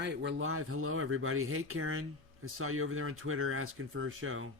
right, we're live. Hello, everybody. Hey, Karen. I saw you over there on Twitter asking for a show.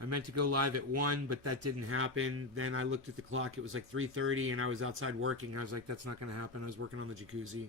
I meant to go live at 1, but that didn't happen. Then I looked at the clock. It was like 3:30, and I was outside working. I was like, that's not going to happen. I was working on the jacuzzi,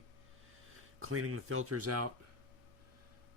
cleaning the filters out.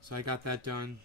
So I got that done.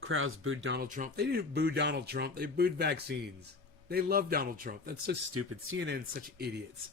Crowds booed Donald Trump. They didn't boo Donald Trump. They booed vaccines. They love Donald Trump. That's so stupid. CNN's such idiots.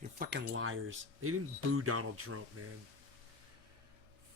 They're fucking liars. They didn't boo Donald Trump, man.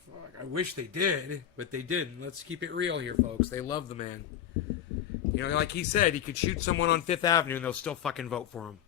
Fuck, I wish they did, but they didn't. Let's keep it real here, folks. They love the man. You know, like he said, he could shoot someone on Fifth Avenue and they'll still fucking vote for him.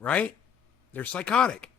Right? They're psychotic.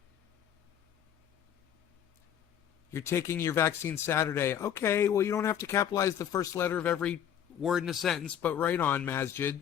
You're taking your vaccine Saturday. Okay, well, you don't have to capitalize the first letter of every word in a sentence, but right on, Masjid.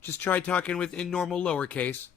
Just try talking in normal lowercase.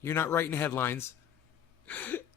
You're not writing headlines.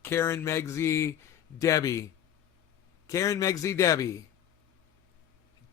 Karen, Megsy, Debbie. Karen, Megsy, Debbie.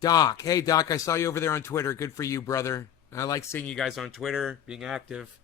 Doc. Hey, Doc, I saw you over there on Twitter. Good for you, brother. I like seeing you guys on Twitter, being active.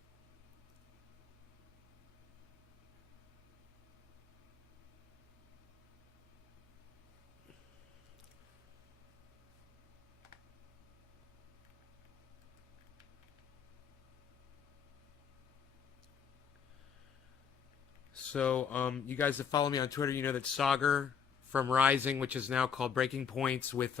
So, you guys that follow me on Twitter, you know that Saagar from Rising, which is now called Breaking Points with,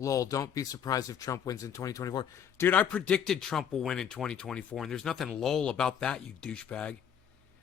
lol, don't be surprised if Trump wins in 2024. Dude, I predicted Trump will win in 2024, and there's nothing lol about that, you douchebag.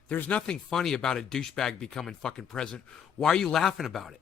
There's nothing funny about a douchebag becoming fucking president. Why are you laughing about it?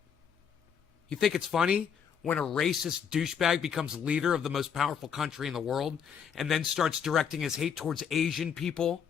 You think it's funny when a racist douchebag becomes leader of the most powerful country in the world and then starts directing his hate towards Asian people?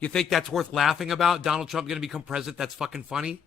You think that's worth laughing about? Donald Trump going to become president? That's fucking funny?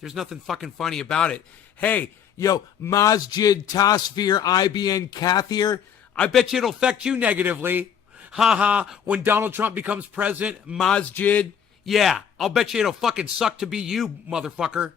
There's nothing fucking funny about it. Hey, yo, Masjid Tasfir IBN Kathir, I bet you it'll affect you negatively. Haha, when Donald Trump becomes president, Masjid, yeah, I'll bet you it'll fucking suck to be you, motherfucker.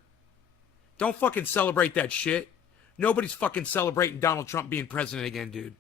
Don't fucking celebrate that shit. Nobody's fucking celebrating Donald Trump being president again, dude.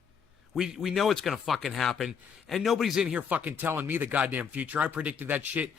We know it's going to fucking happen. And nobody's in here fucking telling me the goddamn future. I predicted that shit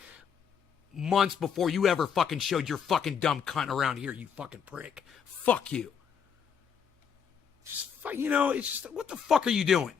months before you ever fucking showed your fucking dumb cunt around here, you fucking prick. Fuck you. Just, you know, it's just, what the fuck are you doing?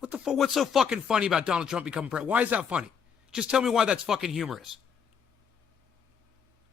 What the fuck? What's so fucking funny about Donald Trump becoming president? Why is that funny? Just tell me why that's fucking humorous.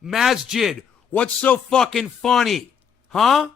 Masjid, what's so fucking funny? Huh?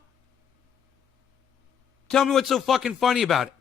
Tell me what's so fucking funny about it.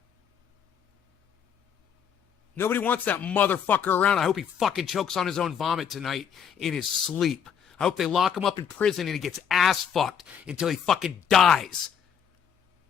Nobody wants that motherfucker around. I hope he fucking chokes on his own vomit tonight in his sleep. I hope they lock him up in prison and he gets ass fucked until he fucking dies.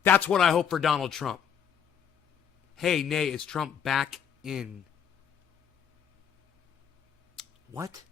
That's what I hope for Donald Trump. Hey, Nay, is Trump back in? What?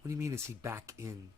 What do you mean is he back in?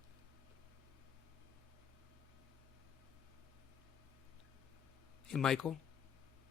Hey, Michael.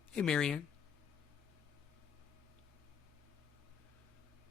Hey, Marianne.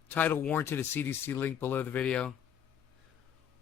Title warranted a CDC link below the video.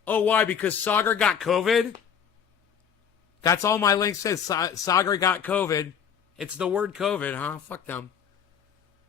Oh, why? Because Saagar got COVID? That's all my link says. Saagar got COVID. It's the word COVID, huh? Fuck them.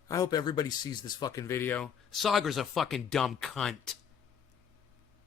I hope everybody sees this fucking video. Saagar's a fucking dumb cunt.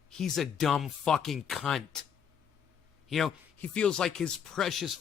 He's a dumb fucking cunt. You know, he feels like his precious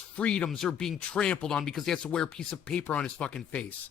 freedoms are being trampled on because he has to wear a piece of paper on his fucking face.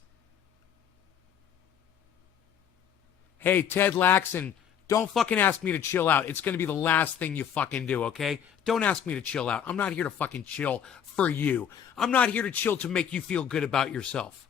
Hey, Ted Laxon, don't fucking ask me to chill out. It's going to be the last thing you fucking do, okay? Don't ask me to chill out. I'm not here to fucking chill for you. I'm not here to chill to make you feel good about yourself.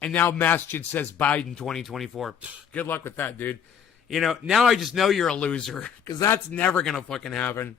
And now Masjid says Biden 2024. Pfft, good luck with that, dude. You know, now I just know you're a loser because that's never going to fucking happen.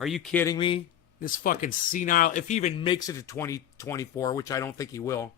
Are you kidding me? This fucking senile, if he even makes it to 2024, which I don't think he will.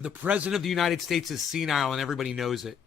The president of the United States is senile and everybody knows it.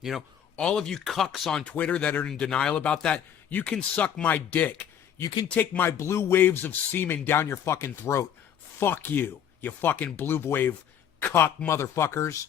You know, all of you cucks on Twitter that are in denial about that, you can suck my dick. You can take my blue waves of semen down your fucking throat. Fuck you, you fucking blue wave cuck motherfuckers.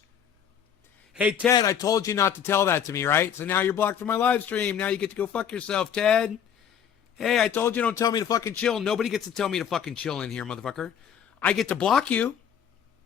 Hey, Ted, I told you not to tell that to me, right? So now you're blocked from my live stream. Now you get to go fuck yourself, Ted. Hey, I told you don't tell me to fucking chill. Nobody gets to tell me to fucking chill in here, motherfucker. I get to block you.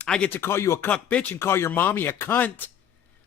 I get to call you a cuck bitch and call your mommy a cunt.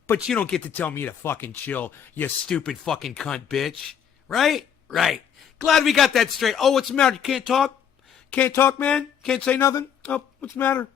But you don't get to tell me to fucking chill, you stupid fucking cunt bitch. Right? Right. Glad we got that straight. Oh, what's the matter? You can't talk? Can't talk, man? Can't say nothing? Oh, what's the matter?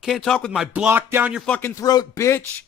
Can't talk with my block down your fucking throat, bitch?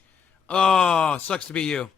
Oh, sucks to be you.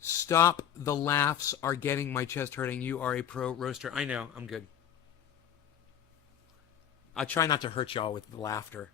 Stop the laughs are getting my chest hurting. You are a pro roaster. I know. I'm good. I try not to hurt y'all with the laughter.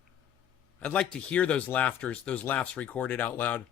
I'd like to hear those laughs recorded out loud.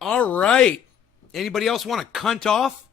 All right. Anybody else want to cunt off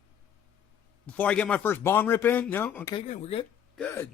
before I get my first bong rip in? No? Okay, good. We're good? Good.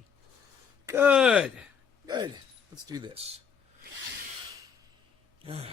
Good. Good. Let's do this. Let's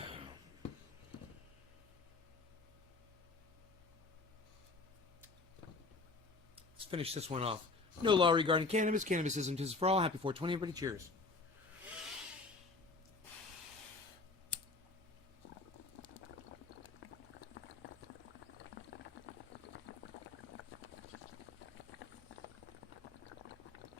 finish this one off. No law regarding cannabis. Cannabisism is for all. Happy 420. Everybody cheers.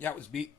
Yeah, it was beat.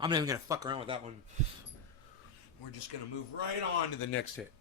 I'm not even going to fuck around with that one. We're just going to move right on to the next hit.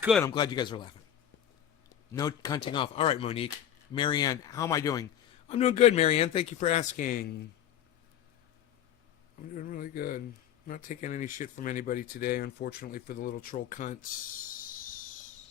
Good, I'm glad you guys are laughing. No cunting off. All right, Monique. Marianne, how am I doing? I'm doing good, Marianne. Thank you for asking. I'm doing really good. I'm not taking any shit from anybody today, unfortunately, for the little troll cunts.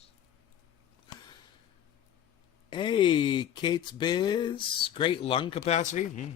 Hey, Kate's Biz. Great lung capacity.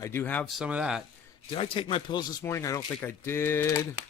I do have some of that. Did I take my pills this morning? I don't think I did.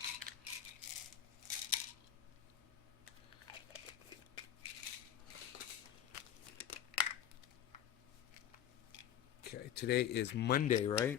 Today is Monday, right?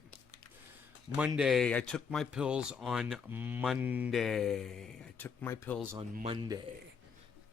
Monday. I took my pills on Monday.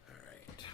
All right.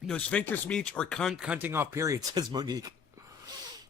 No sphincter speech or cunting off period, says Monique.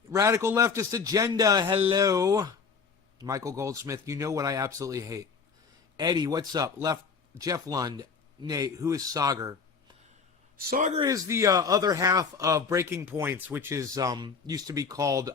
Radical leftist agenda. Hello. Michael Goldsmith. You know what I absolutely hate. Eddie, what's up? Left. Jeff Lund. Nate, who is Saagar? Saagar is the other half of Breaking Points, which is used to be called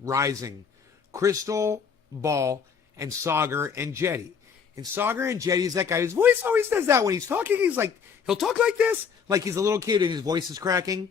Rising. Crystal, Ball, and Saagar and Jetty. And Saagar and Jetty is that guy whose voice always does that when he's talking. He's like, he'll talk like this, like he's a little kid and his voice is cracking.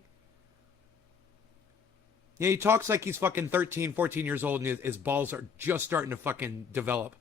Yeah, he talks like he's fucking 13, 14 years old and his balls are just starting to fucking develop.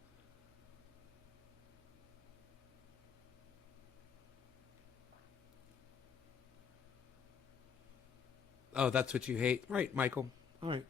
Oh, that's what you hate. Right, Michael. All right.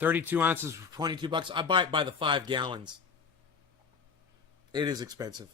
$32 ounces for $22. I buy it by the 5 gallons. It is expensive.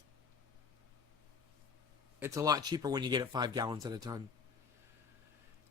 It's a lot cheaper when you get it 5 gallons at a time.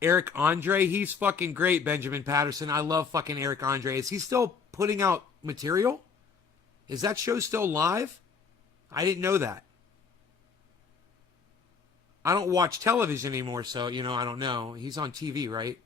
Eric Andre, he's fucking great, Benjamin Patterson. I love fucking Eric Andre. Is he still putting out material? Is that show still live? I didn't know that. I don't watch television anymore, so, I don't know. He's on TV, right?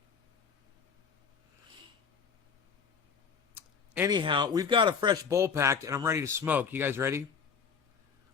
Anyhow, we've got a fresh bowl packed, and I'm ready to smoke. You guys ready?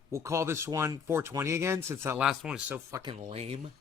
We'll call this one 420 again, since that last one is so fucking lame.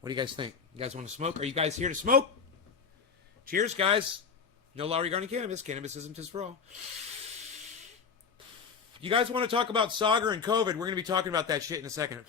What do you guys think? You guys want to smoke? Are you guys here to smoke? Cheers, guys. No law regarding cannabis. Cannabis isn't just for all. You guys want to talk about Saagar and COVID? We're going to be talking about that shit in a second.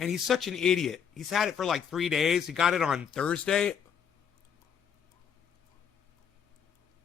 And he's such an idiot. He's had it for like 3 days. He got it on Thursday.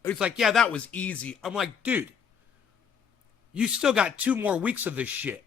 It's like, yeah, that was easy. I'm like, dude, you still got 2 more weeks of this shit.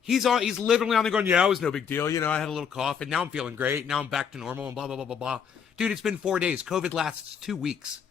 He's literally on there going, yeah, it was no big deal. You know, I had a little cough and now I'm feeling great. Now I'm back to normal and blah, blah, blah, blah, blah. Dude, it's been 4 days. COVID lasts 2 weeks.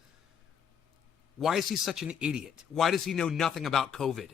Why is he such an idiot? Why does he know nothing about COVID?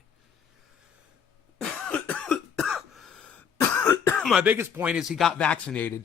My biggest point is he got vaccinated,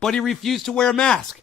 but he refused to wear a mask.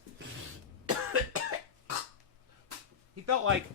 He felt like,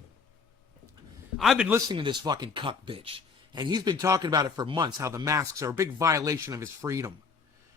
I've been listening to this fucking cuck bitch, and he's been talking about it for months, how the masks are a big violation of his freedom.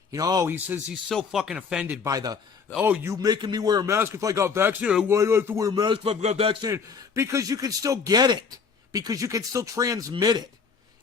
You know, oh, he says he's so fucking offended by the, oh, you making me wear a mask if I got vaccinated? Why do I have to wear a mask if I got vaccinated? Because you can still get it. Because you can still transmit it.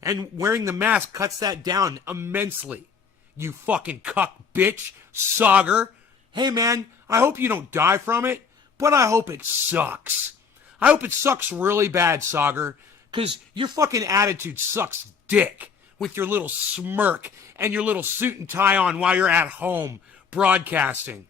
And wearing the mask cuts that down immensely. You fucking cuck bitch, Saagar. Hey man, I hope you don't die from it, but I hope it sucks. I hope it sucks really bad, Saagar, because your fucking attitude sucks dick with your little smirk and your little suit and tie on while you're at home broadcasting.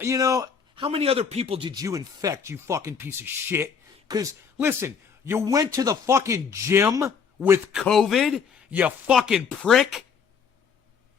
You know, how many other people did you infect, you fucking piece of shit? Because, listen, you went to the fucking gym with COVID, you fucking prick.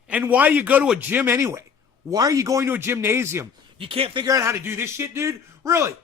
And why you go to a gym anyway? Why are you going to a gymnasium? You can't figure out how to do this shit, dude? Really?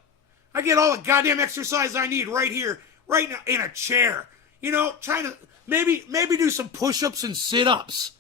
I get all the goddamn exercise I need right here, right in a chair. You know, trying to maybe do some push-ups and sit-ups.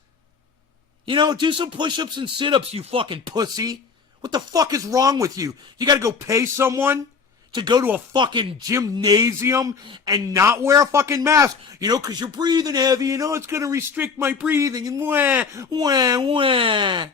You know, do some push-ups and sit-ups, you fucking pussy. What the fuck is wrong with you? You gotta go pay someone to go to a fucking gymnasium and not wear a fucking mask, you know, because you're breathing heavy, you know, it's going to restrict my breathing, and wah, wah, wah.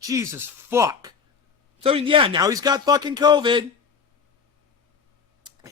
Jesus fuck. So, yeah, now he's got fucking COVID.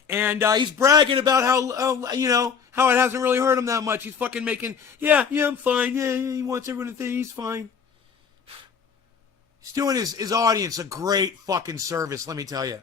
And he's bragging about how, you know, how it hasn't really hurt him that much. He's fucking making, yeah, I'm fine. Yeah, he wants everyone to think he's fine. He's doing his audience a great fucking service, let me tell you.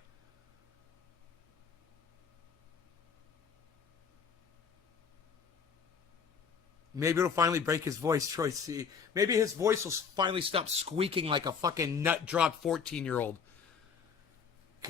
Maybe it'll finally break his voice, Troy C. Maybe his voice will finally stop squeaking like a fucking nut-dropped 14-year-old.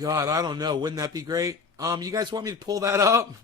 God, I don't know. Wouldn't that be great? You guys want me to pull that up?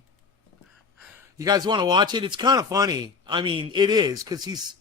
You guys want to watch it? It's kind of funny. I mean, it is, because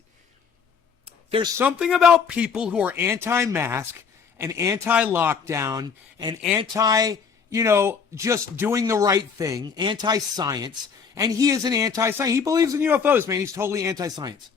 there's something about people who are anti-mask and anti-lockdown and anti, you know, just doing the right thing, anti-science. And he is an anti-science. He believes in UFOs, man. He's totally anti-science.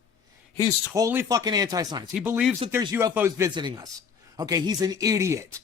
He's totally fucking anti-science. He believes that there's UFOs visiting us. Okay, he's an idiot.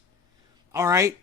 All right?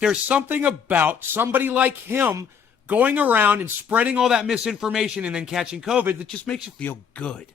There's something about somebody like him going around and spreading all that misinformation and then catching COVID that just makes you feel good.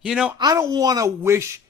You know, I don't want to wish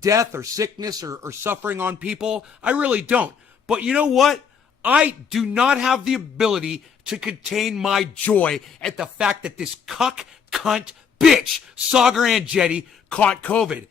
death or sickness or suffering on people. I really don't. But you know what? I do not have the ability to contain my joy at the fact that this cuck, cunt, bitch, Saagar Enjeti caught COVID.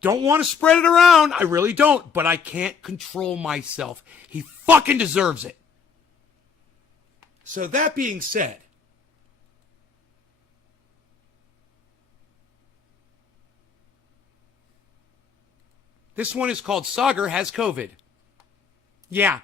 Don't want to spread it around. I really don't. But I can't control myself. He fucking deserves it. So that being said, this one is called Saagar Has COVID. Yeah,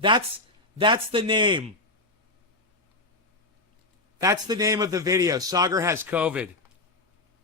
that's the name. That's the name of the video. Saagar Has COVID.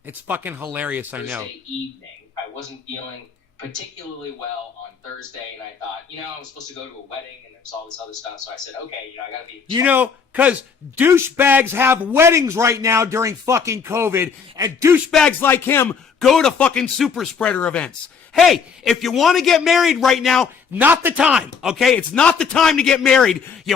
It's fucking hilarious, I know. Thursday evening, I wasn't feeling particularly well on Thursday, and I thought, you know, I was supposed to go to a wedding, and there's all this other stuff, so I said, okay, you know, I gotta be... You know, because douchebags have weddings right now during fucking COVID, and douchebags like him go to fucking super spreader events. Hey, if you want to get married right now, not the time, okay? It's not the time to get married, you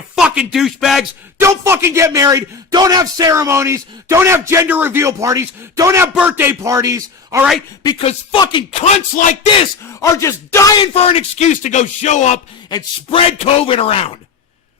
fucking douchebags. Don't fucking get married. Don't have ceremonies. Don't have gender reveal parties. Don't have birthday parties, all right? Because fucking cunts like this are just dying for an excuse to go show up and spread COVID around,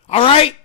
all right?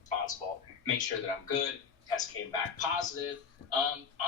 Responsible. Make sure that I'm good. Test came back positive.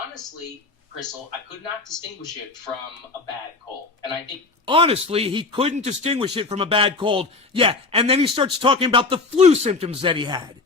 Honestly, Crystal, I could not distinguish it from a bad cold. And I think... Honestly, he couldn't distinguish it from a bad cold. Yeah, and then he starts talking about the flu symptoms that he had.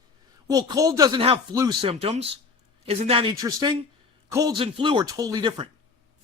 Well, cold doesn't have flu symptoms. Isn't that interesting? Colds and flu are totally different.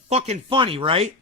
Fucking funny, right?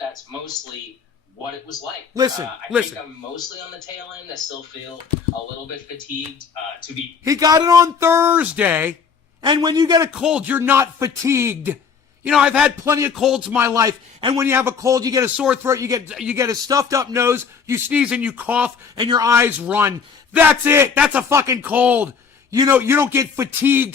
That's mostly what it was like. Listen. I think I'm mostly on the tail end. I still feel a little bit fatigued. He got it on Thursday. And when you get a cold, you're not fatigued. You know, I've had plenty of colds in my life, and when you have a cold, you get a sore throat, you get a stuffed up nose, you sneeze and you cough, and your eyes run. That's it. That's a fucking cold. You know, you don't get fatigued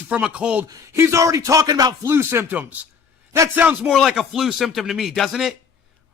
from a cold. He's already talking about flu symptoms. That sounds more like a flu symptom to me, doesn't it?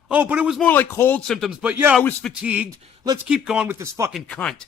Oh, but it was more like cold symptoms, but yeah, I was fatigued. Let's keep going with this fucking cunt.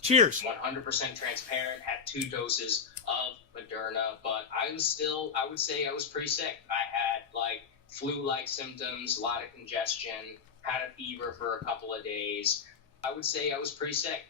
Cheers. 100% transparent, had 2 doses of Moderna, but I would say I was pretty sick. I had like flu-like symptoms, a lot of congestion, had a fever for a couple of days. I would say I was pretty sick.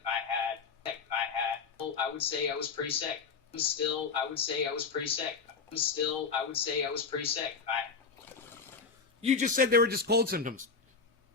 I would say I was pretty sick. I would say I was pretty sick. You just said they were just cold symptoms.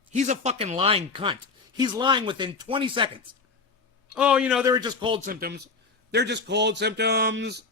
He's a fucking lying cunt. He's lying within 20 seconds. Oh, you know, they were just cold symptoms. They're just cold symptoms.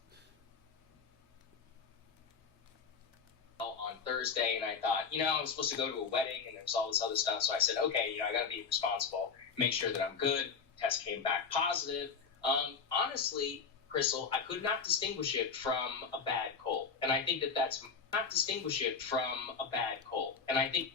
On Thursday, and I thought, you know, I was supposed to go to a wedding, and there was all this other stuff, so I said, okay, you know, I gotta be responsible, make sure that I'm good. Test came back positive. Honestly, Crystal, I could not distinguish it from a bad cold, and I think that's not distinguish it from a bad cold, and I think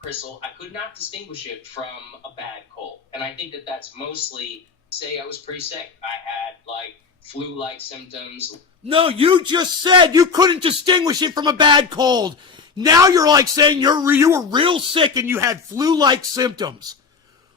Crystal, I could not distinguish it from a bad cold, and I think that's mostly... say I was pretty sick. I had like flu-like symptoms. No, you just said you couldn't distinguish it from a bad cold. Now you're like saying you were real sick and you had flu-like symptoms.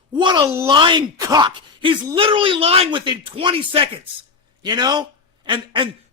What a lying cuck. He's literally lying within 20 seconds, you know? And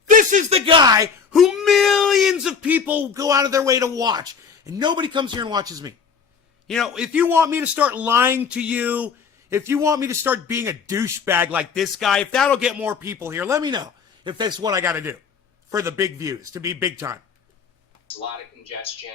this is the guy who millions of people go out of their way to watch. And nobody comes here and watches me. You know, if you want me to start lying to you, if you want me to start being a douchebag like this guy, if that'll get more people here, let me know if that's what I got to do for the big views, to be big time. A lot of congestion,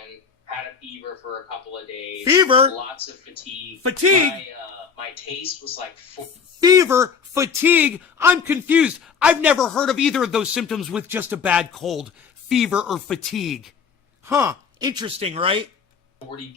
had a fever for a couple of days. Fever? Lots of fatigue. Fatigue? My taste was like... Fever, fatigue, I'm confused. I've never heard of either of those symptoms with just a bad cold, fever or fatigue. Huh, interesting, right? 40%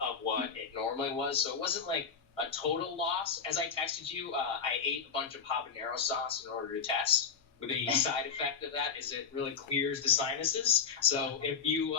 of what it normally was, so it wasn't like a total loss. As I texted you, I ate a bunch of habanero sauce in order to test. But the side effect of that is it really clears the sinuses. So if you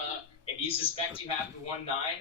suspect you have the 1.9, I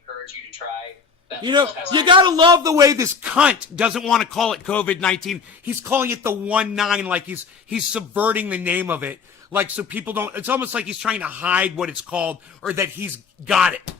encourage you to try that. You know, you gotta love the way this cunt doesn't want to call it COVID-19. He's calling it the 1.9 like he's subverting the name of it. Like so people don't, it's almost like he's trying to hide what it's called or that he's got it.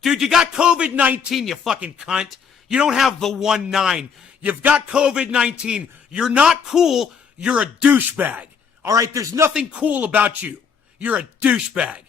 Dude, you got COVID-19, you fucking cunt. You don't have the 1.9. You've got COVID-19. You're not cool. You're a douchebag. All right? There's nothing cool about you. You're a douchebag.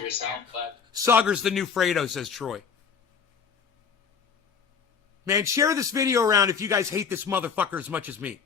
Yourself, but... Saagar's the new Fredo, says Troy. Man, share this video around if you guys hate this motherfucker as much as me.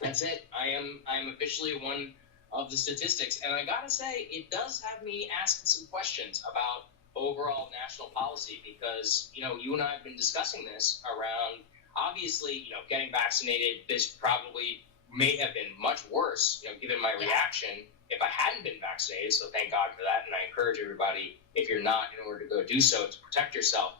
That's it. I am officially one of the statistics. And I gotta say, it does have me asking some questions about overall national policy because, you know, you and I have been discussing this around, obviously, you know, getting vaccinated, this probably may have been much worse, you know, given my reaction if I hadn't been vaccinated. So thank God for that. And I encourage everybody, if you're not, in order to go do so to protect yourself.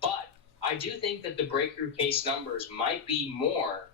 But I do think that the breakthrough case numbers might be more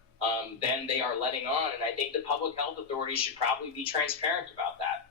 than they are letting on. And I think the public health authorities should probably be transparent about that.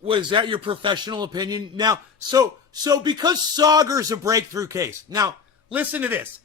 Was that your professional opinion? Now, so because Saagar's a breakthrough case. Now, listen to this.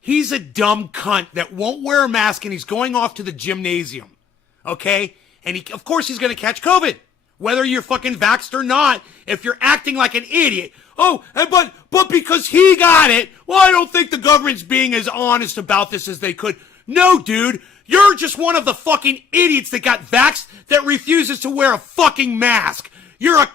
He's a dumb cunt that won't wear a mask and he's going off to the gymnasium. Okay? And of course he's going to catch COVID. Whether you're fucking vaxxed or not, if you're acting like an idiot. Oh, but because he got it, well, I don't think the government's being as honest about this as they could. No, dude, you're just one of the fucking idiots that got vaxxed that refuses to wear a fucking mask. You're a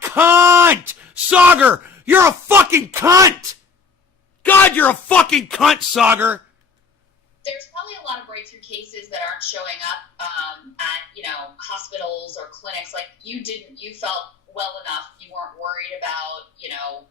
cunt! Saagar, you're a fucking cunt! God, you're a fucking cunt, Saagar! There's probably a lot of breakthrough cases that aren't showing up at, hospitals or clinics. Like, you felt well enough, you weren't worried about,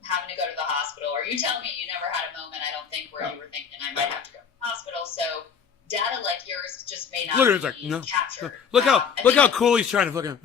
having to go to the hospital. Or you tell me you never had a moment, I don't think, where you were thinking, I might have to go to the hospital. So data like yours just may not be captured. Look how cool he's trying to fucking,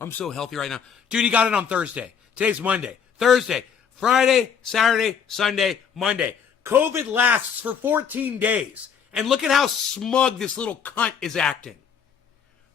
I'm so healthy right now. Dude, he got it on Thursday. Today's Monday. Thursday, Friday, Saturday, Sunday, Monday. COVID lasts for 14 days. And look at how smug this little cunt is acting.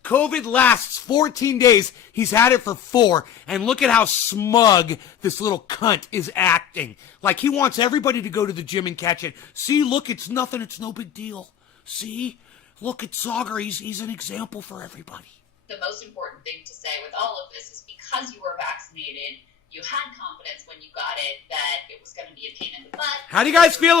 COVID lasts 14 days. He's had it for 4. And look at how smug this little cunt is acting. Like he wants everybody to go to the gym and catch it. See, look, it's nothing. It's no big deal. See? Look at Saagar. He's an example for everybody. The most important thing to say with all of this is because you were vaccinated, you had confidence when you got it that it was going to be a pain in the butt. How do you guys feel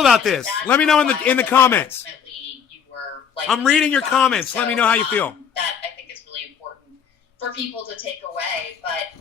about this? Let me know in the comments. You were, like, I'm reading your comments. So, let me know how you feel. That I think is really important for people to take away. But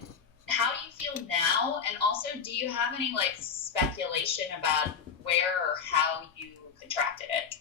how do you feel now? And also, do you have any speculation about where or how you contracted it?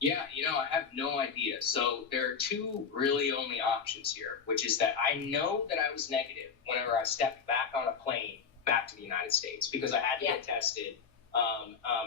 Yeah, I have no idea. So there are two really only options here, which is that I know that I was negative whenever I stepped back on a plane back to the United States because I had to get tested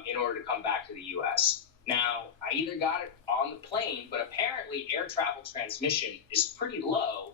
in order to come back to the U.S. Now, I either got it on the plane, but apparently air travel transmission is pretty low.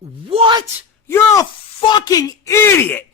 What? You're a fucking idiot!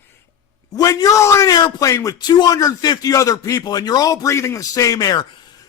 When you're on an airplane with 250 other people and you're all breathing the same air,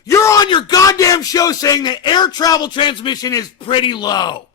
you're on your goddamn show saying that air travel transmission is pretty low.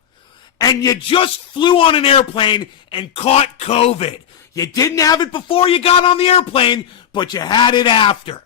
And you just flew on an airplane and caught COVID. You didn't have it before you got on the airplane, but you had it after.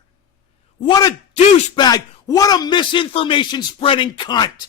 What a douchebag. What a misinformation spreading cunt.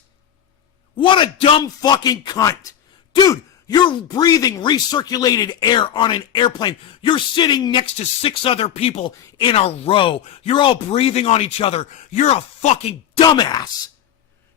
What a dumb fucking cunt. Dude, you're breathing recirculated air on an airplane. You're sitting next to 6 other people in a row. You're all breathing on each other. You're a fucking dumbass.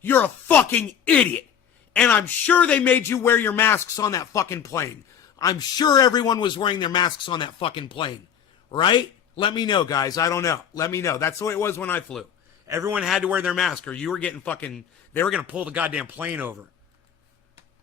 You're a fucking idiot. And I'm sure they made you wear your masks on that fucking plane. I'm sure everyone was wearing their masks on that fucking plane. Right? Let me know, guys. I don't know. Let me know. That's the way it was when I flew. Everyone had to wear their mask or you were getting fucking... They were going to pull the goddamn plane over.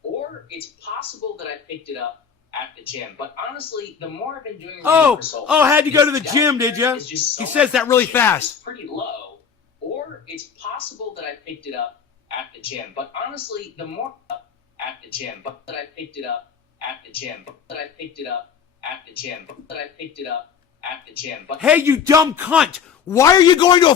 Or it's possible that I picked it up at the gym. But honestly, the more I've been doing... had you go to the gym, did you? He says that really fast. It's pretty low. Or it's possible that I picked it up at the gym. But honestly, the more... At the gym. But that I picked it up at the gym. But that I picked it up at the gym. But that I picked it up at the gym. But hey, you dumb cunt! Why are you going to a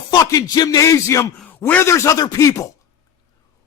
fucking gymnasium where there's other people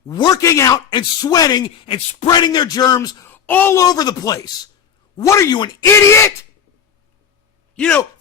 working out and sweating and spreading their germs all over the place? What are you, an idiot?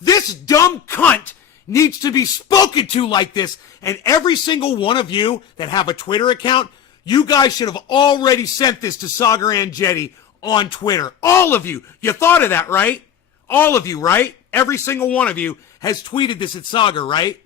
This dumb cunt needs to be spoken to like this, and every single one of you that have a Twitter account, you guys should have already sent this to Saagar and Jetty on Twitter. All of you. You thought of that, right? All of you, right? Every single one of you has tweeted this at Saagar, right?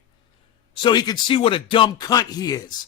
So he can see what a dumb cunt he is.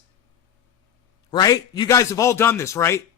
Right? You guys have all done this, right?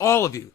All of you.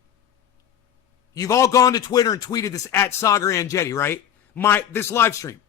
You've all gone to Twitter and tweeted this at Saagar and Jetty, right? This live stream.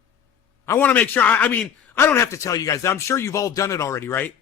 I want to make sure, I don't have to tell you guys that. I'm sure you've all done it already, right?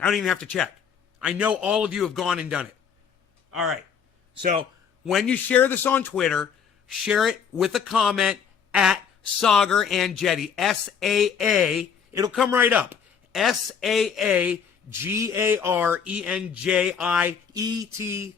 I don't even have to check. I know all of you have gone and done it. All right. So when you share this on Twitter, share it with a comment at Saagar and Jetty. SAA. It'll come right up. SAAGARENJIETI,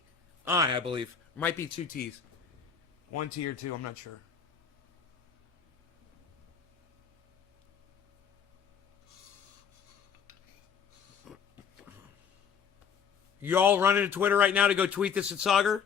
I believe. Might be 2 T's. 1 T or 2, I'm not sure. You all running to Twitter right now to go tweet this at Saagar?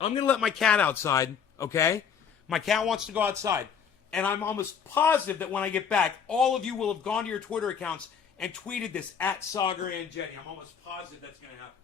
I'm going to let my cat outside, okay? My cat wants to go outside. And I'm almost positive that when I get back, all of you will have gone to your Twitter accounts and tweeted this at Saagar and Jetty. I'm almost positive that's going to happen.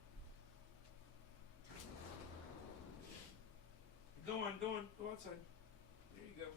Go on. Go outside. There you go.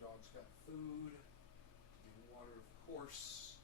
Your dog's got food. Water, of course.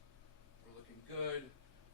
We're looking good.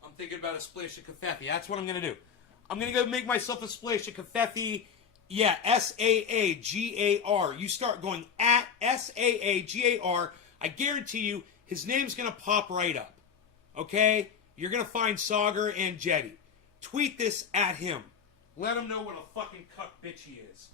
I'm thinking about a splash of Covfefe. That's what I'm going to do. I'm going to go make myself a splash of Covfefe. Yeah, Saagar. You start going at Saagar. I guarantee you his name's going to pop right up. Okay? You're going to find Saagar and Jetty. Tweet this at him. Let him know what a fucking cuck bitch he is.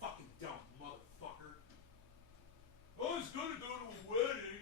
Fucking dumb motherfucker. I was going to go to a wedding.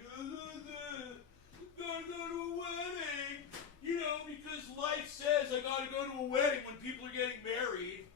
Gotta go to a wedding. You know, because life says I gotta go to a wedding when people are getting married.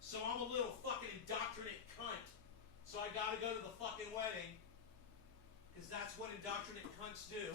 So I'm a little fucking indoctrinate cunt. So I gotta go to the fucking wedding. Because that's what indoctrinate cunts do.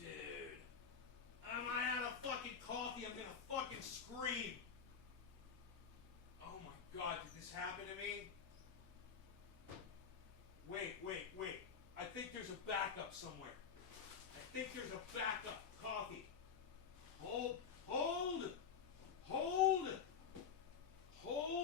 Dude. Am I out of fucking coffee? I'm gonna fucking scream. Oh my god, did this happen to me? Wait. I think there's a backup somewhere. I think there's a backup. Coffee. Hold.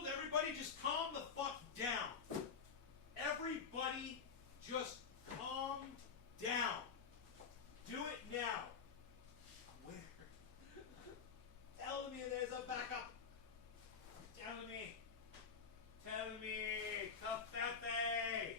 Everybody just calm the fuck down. Everybody just calm down. Do it now. Where? Tell me there's a backup. Tell me. Covfefe.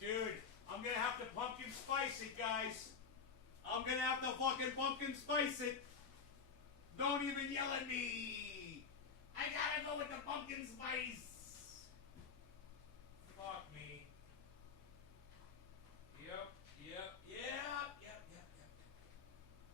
Dude, I'm gonna have to pumpkin spice it, guys. I'm gonna have to fucking pumpkin spice it. Don't even yell at me. I gotta go with the pumpkin spice. Fuck me. Yep.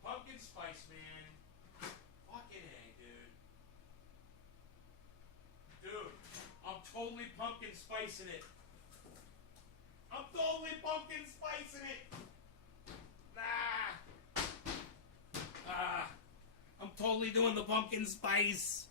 Pumpkin spice, man. Fucking A, dude. I'm totally pumpkin spicing it. I'm totally doing the pumpkin spice.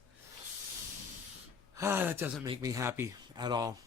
That doesn't make me happy at all.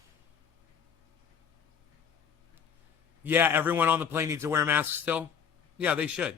Yeah, everyone on the plane needs to wear masks still. Yeah, they should.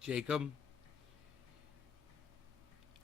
Jacob.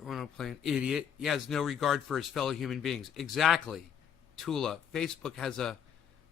Everyone on the plane. Idiot. He has no regard for his fellow human beings. Exactly. Tula. Facebook has a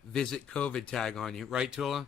visit COVID tag on you. Right, Tula?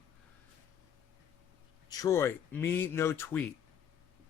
Troy. Me, no tweet.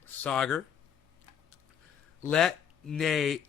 Saagar. Let the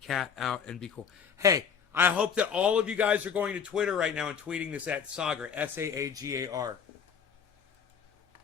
cat out and be cool. Hey, I hope that all of you guys are going to Twitter right now and tweeting this at Saagar. Saagar.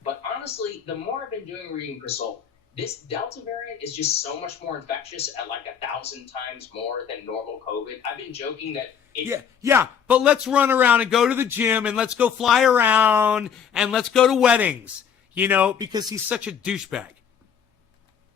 But honestly, the more I've been doing reading, Crystal, this Delta variant is just so much more infectious at like 1,000 times more than normal COVID. I've been joking that Yeah, but let's run around and go to the gym and let's go fly around and let's go to weddings, you know, because he's such a douchebag.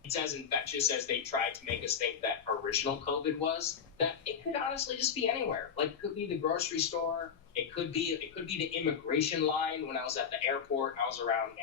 It's as infectious as they tried to make us think that original COVID was, that it could honestly just be anywhere. Like, it could be the grocery store. It could be the immigration line. When I was at the airport, I was around,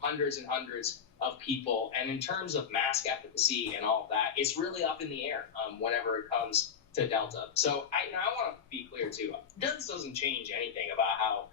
hundreds and hundreds of people. And in terms of mask efficacy and all of that, it's really up in the air whenever it comes to Delta. So I want to be clear too. This doesn't change anything about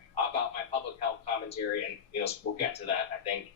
my public health commentary, and we'll get to that, I think,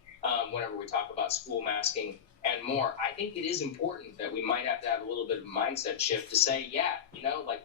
whenever we talk about school masking and more. I think it is important that we might have to have a little bit of a mindset shift to say,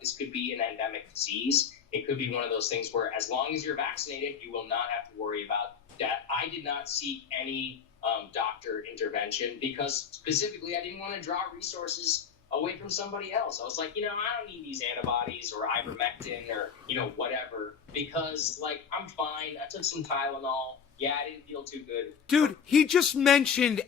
this could be an endemic disease. It could be one of those things where as long as you're vaccinated, you will not have to worry about that. I did not seek any doctor intervention because specifically I didn't want to draw resources away from somebody else. I was like, I don't need these antibodies or ivermectin or, whatever, because I'm fine. I took some Tylenol. Yeah, I didn't feel too good. Dude, he just mentioned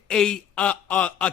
a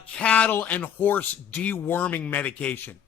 cattle and horse deworming medication.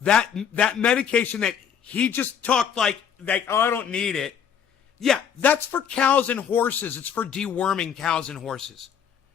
That medication that he just talked like, oh, I don't need it. Yeah, that's for cows and horses. It's for deworming cows and horses.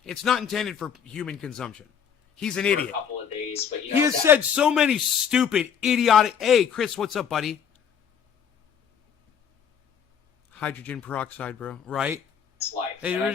It's not intended for human consumption. He's an idiot. For a couple of days, but he has said so many stupid, idiotic. Hey, Chris, what's up, buddy? Hydrogen peroxide, bro. Right? It's life. Hey, we're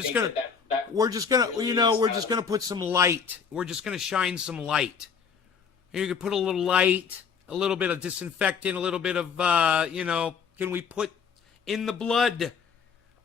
just gonna put some light. We're just gonna shine some light. You can put a little light a little bit of disinfectant, a little bit of, can we put in the blood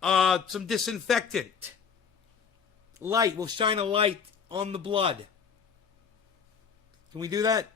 some disinfectant? Light. We'll shine a light on the blood. Can we do that?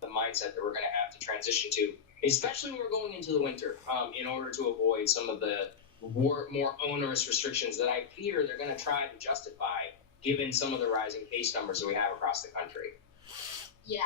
The mindset that we're going to have to transition to, especially when we're going into the winter, in order to avoid some of the more onerous restrictions that I fear they're going to try to justify, given some of the rising case numbers that we have across the country. Yeah.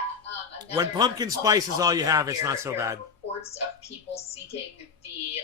When pumpkin spice is all you have, it's not so bad. Reports of people seeking the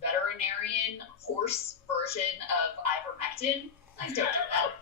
veterinarian horse version of ivermectin. Please don't do that.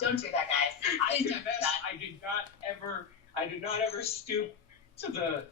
Don't do that, guys. Please don't do that. I did not ever stoop to the.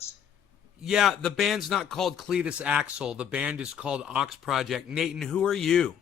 Yeah, the band's not called Cletus Axel. The band is called Ox Project. Nathan, who are you?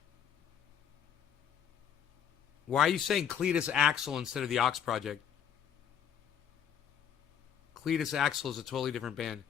Why are you saying Cletus Axel instead of the Ox Project? Cletus Axel is a totally different band.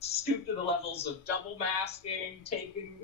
Stoop to the levels of double masking, getting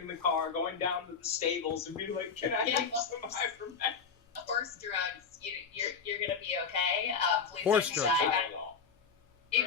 in the car, going down to the stables, and being like, "Can I have some ivermectin?" Horse drugs. You're gonna be okay. Please Horse don't drugs. die. If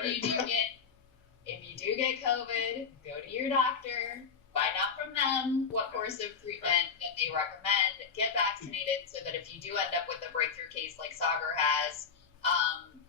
you do get COVID, go to your doctor. Find out from them what course of treatment that they recommend. Get vaccinated so that if you do end up with a breakthrough case like Saagar has,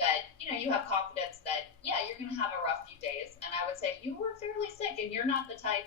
that you have confidence that you're going to have a rough few days. And I would say you were fairly sick, and you're not the type.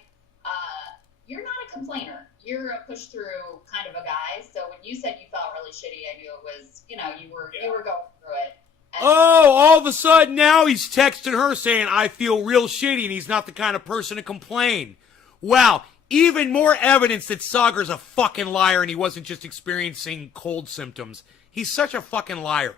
You're not a complainer. You're a push through kind of a guy. So when you said you felt really shitty, I knew it was you were going through it. And all of a sudden now he's texting her saying, I feel real shitty, and he's not the kind of person to complain. Wow, even more evidence that Saagar's a fucking liar and he wasn't just experiencing cold symptoms. He's such a fucking liar.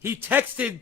He texted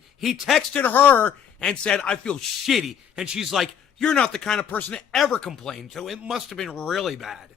her and said, I feel shitty. And she's like, you're not the kind of person to ever complain. So it must have been really bad.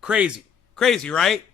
Crazy. Crazy, right?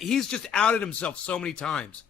He's just outed himself so many times.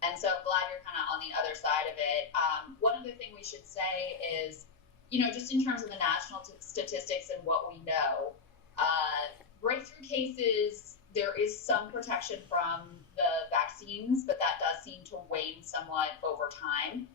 And so I'm glad you're kind of on the other side of it. One other thing we should say is, just in terms of the national statistics and what we know, breakthrough cases, there is some protection from the vaccines, but that does seem to wane somewhat over time.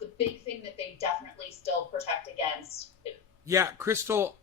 The big thing that they definitely still protect against. Yeah, Crystal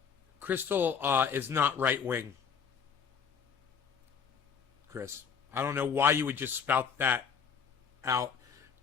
is not right wing. Chris, I don't know why you would just spout that out.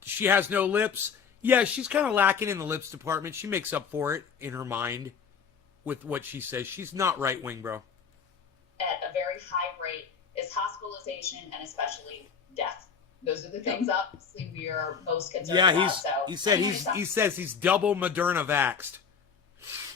She has no lips. Yeah, she's kind of lacking in the lips department. She makes up for it in her mind with what she says. She's not right wing, bro. At a very high rate is hospitalization and especially death. Those are the things obviously we are most concerned about. He says he's double Moderna vaxxed,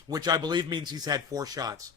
which I believe means he's had 4 shots.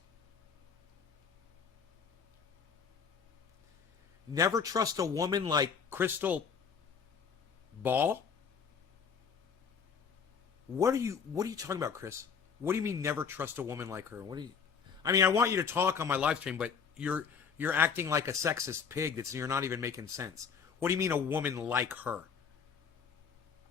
Never trust a woman like Crystal Ball? What are you talking about, Chris? What do you mean never trust a woman like her? I want you to talk on my live stream, but you're acting like a sexist pig you're not even making sense. What do you mean a woman like her?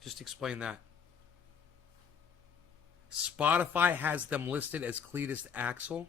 Just explain that. Spotify has them listed as Cletus Axel.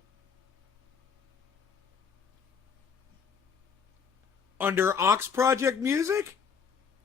Under Ox Project music?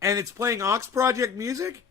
And it's playing Ox Project music?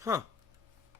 Huh.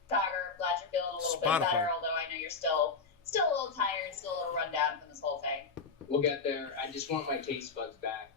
Saagar, glad you're feeling a little bit better, although I know you're still a little tired, still a little run down from this whole thing. We'll get there. I just want my taste buds back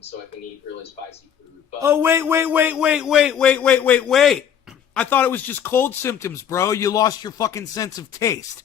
so I can eat really spicy food. But oh, wait. I thought it was just cold symptoms, bro. You lost your fucking sense of taste.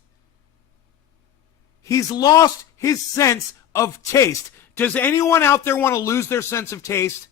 He's lost his sense of taste. Does anyone out there want to lose their sense of taste?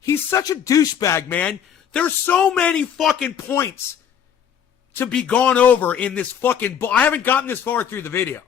He's such a douchebag, man. There's so many fucking points to be gone over in this fucking... I haven't gotten this far through the video.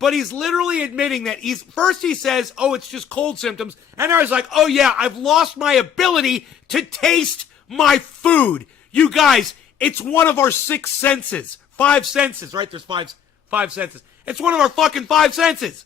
But he's literally admitting that first he says, oh, it's just cold symptoms. And now he's like, oh yeah, I've lost my ability to taste my food. You guys, it's one of our 6 senses. 5 senses, right? There's five senses. It's one of our fucking 5 senses.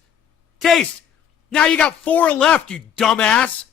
Taste. Now you got 4 left, you dumbass.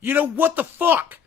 You know, what the fuck?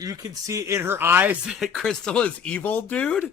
You can see in her eyes that Crystal is evil, dude.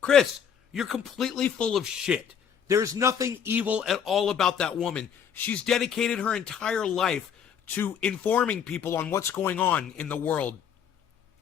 Chris, You're completely full of shit. There's nothing evil at all about that woman. She's dedicated her entire life to informing people on what's going on in the world.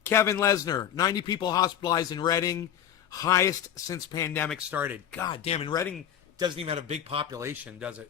Kevin Lesnar, 90 people hospitalized in Reading, highest since pandemic started. God damn, and Reading doesn't even have a big population, does it?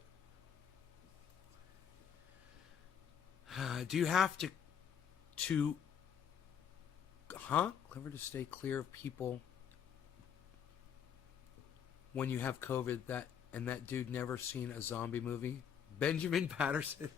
Do you have to clever to stay clear of people when you have COVID? That dude never seen a zombie movie? Benjamin Patterson.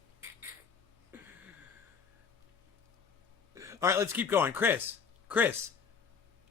All right, let's keep going. Chris,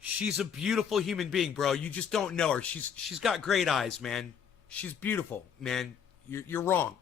she's a beautiful human being, bro. You just don't know her. She's got great eyes, man. She's beautiful, man. You're wrong,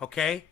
okay?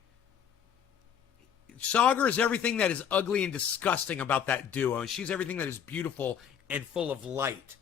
Saagar is everything that is ugly and disgusting about that duo, and she's everything that is beautiful and full of light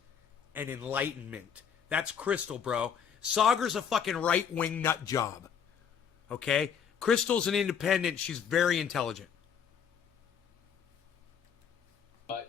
and enlightenment. That's Crystal, bro. Saagar's a fucking right-wing nut job, okay? Crystal's an independent. She's very intelligent.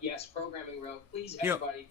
Yes, programming row. Please, everybody.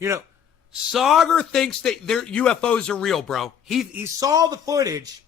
Saagar thinks that their UFOs are real, bro. He saw the footage.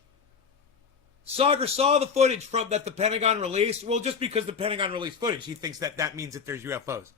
Saagar saw the footage that the Pentagon released. Well, just because the Pentagon released footage, he thinks that means that there's UFOs.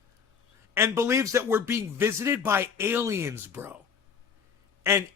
And believes that we're being visited by aliens, bro. And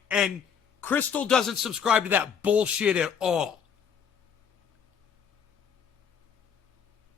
Crystal doesn't subscribe to that bullshit at all.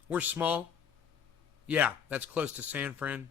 We're small. Yeah, that's close to San Fran.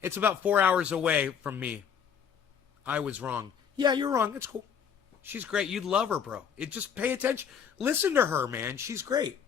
It's about 4 hours away from me. I was wrong. Yeah, you're wrong. It's cool. She's great. You'd love her, bro. Just pay attention. Listen to her, man. She's great.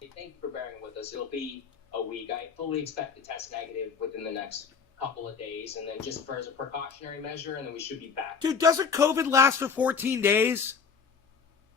Thank you for bearing with us. It'll be a week. I fully expect to test negative within the next couple of days, and then just as a precautionary measure, and then we should be back. Dude, doesn't COVID last for 14 days?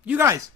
You guys,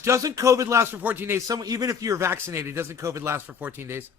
doesn't COVID last for 14 days? Even if you're vaccinated, doesn't COVID last for 14 days?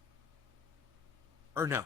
Or no?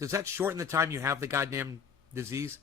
Does that shorten the time you have the goddamn disease?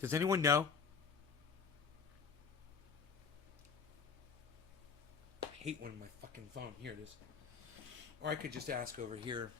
Does anyone know? I hate when my fucking phone. Here it is. Or I could just ask over here.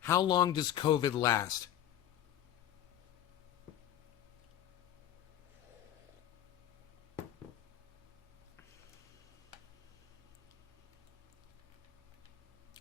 How long does COVID last?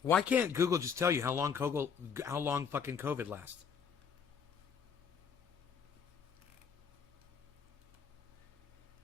Why can't Google just tell you how long fucking COVID lasts?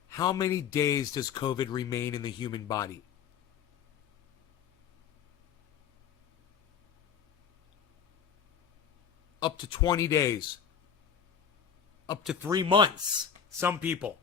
How many days does COVID remain in the human body? Up to 20 days. Up to 3 months. Some people.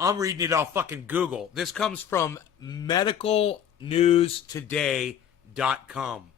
I'm reading it off fucking Google. This comes from medicalnewstoday.com.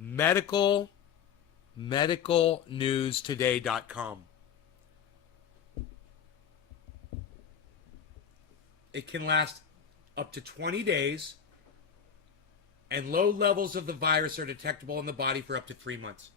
Medicalnewstoday.com. It can last up to 20 days, and low levels of the virus are detectable in the body for up to 3 months.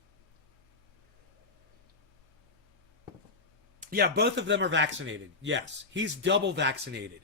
Yeah, both of them are vaccinated. Yes, he's double vaccinated.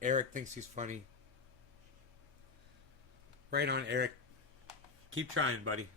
Eric thinks he's funny. Right on, Eric. Keep trying, buddy.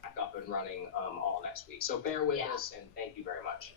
Back up and running all next week. So bear with us, and thank you very much.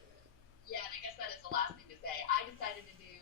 Yeah, and I guess that is the last thing to say. I decided to do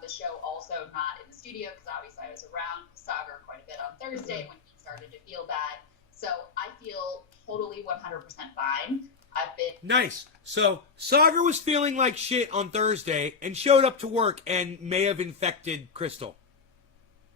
the show also not in the studio because obviously I was around Saagar quite a bit on Thursday when he started to feel bad. So I feel totally 100% fine. I've been... Nice. So Saagar was feeling like shit on Thursday and showed up to work and may have infected Crystal.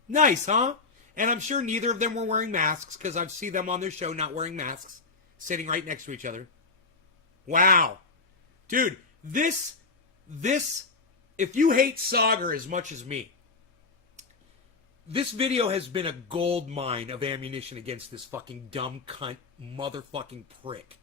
Nice, huh? And I'm sure neither of them were wearing masks because I've seen them on their show not wearing masks, sitting right next to each other. Wow. Dude, this, if you hate Saagar as much as me, this video has been a gold mine of ammunition against this fucking dumb cunt motherfucking prick.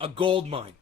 a gold mine.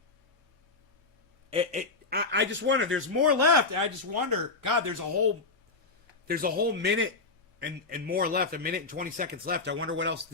I just wonder. There's more left. I just wonder. God, there's a whole minute and more left. A minute and 20 seconds left. I wonder what else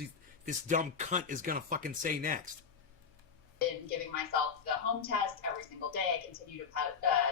this dumb cunt is gonna fucking say next. In giving myself the home test every single day, I continue to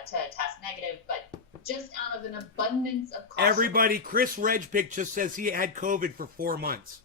test negative, but just out of an abundance of caution. Everybody, Chris Regpick just says he had COVID for 4 months.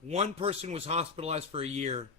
One person was hospitalized for a year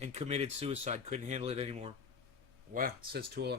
and committed suicide. Couldn't handle it anymore. Wow, says Tula.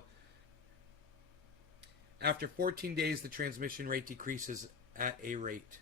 After 14 days, the transmission rate decreases at a rate.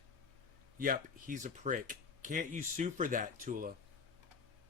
Yep, he's a prick. Can't you sue for that, Tula?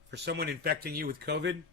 For someone infecting you with COVID?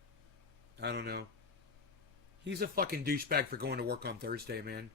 I don't know. He's a fucking douchebag for going to work on Thursday, man.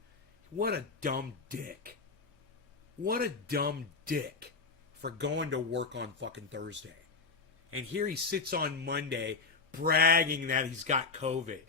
What a dumb dick. What a dumb dick for going to work on fucking Thursday. And here he sits on Monday bragging that he's got COVID.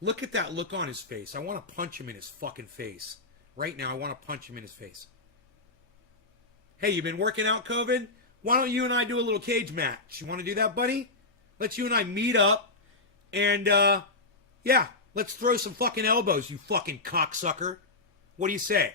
Look at that look on his face. I want to punch him in his fucking face. Right now, I want to punch him in his face. Hey, you been working out, COVID? Why don't you and I do a little cage match? You want to do that, buddy? Let's you and I meet up. And, yeah, let's throw some fucking elbows, you fucking cocksucker. What do you say?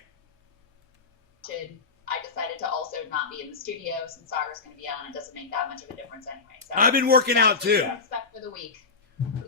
I decided to also not be in the studio since Saagar's going to be on. It doesn't make that much of a difference anyway. So I've been working out, too. Expect for the week.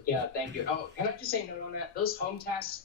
Yeah, thank you. Oh, can I just say a note on that? Those home tests,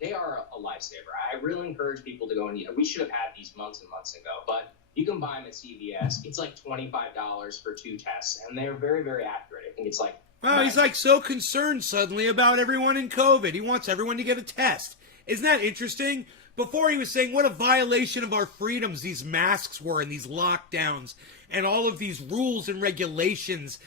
they are a lifesaver. I really encourage people to go and we should have had these months and months ago, but you can buy them at CVS. It's like $25 for 2 tests, and they're very, very accurate. I think it's like... Wow, he's like so concerned suddenly about everyone in COVID. He wants everyone to get a test. Isn't that interesting? Before he was saying what a violation of our freedoms these masks were and these lockdowns and all of these rules and regulations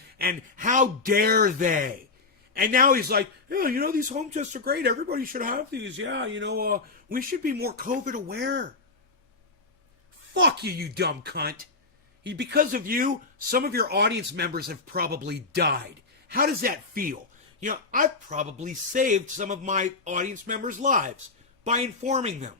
and how dare they. And now he's like, yeah, you know, these home tests are great. Everybody should have these. Yeah, you know, we should be more COVID aware. Fuck you, you dumb cunt. Because of you, some of your audience members have probably died. How does that feel? You know, I've probably saved some of my audience members' lives by informing them.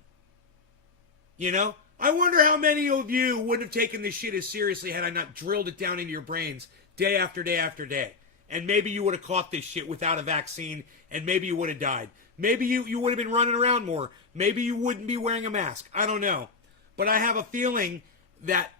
You know? I wonder how many of you wouldn't have taken this shit as seriously had I not drilled it down into your brains day after day after day. And maybe you would have caught this shit without a vaccine, and maybe you would have died. Maybe you would have been running around more. Maybe you wouldn't be wearing a mask. I don't know. But I have a feeling that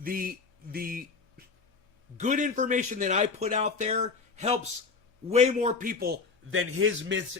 the good information that I put out there helps way more people than than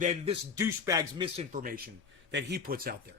this douchebag's misinformation that he puts out there.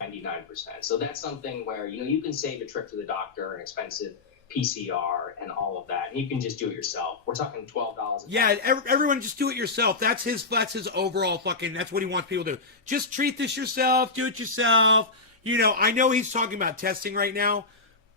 99%. So that's something where, you know, you can save a trip to the doctor, an expensive PCR and all of that, and you can just do it yourself. We're talking $12. Yeah, everyone just do it yourself. That's his overall fucking, that's what he wants people to do. Just treat this yourself, do it yourself. You know, I know he's talking about testing right now,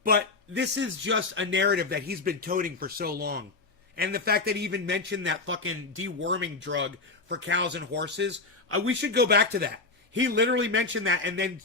but this is just a narrative that he's been toting for so long. And the fact that he even mentioned that fucking deworming drug for cows and horses, we should go back to that. He literally mentioned that, and then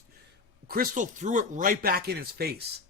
Crystal threw it right back in his face.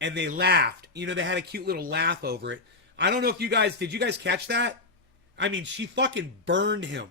And they laughed. You know, they had a cute little laugh over it. I don't know if did you guys catch that? I mean, she fucking burned him.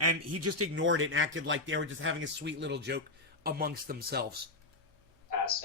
And he just ignored it and acted like they were just having a sweet little joke amongst themselves.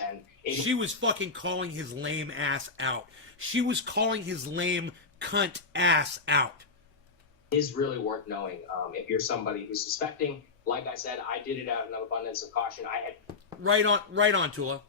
And she was fucking calling his lame ass out. She was calling his lame cunt ass out. It is really worth knowing if you're somebody who's suspecting. Like I said, I did it out of an abundance of caution. I had right on, Tula.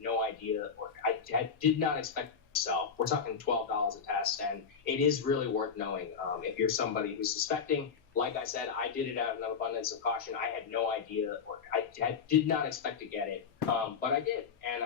No idea, or I did not expect myself. We're talking $12 a test, and it is really worth knowing if you're somebody who's suspecting. Like I said, I did it out of an abundance of caution. I had no idea, or I did not expect to get it, but I did, and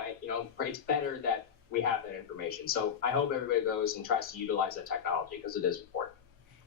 it's better that we have that information. So I hope everybody goes and tries to utilize that technology because it is important.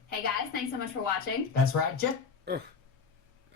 Hey guys, thanks so much for watching. That's right, Jen. I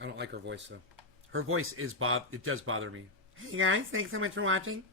don't like her voice though. Her voice it does bother me. Hey guys, thanks so much for watching.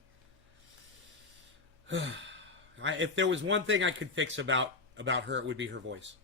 If there was one thing I could fix about her, it would be her voice.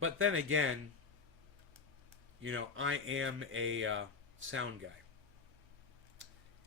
But then again, you know, I am a sound guy.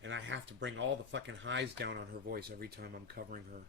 And I have to bring all the fucking highs down on her voice every time I'm covering her.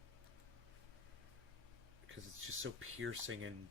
Because it's just so piercing and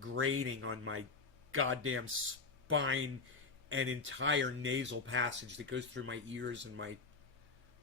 grating on my goddamn spine and entire nasal passage that goes through my ears and my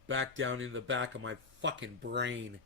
back down in the back of my fucking brain.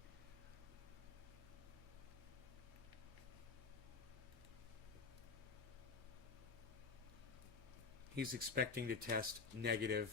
He's expecting to test negative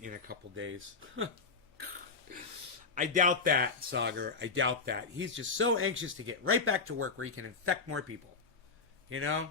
in a couple days. I doubt that, Saagar. I doubt that. He's just so anxious to get right back to work where he can infect more people. You know?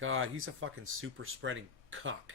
God, he's a fucking super spreading cuck.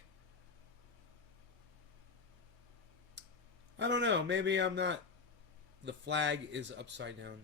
I don't know. Maybe I'm not. The flag is upside down.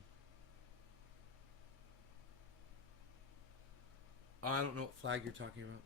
I don't know what flag you're talking about.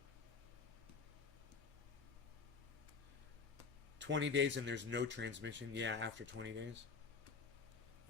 20 days and there's no transmission. Yeah, after 20 days.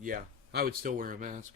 Yeah, I would still wear a mask.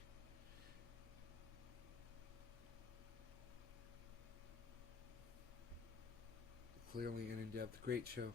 Clearly and in depth. Great show.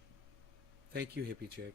Thank you, hippie chick.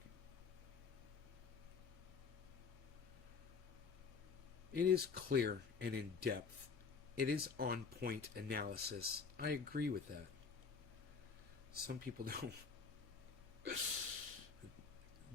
It is clear and in depth. It is on point analysis. I agree with that. Some people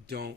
don't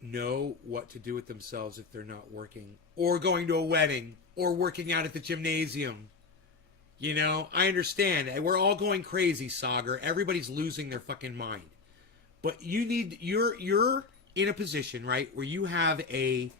know what to do with themselves if they're not working or going to a wedding or working out at the gymnasium. You know, I understand. We're all going crazy, Saagar. Everybody's losing their fucking mind. But you're in a position, right, where you have a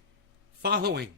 following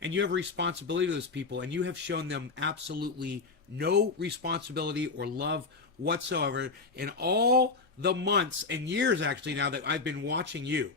and you have a responsibility to those people, and you have shown them absolutely no responsibility or love whatsoever in all the months and years, actually, now that I've been watching you,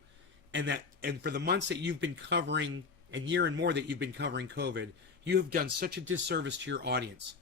and for the months that you've been covering, and year and more that you've been covering COVID, you have done such a disservice to your audience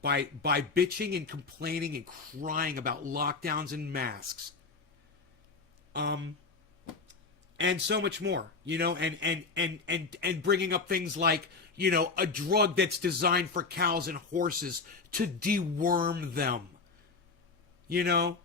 by bitching and complaining and crying about lockdowns and masks, and so much more, you know, and bringing up things like, you know, a drug that's designed for cows and horses to deworm them, you know,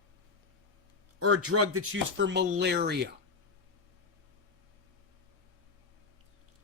or a drug that's used for malaria.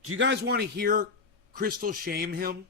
Do you guys want to hear Crystal shame him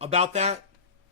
about that?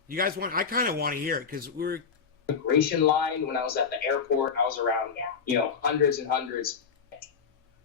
You guys want? I kind of want to hear it because we're immigration line when I was at the airport. I was around, you know, hundreds and hundreds.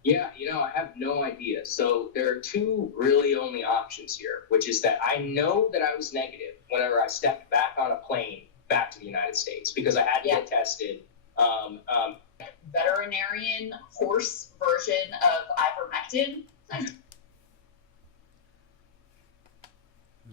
Yeah, you know, I have no idea. So there are two really only options here, which is that I know that I was negative whenever I stepped back on a plane back to the United States because I had to get tested. Veterinarian horse version of ivermectin.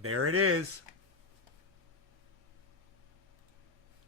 There it is.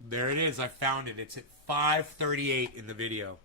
There it is. I found it. It's at 5:38 in the video.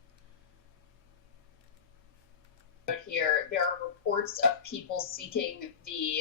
Here, there are reports of people seeking the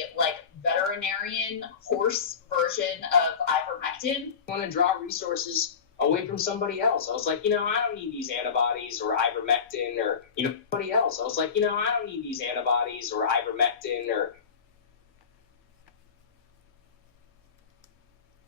veterinarian horse version of ivermectin. I want to draw resources away from somebody else. I was like, you know, I don't need these antibodies or ivermectin or, you know, somebody else. I was like, you know, I don't need these antibodies or ivermectin or.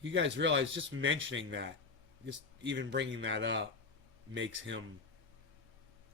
You guys realize just mentioning that, just even bringing that up, makes him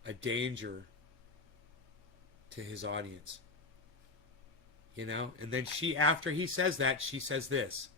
a danger to his audience. You know? And then after he says that, she says this.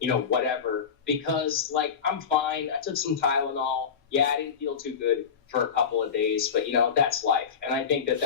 You know, whatever. Because, I'm fine. I took some Tylenol. Yeah, I didn't feel too good for a couple of days, but, you know, that's life. And I think that's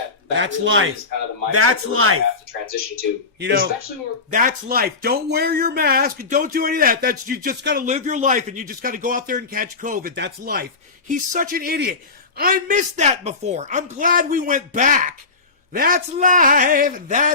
really life. Is kind of the mindset that's that life. I have to transition to. You know, especially when that's life. Don't wear your mask. Don't do any of that. You just got to live your life, and you just got to go out there and catch COVID. That's life. He's such an idiot. I missed that before. I'm glad we went back. That's life, and I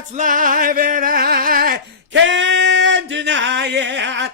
can't deny it.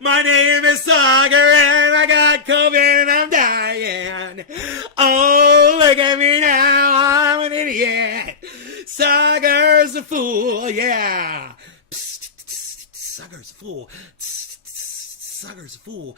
My name is Saagar, and I got COVID, and I'm dying. Oh, look at me now, I'm an idiot. Saagar's a fool, yeah. Saagar's a fool. Saagar's a fool.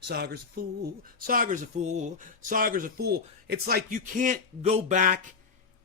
Saagar's a fool. Saagar's a fool. Saagar's a fool. It's like you can't go back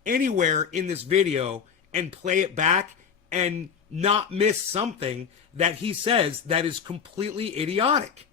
anywhere in this video and play it back and not miss something that he says that is completely idiotic.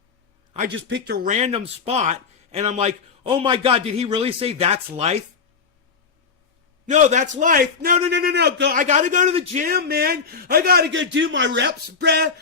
I just picked a random spot, and I'm like, oh my God, did he really say that's life? No, that's life. No. I gotta go to the gym, man. I gotta go do my reps, bruh.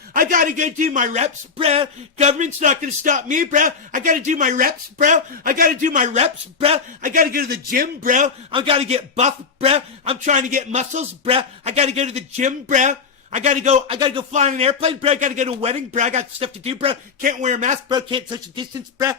Government's not gonna stop me, bruh. I gotta do my reps, bro. I gotta go to the gym, bro. I gotta get buff, bruh. I'm trying to get muscles, bruh. I gotta go to the gym, bruh. I gotta go fly on an airplane, bro. I gotta go to a wedding, bro. I got stuff to do, bro. Can't wear a mask, bro. Can't social distance, bro.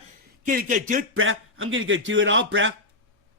Gotta go do it, bro. I'm gonna go do it all, bro.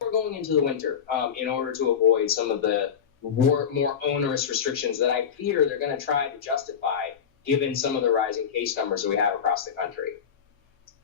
We're going into the winter in order to avoid some of the more onerous restrictions that I fear they're going to try to justify given some of the rising case numbers that we have across the country.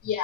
Yeah,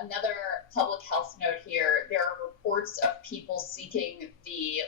another public health note here. There are reports of people seeking the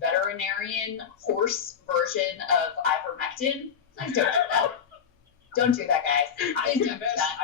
veterinarian horse version of ivermectin. Please don't do that. Don't do that, guys. Please don't do that.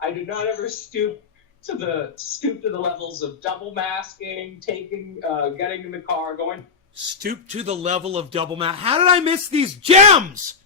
I did not ever stoop to the levels of double masking, getting in the car, going. Stoop to the level of double mask. How did I miss these gems?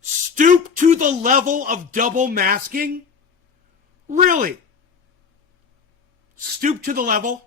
Stoop to the level of double masking? Really? Stoop to the level?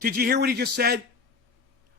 Did you hear what he just said?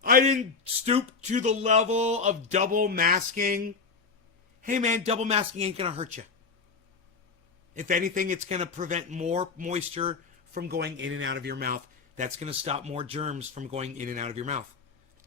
I didn't stoop to the level of double masking. Hey man, double masking ain't gonna hurt you. If anything, it's going to prevent more moisture from going in and out of your mouth. That's going to stop more germs from going in and out of your mouth.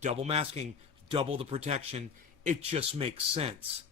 Double masking, double the protection. It just makes sense.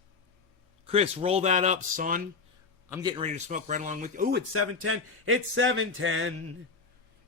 Chris, roll that up, son. I'm getting ready to smoke right along with you. Ooh, it's 7:10. It's 7:10.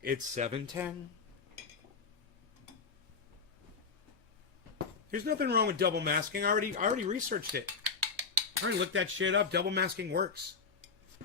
It's 7:10. There's nothing wrong with double masking. I already researched it. I already looked that shit up. Double masking works.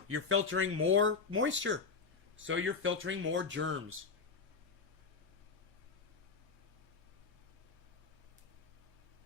You're filtering more moisture, so you're filtering more germs.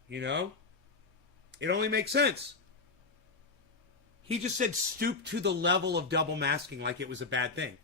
You know? It only makes sense. He just said stoop to the level of double masking like it was a bad thing.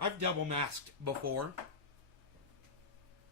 I've double masked before.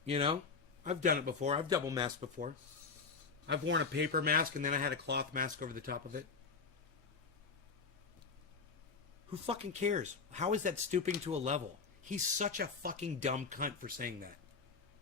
You know? I've done it before. I've double masked before. I've worn a paper mask and then I had a cloth mask over the top of it. Who fucking cares? How is that stooping to a level? He's such a fucking dumb cunt for saying that.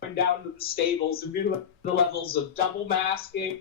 Going down to the stables and do the levels of double masking,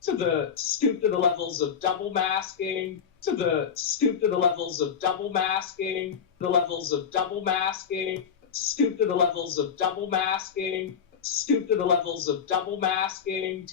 stoop to the levels of double masking, stoop to the levels of double masking, the levels of double masking, stoop to the levels of double masking, stoop to the levels of double masking,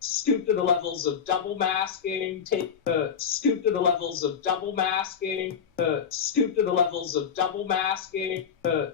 stoop to the levels of double masking, stoop to the levels of double masking, stoop to the levels of double masking,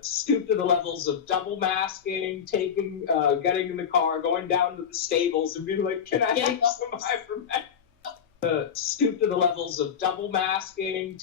stoop to the levels of double masking, getting in the car, going down to the stables and being like, can I have some ivermectin? Stoop to the levels of double masking.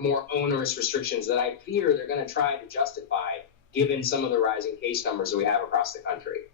More onerous restrictions that I fear they're going to try to justify given some of the rising case numbers that we have across the country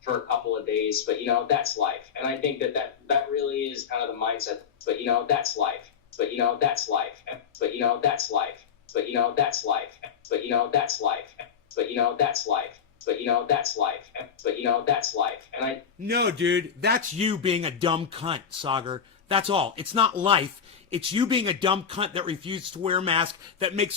for a couple of days. But, that's life. And I think that really is kind of the mindset. But, that's life. But, that's life. But, that's life. But, that's life. But, that's life. But, that's life. But, that's life. But, that's life. And No, dude, that's you being a dumb cunt, Saagar. That's all. It's not life. It's you being a dumb cunt that refuses to wear a mask, that makes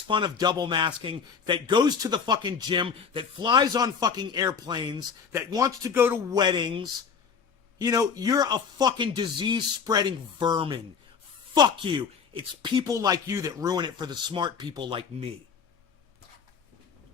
fun of double masking, that goes to the fucking gym, that flies on fucking airplanes, that wants to go to weddings. You're a fucking disease-spreading vermin. Fuck you. It's people like you that ruin it for the smart people like me. I'm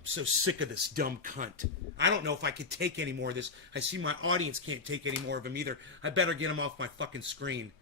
so sick of this dumb cunt. I don't know if I can take any more of this. I see my audience can't take any more of him either. I better get him off my fucking screen.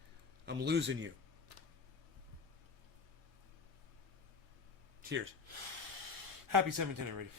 I'm losing you. Cheers. Happy 710 already.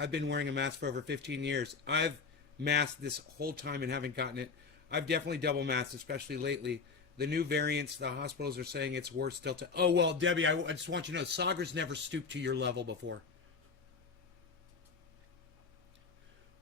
I've been wearing a mask for over 15 years. I've masked this whole time and haven't gotten it. I've definitely double masked, especially lately. The new variants, the hospitals are saying it's worse Delta. Oh, well, Debbie, I just want you to know, Saagar's never stooped to your level before.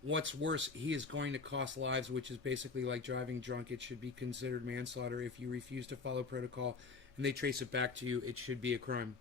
What's worse, he is going to cost lives, which is basically like driving drunk. It should be considered manslaughter. If you refuse to follow protocol and they trace it back to you, it should be a crime.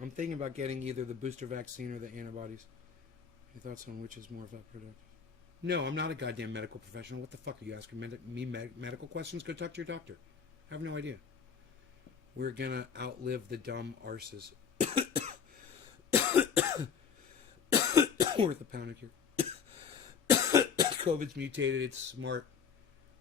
I'm thinking about getting either the booster vaccine or the antibodies. Your thoughts on which is more productive? No, I'm not a goddamn medical professional. What the fuck are you asking me medical questions? Go talk to your doctor. I have no idea. We're gonna outlive the dumb arses. Worth a pound of cure. COVID's mutated. It's smart.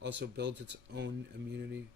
Also builds its own immunity.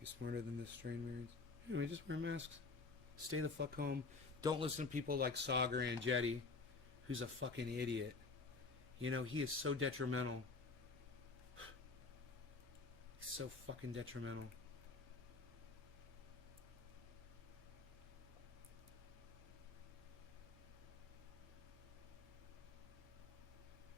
You're smarter than this strain variants. Anyway, just wear masks. Stay the fuck home. Don't listen to people like Saagar and Jetty, who's a fucking idiot. You know, he is so detrimental. He's so fucking detrimental.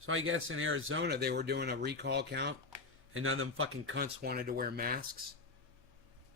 So I guess in Arizona they were doing a recall count and none of them fucking cunts wanted to wear masks.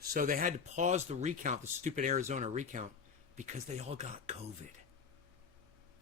So they had to pause the recount, the stupid Arizona recount, because they all got COVID.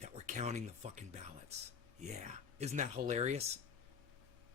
That were counting the fucking ballots. Yeah. Isn't that hilarious?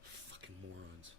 Fucking morons.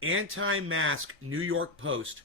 Anti-mask New York Post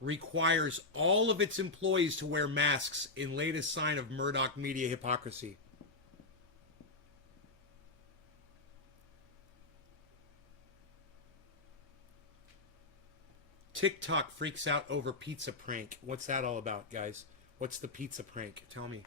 requires all of its employees to wear masks in latest sign of Murdoch media hypocrisy. TikTok freaks out over pizza prank. What's that all about, guys? What's the pizza prank? Tell me.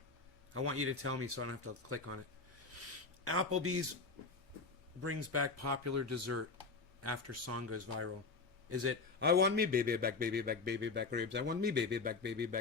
I want you to tell me so I don't have to click on it. Applebee's brings back popular dessert after song goes viral. Is it, I want me baby back ribs. I want me baby back ribs.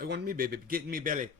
I want me baby, get in me belly.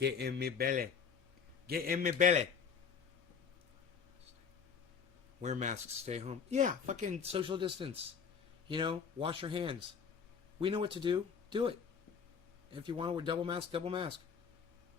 Get in me belly. Get in me belly. Wear masks, stay home. Yeah, fucking social distance. You know, wash your hands. We know what to do. Do it. If you want to wear double mask, double mask.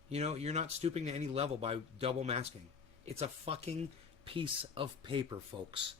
You know, you're not stooping to any level by double masking. It's a fucking piece of paper, folks.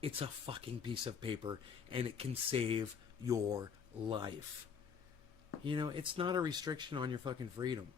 It's a fucking piece of paper, and it can save your life. You know, it's not a restriction on your fucking freedom.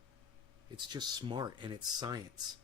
It's just smart, and it's science.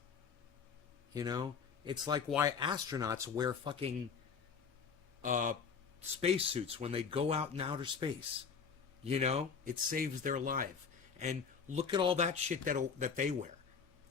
You know? It's like why astronauts wear fucking spacesuits when they go out in outer space. You know? It saves their life. And look at all that shit that they wear.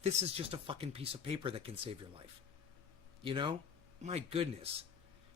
This is just a fucking piece of paper that can save your life. You know? My goodness.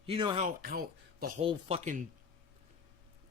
You know how the whole fucking...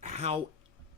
how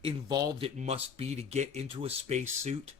involved it must be to get into a spacesuit?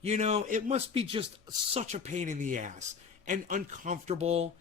You know, it must be just such a pain in the ass and uncomfortable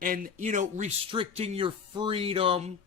and, you know, restricting your freedom.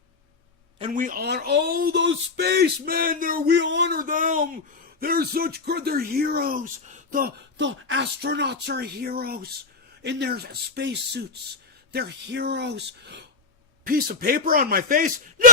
And we honor, oh, those spacemen there, we honor them. They're such good, they're heroes. The astronauts are heroes in their spacesuits. They're heroes. Piece of paper on my face? No!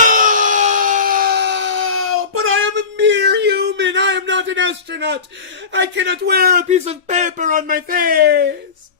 But I am a mere human. I am not an astronaut. I cannot wear a piece of paper on my face.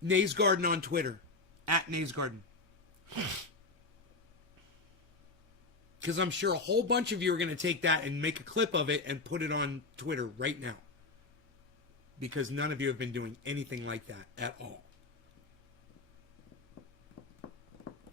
Nays Garden on Twitter. At Nays Garden. Because I'm sure a whole bunch of you are going to take that and make a clip of it and put it on Twitter right now. Because none of you have been doing anything like that at all.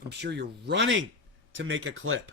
I'm sure you're running to make a clip.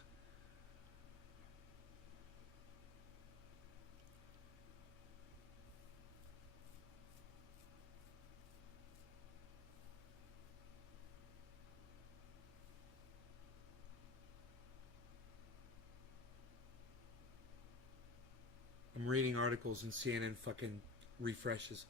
I'm reading articles and CNN fucking refreshes.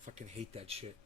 Fucking hate that shit.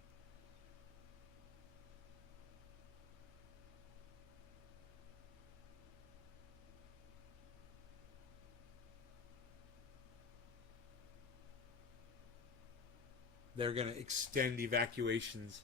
They're going to extend evacuations.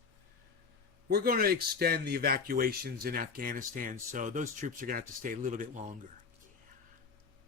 We're going to extend the evacuations in Afghanistan, so those troops are going to have to stay a little bit longer. Yeah.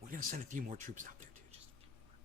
We're going to send a few more troops out there, too. Just a few more.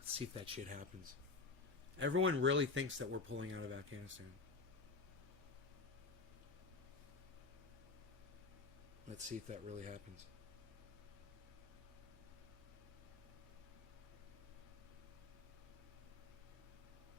Let's see if that shit happens. Everyone really thinks that we're pulling out of Afghanistan. Let's see if that really happens.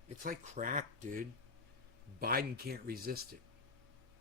It's like crack, dude. Biden can't resist it.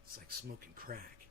It's like smoking crack.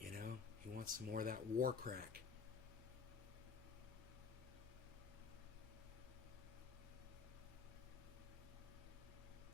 You know? He wants some more of that war crack.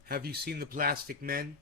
Have you seen the Plastic Men?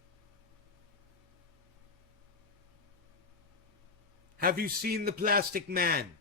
Have you seen the Plastic Man?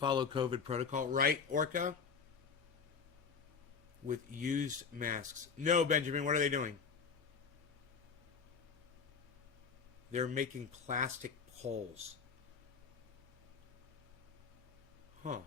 Follow COVID protocol, right, Orca? With used masks. No, Benjamin, what are they doing? They're making plastic poles. Huh.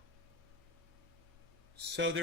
So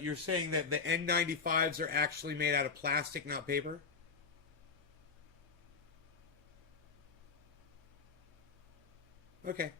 you're saying that the N95s are actually made out of plastic, not paper? Okay.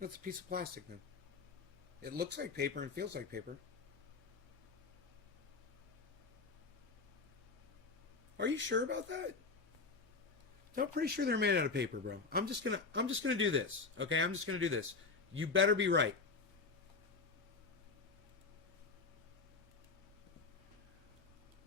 That's a piece of plastic then. It looks like paper and feels like paper. Are you sure about that? I'm pretty sure they're made out of paper, bro. I'm just gonna do this. Okay, I'm just gonna do this. You better be right.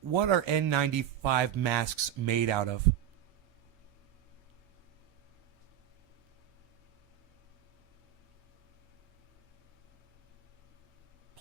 What are N95 masks made out of?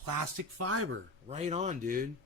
Plastic fiber. Right on, dude.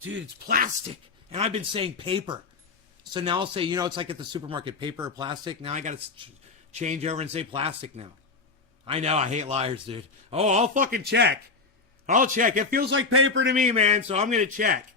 Dude, it's plastic. And I've been saying paper. So now I'll say, you know, it's like at the supermarket, paper or plastic. Now I got to change over and say plastic now. I know, I hate liars, dude. Oh, I'll fucking check. I'll check. It feels like paper to me, man, so I'm going to check.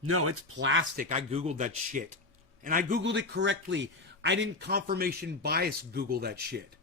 No, it's plastic. I Googled that shit. And I Googled it correctly. I didn't confirmation bias Google that shit.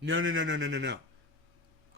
No.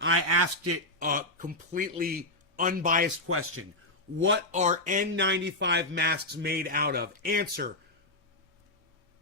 I asked it a completely unbiased question. What are N95 masks made out of? Answer: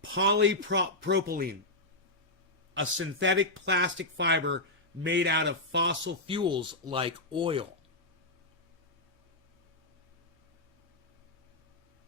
polypropylene, a synthetic plastic fiber made out of fossil fuels like oil.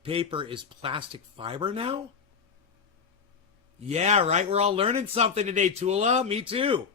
Paper is plastic fiber now? Yeah, right? We're all learning something today, Tula. Me too.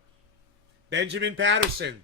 Benjamin Patterson.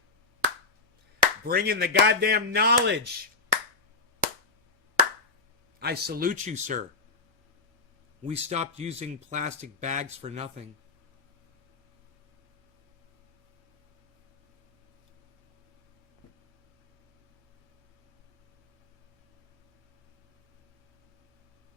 Bringing the goddamn knowledge. I salute you, sir. We stopped using plastic bags for nothing.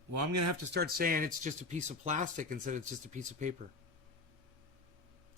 Well, I'm going to have to start saying it's just a piece of plastic instead of it's just a piece of paper.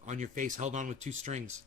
On your face, held on with 2 strings.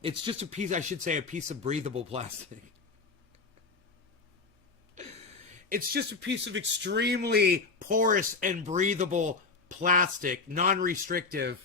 It's just a piece, I should say, a piece of breathable plastic. It's just a piece of extremely porous and breathable plastic, non-restrictive.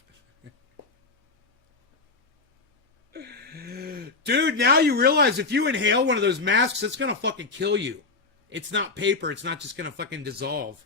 Dude, now you realize if you inhale one of those masks, it's going to fucking kill you. It's not paper. It's not just going to fucking dissolve.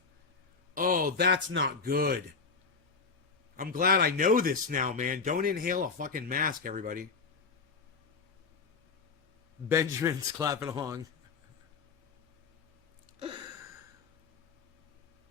Oh, that's not good. I'm glad I know this now, man. Don't inhale a fucking mask, everybody. Benjamin's clapping along.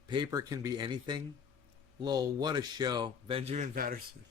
Paper can be anything. Lol, what a show. Benjamin Patterson.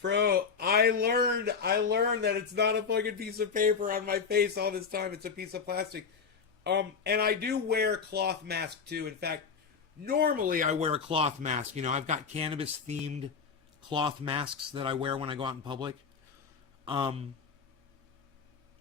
Bro, I learned that it's not a fucking piece of paper on my face all this time. It's a piece of plastic. And I do wear a cloth mask too. In fact, normally I wear a cloth mask. You know, I've got cannabis themed cloth masks that I wear when I go out in public. And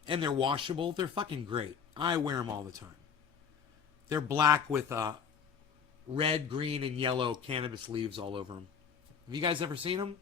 they're washable. They're fucking great. I wear them all the time. They're black with red, green, and yellow cannabis leaves all over them. Have you guys ever seen them?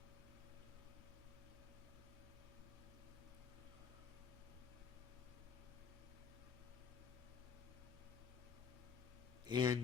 And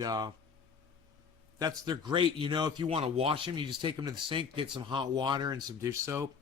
they're great. You know, if you want to wash them, you just take them to the sink, get some hot water and some dish soap,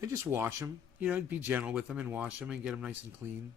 and just wash them. You know, be gentle with them and wash them and get them nice and clean.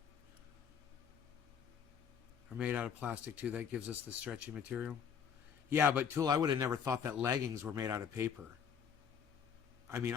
Are made out of plastic too. That gives us the stretchy material. Yeah, but Tool, I would have never thought that leggings were made out of paper. I mean,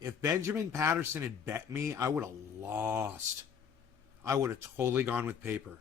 if Benjamin Patterson had bet me, I would have lost. I would have totally gone with paper.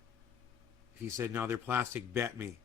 If he said, no, they're plastic, bet me.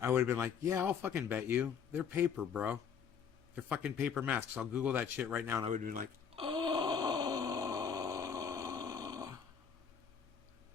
I would have been like, yeah, I'll fucking bet you. They're paper, bro. They're fucking paper masks. I'll Google that shit right now, and I would have been like, oh.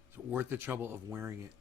It's worth the trouble of wearing it.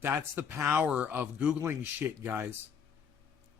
That's the power of Googling shit, guys.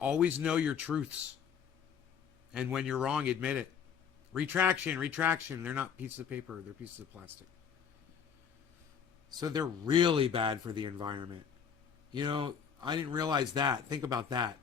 Always know your truths. And when you're wrong, admit it. Retraction. They're not pieces of paper. They're pieces of plastic. So they're really bad for the environment. You know, I didn't realize that. Think about that.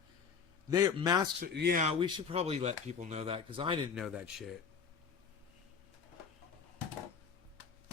Masks, yeah, we should probably let people know that because I didn't know that shit.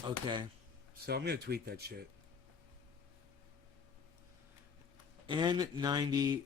Okay. So I'm going to tweet that shit. N90,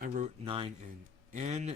I wrote 9N.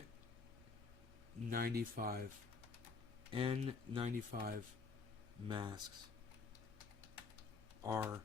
N95 masks are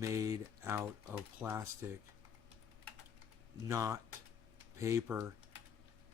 made out of plastic, not paper,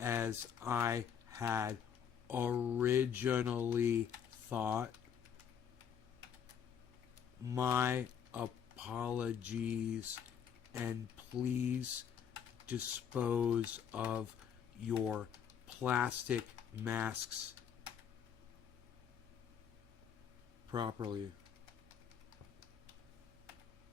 as I had originally thought. My apologies, and please dispose of your plastic masks properly.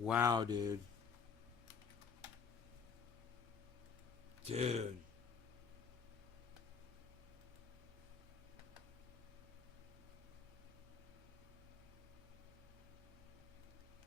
Wow, dude. Dude.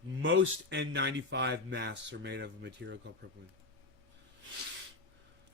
Most N95 masks are made of a material called propylene.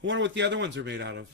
I wonder what the other ones are made out of.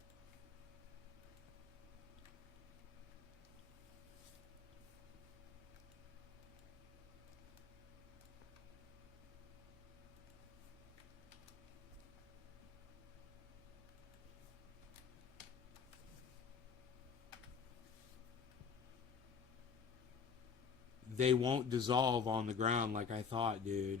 They won't dissolve on the ground like I thought, dude.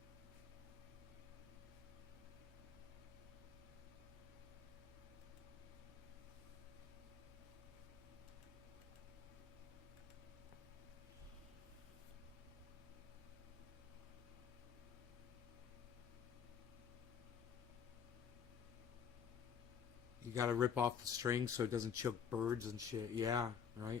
You gotta rip off the string so it doesn't choke birds and shit. Yeah, right?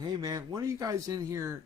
Hey man, one of you guys in here,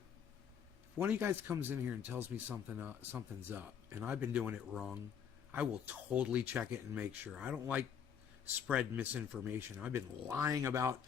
if one of you guys comes in here and tells me something's up, and I've been doing it wrong, I will totally check it and make sure. I don't like spread misinformation. I've been lying about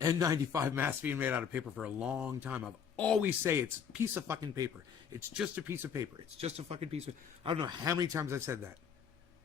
N95 masks being made out of paper for a long time. I've always say it's a piece of fucking paper. It's just a piece of paper. It's just a fucking piece of... I don't know how many times I said that.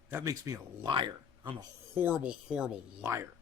That makes me a liar. I'm a horrible, horrible liar.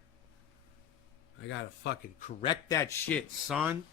I gotta fucking correct that shit, son.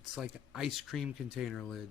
It's like an ice cream container lid.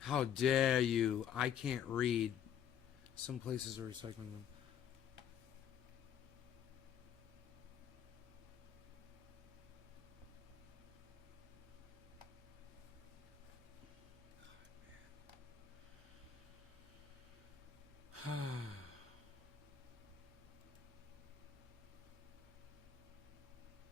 How dare you? I can't read. Some places are recycling them.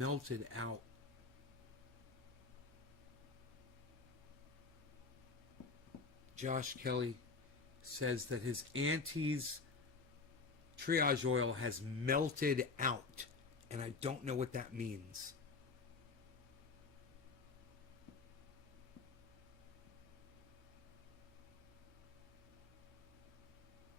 melted out. Josh Kelly says that his auntie's triage oil has melted out, and I don't know what that means.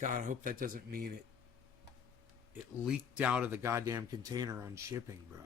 God, I hope that doesn't mean it leaked out of the goddamn container on shipping, bro.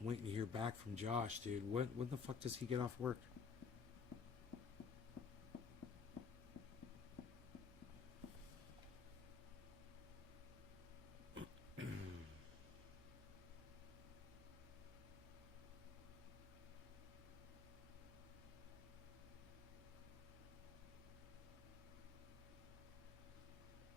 I'm waiting to hear back from Josh, dude. When the fuck does he get off work?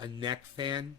A neck fan?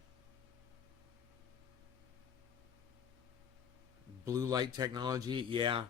Blue light technology? Yeah.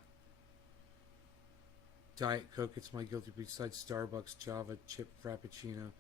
Diet Coke, it's my guilty besides Starbucks, Java, chip Frappuccino.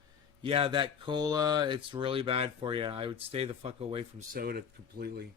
Yeah, that cola, it's really bad for you. I would stay the fuck away from soda completely.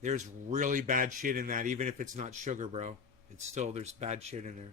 There's really bad shit in that, even if it's not sugar, bro. It's still, there's bad shit in there.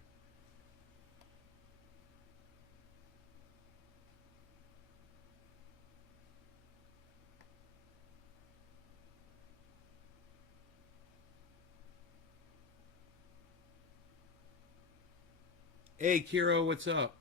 Hey, Kiro, what's up?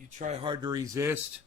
You try hard to resist.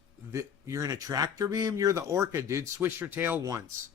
You're in a tractor beam? You're the orca, dude. Swish your tail once.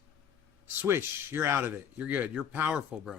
Swish. You're out of it. You're good. You're powerful, bro.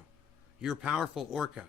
You're a powerful orca.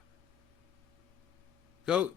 Go.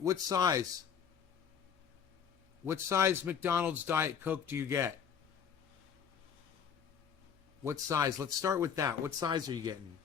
What size? What size McDonald's Diet Coke do you get? What size? Let's start with that. What size are you getting?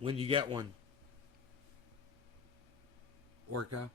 When you get one? Orca.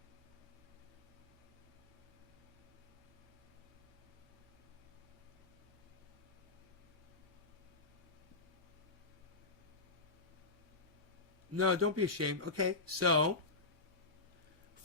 No, don't be ashamed. Okay, so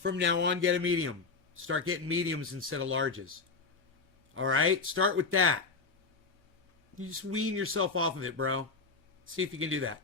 from now on, get a medium. Start getting mediums instead of larges. All right, start with that. You just wean yourself off of it, bro. See if you can do that.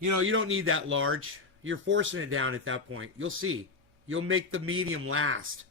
You know, you don't need that large. You're forcing it down at that point. You'll see. You'll make the medium last,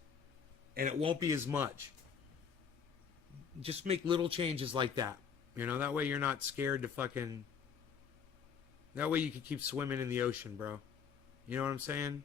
and it won't be as much. Just make little changes like that. You know, that way you're not scared to fucking... That way you can keep swimming in the ocean, bro. You know what I'm saying?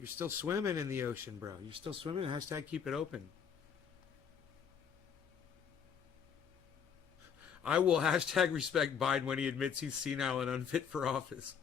You're still swimming in the ocean, bro. You're still swimming. Hashtag keep it open. I will hashtag respect Biden when he admits he's senile and unfit for office.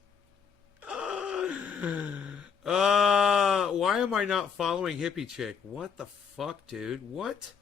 Why am I not following Hippie Chick? What the fuck, dude? What?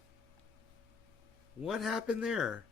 What happened there?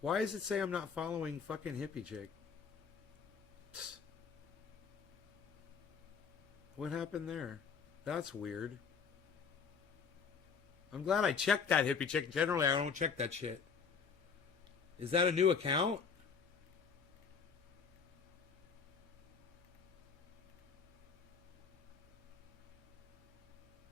Why does it say I'm not following fucking Hippie Chick? Psst. What happened there? That's weird. I'm glad I checked that, Hippie Chick. Generally, I don't check that shit. Is that a new account?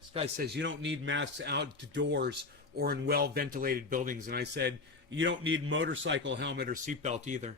This guy says you don't need masks outdoors or in well-ventilated buildings. And I said, you don't need motorcycle helmet or seatbelt either.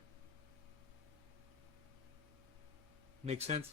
Make sense?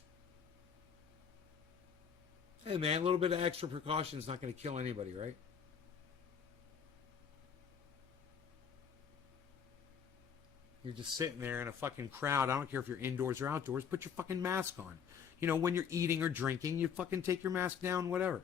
Hey, man, a little bit of extra precaution is not going to kill anybody, right? You're just sitting there in a fucking crowd. I don't care if you're indoors or outdoors. Put your fucking mask on. You know, when you're eating or drinking, you fucking take your mask down, whatever.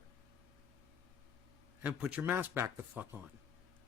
And put your mask back the fuck on.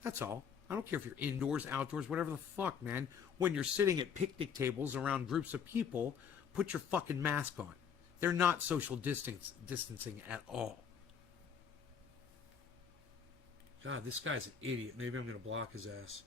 That's all. I don't care if you're indoors, outdoors, whatever the fuck, man. When you're sitting at picnic tables around groups of people, put your fucking mask on. They're not social distancing at all. God, this guy's an idiot. Maybe I'm going to block his ass.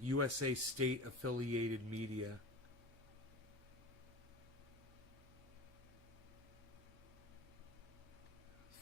USA state affiliated media.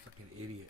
Fucking idiot.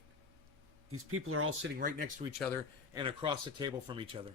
These people are all sitting right next to each other and across the table from each other.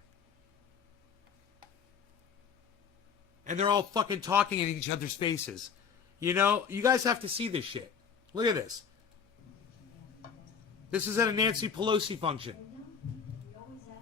And they're all fucking talking in each other's faces. You know, you guys have to see this shit. Look at this. This is at a Nancy Pelosi function.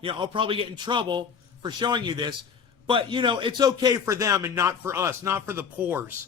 You know, I'll probably get in trouble for showing you this, but, you know, it's okay for them and not for us, not for the pores.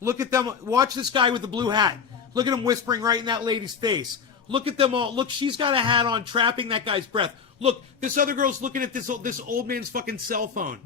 Look at them. Watch this guy with the blue hat. Look at him whispering right in that lady's face. Look at them all. Look, she's got a hat on, trapping that guy's breath. Look, this other girl's looking at this old man's fucking cell phone.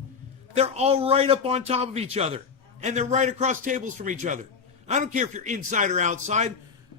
They're all right up on top of each other, and they're right across tables from each other. I don't care if you're inside or outside.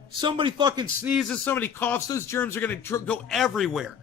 Somebody fucking sneezes, somebody coughs, those germs are going to go everywhere.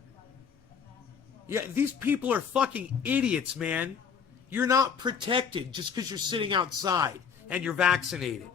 Yeah, these people are fucking idiots, man. You're not protected just because you're sitting outside and you're vaccinated.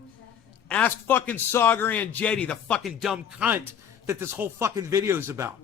Ask fucking Saagar and Jetty, the fucking dumb cunt that this whole fucking video is about.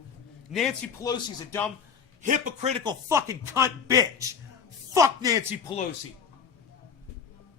Nancy Pelosi's a dumb, hypocritical fucking cunt bitch. Fuck Nancy Pelosi.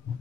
And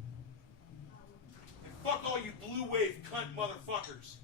fuck all you blue wave cunt motherfuckers.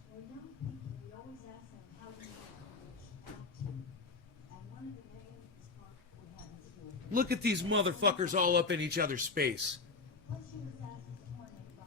Look at these motherfuckers all up in each other's space.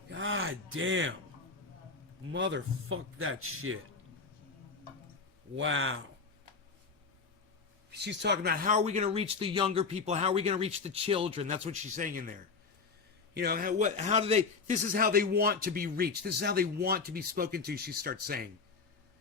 God damn. Motherfuck that shit. Wow. She's talking about how are we going to reach the younger people? How are we going to reach the children? That's what she's saying in there. You know, how do they, this is how they want to be reached. This is how they want to be spoken to, she starts saying.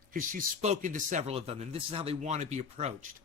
Because she's spoken to several of them, and this is how they want to be approached.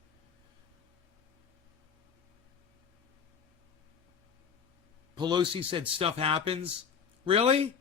Pelosi said stuff happens. Really?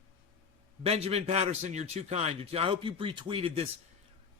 Benjamin Patterson, you're too kind. I hope you retweeted this.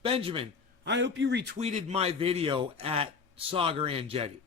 Benjamin, I hope you retweeted my video at Saagar and Jetty.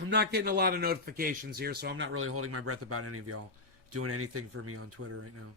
I'm not getting a lot of notifications here, so I'm not really holding my breath about any of y'all doing anything for me on Twitter right now.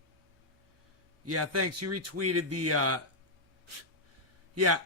Yeah, thanks. You retweeted the, yeah.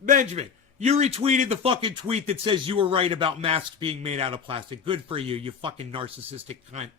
Benjamin, you retweeted the fucking tweet that says you were right about masks being made out of plastic. Good for you, you fucking narcissistic cunt.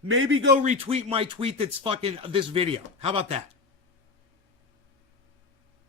Maybe go retweet my tweet that's fucking this video. How about that?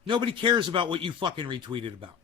Nobody cares about what you fucking retweeted about.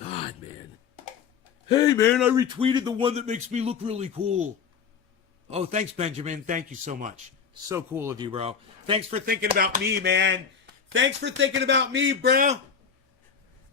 God, man. Hey, man, I retweeted the one that makes me look really cool. Oh, thanks, Benjamin. Thank you so much. So cool of you, bro. Thanks for thinking about me, man. Thanks for thinking about me, bro.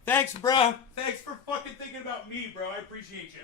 Thanks, bro. Thanks for fucking thinking about me, bro. I appreciate you.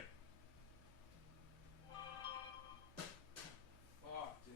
Fuck, dude.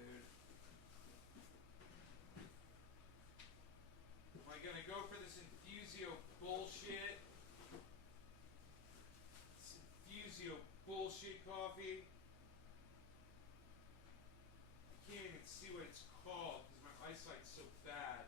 Am I gonna go for this Infusio bullshit? This Infusio bullshit coffee? I can't even see what it's called because my eyesight's so bad.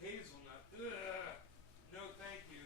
Hazelnut. Ugh. No, thank you.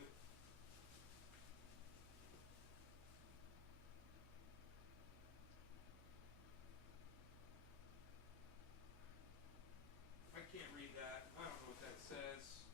I can't read that. I don't know what that says.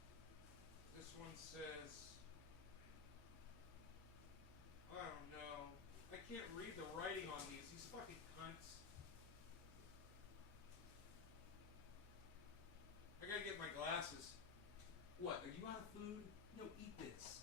This one says, I don't know. I can't read the writing on these. These fucking cunts. I gotta get my glasses. What, are you out of food? No, eat this.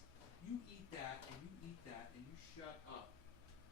You eat that, and you eat that, and you shut up.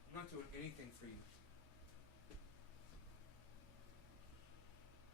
I'm not doing anything for you.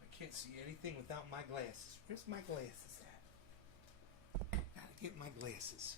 I can't see anything without my glasses. Where's my glasses at? Gotta get my glasses.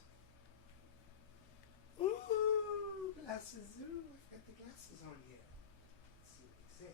Ooh, glasses. Ooh, I've got the glasses on here. Let's see what they say.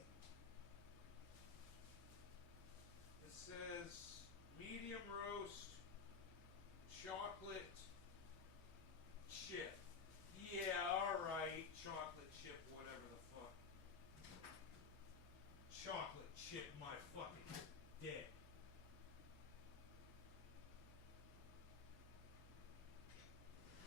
It says medium roast chocolate chip. Yeah, alright. Chocolate chip, whatever the fuck. Chocolate chip my fucking dick.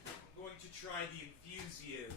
I'm going to try the Infusio.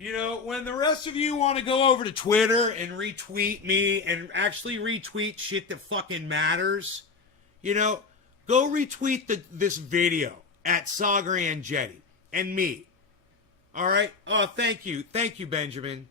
You know, when the rest of you want to go over to Twitter and retweet me and actually retweet shit that fucking matters, you know, go retweet this video at Saagar and Jetty and me. All right? Oh, thank you. Thank you, Benjamin.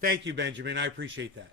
Thank you, Benjamin. I appreciate that.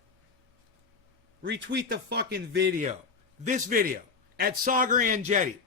Retweet the fucking video. This video at Saagar and Jetty.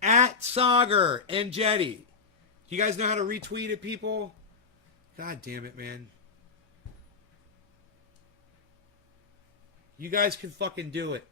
At Saagar and Jetty. Do you guys know how to retweet it, people? God damn it, man. You guys can fucking do it.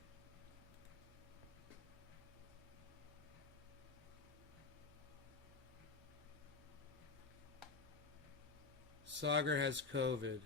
Saagar has COVID.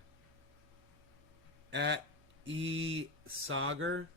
At E Saagar?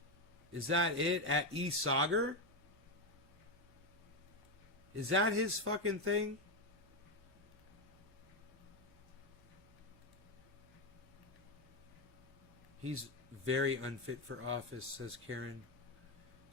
Is that it? At E Saagar? Is that his fucking thing? He's very unfit for office, says Karen.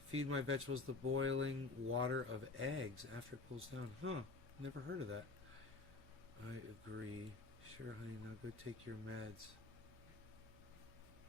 Feed my vegetables the boiling water of eggs after it cools down. Huh, never heard of that. I agree. Sure, honey, now go take your meds.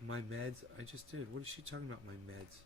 My meds? I just did. What is she talking about, my meds?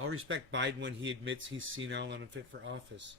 I'll respect Biden when he admits he's senile and unfit for office.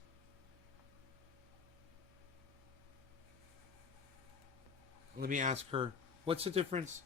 Let me ask her. What's the difference?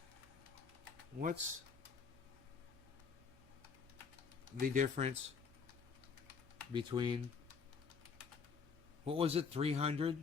What's the difference between, what was it, 300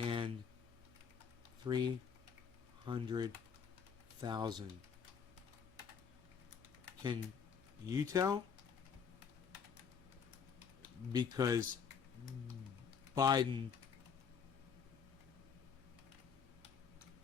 and 300,000? Can you tell? Because Biden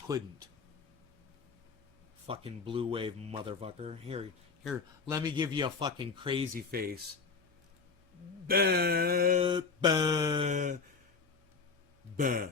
couldn't. Fucking blue wave motherfucker. Here, let me give you a fucking crazy face. Bah, bah, bah.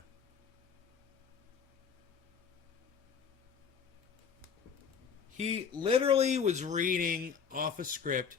He literally was reading off a script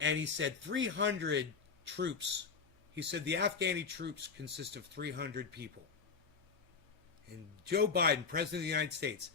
and he said 300 troops. He said the Afghani troops consist of 300 people. And Joe Biden, President of the United States,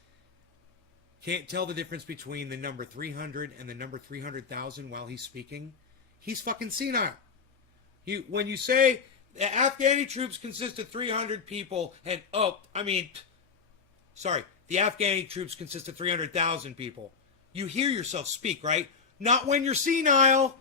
can't tell the difference between the number 300 and the number 300,000 while he's speaking. He's fucking senile. When you say the Afghani troops consist of 300 people, and the Afghani troops consist of 300,000 people. You hear yourself speak, right? Not when you're senile.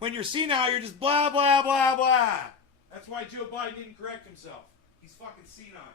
When you're senile, you're just blah, blah, blah, blah. That's why Joe Biden didn't correct himself. He's fucking senile.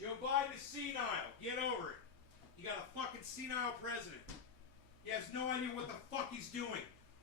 Joe Biden is senile. Get over it. You got a fucking senile president. He has no idea what the fuck he's doing.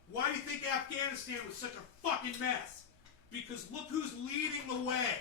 Why do you think Afghanistan was such a fucking mess? Because look who's leading the way.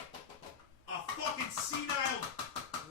A fucking senile,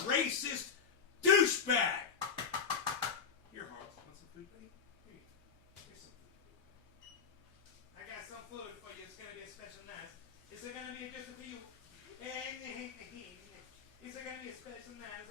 racist douchebag. Here, Harles, want some food, buddy? Here's some food. I got some food for you. It's gonna be a special night. Is it gonna be just for you? Is it gonna be a special night?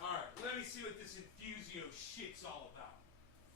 Alright, let me see what this Infusio shit's all about.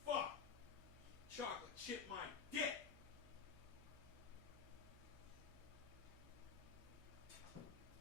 Fuck! Chocolate chip my dick!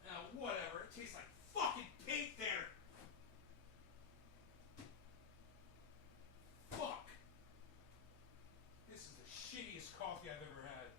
Now, whatever. It tastes like fucking paint there! Fuck! This is the shittiest coffee I've ever had.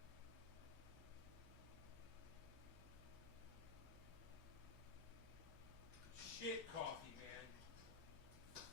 Shit coffee, man.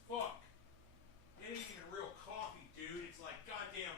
Fuck. It ain't even real coffee, dude. It's like goddamn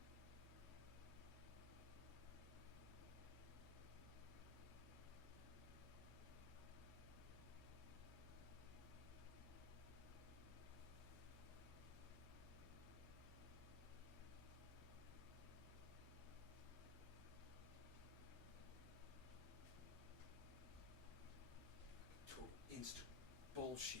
bullshit.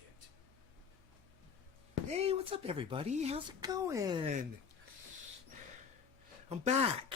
Hey, what's up, everybody? How's it going? I'm back.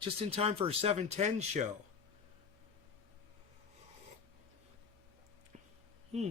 Just in time for a 7:10 show.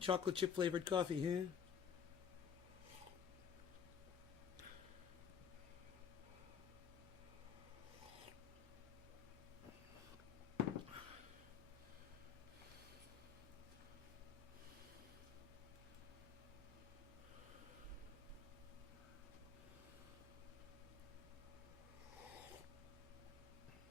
Chocolate chip flavored coffee, huh?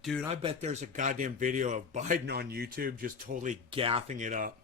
Dude, I bet there's a goddamn video of Biden on YouTube just totally gaffing it up.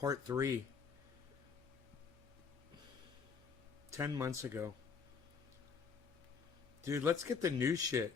Part 3. 10 months ago. Dude, let's get the new shit.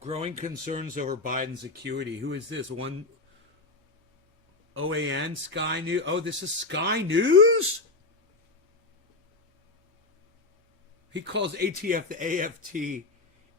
Growing concerns over Biden's acuity. Who is this? One OAN? Sky News? Oh, this is Sky News? He calls ATF the AFT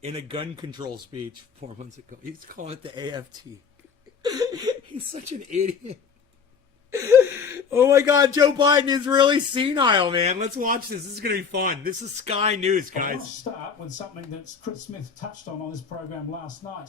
in a gun control speech 4 months ago. He's calling it the AFT. He's such an idiot. Oh my God, Joe Biden is really senile, man. Let's watch this. This is going to be fun. This is Sky News, guys. I want to start with something that Chris Smith touched on this program last night.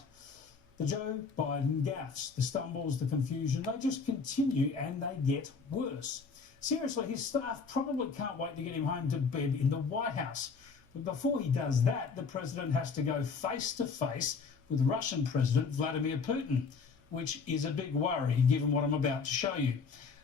The Joe Biden gaffes, the stumbles, the confusion, they just continue and they get worse. Seriously, his staff probably can't wait to get him home to bed in the White House. But before he does that, the president has to go face-to-face with Russian President Vladimir Putin, which is a big worry given what I'm about to show you.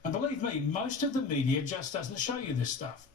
And believe me, most of the media just doesn't show you this stuff.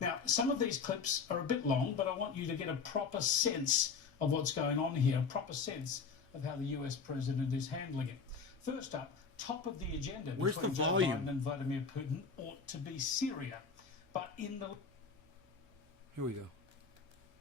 Now, some of these clips are a bit long, but I want you to get a proper sense of what's going on here, a proper sense of how the US president is handling it. First up, top of the agenda Where's between the Joe volume? Biden and Vladimir Putin ought to be Syria. But in the Here we go.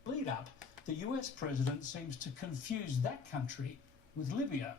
lead up, the US president seems to confuse that country with Libya.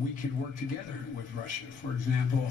We could work together with Russia, for example,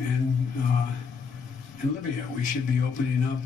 in Libya. We should be opening up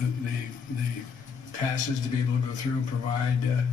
the passes to be able to go through and provide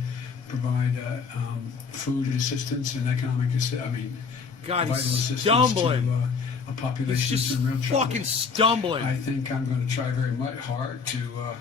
food assistance and economic assistance. I mean, God, vital he's assistance stumbling. to a He's population just that's in real trouble. fucking stumbling. I think I'm going to try very much hard to.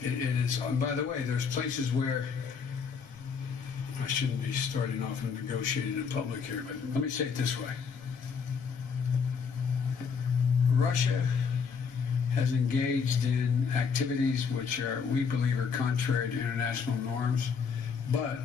It is. And by the way, there's places where I shouldn't be starting off and negotiating in public here, but let me say it this way: Russia has engaged in activities which we believe are contrary to international norms, but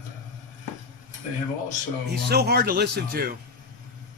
they have also. He's so hard to listen to.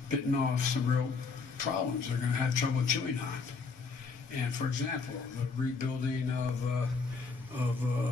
Bitten off some real problems they're going to have trouble chewing on. And for example, the rebuilding of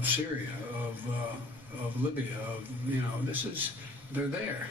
Syria, of Libya, they're there.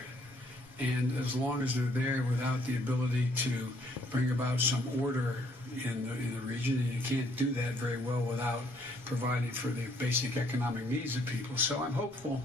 And as long as they're there without the ability to bring about some order in the region, and you can't do that very well without providing for the basic economic needs of people. So I'm hopeful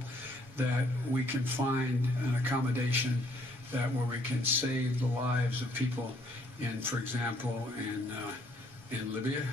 that we can find an accommodation where we can save the lives of people for example, in Libya.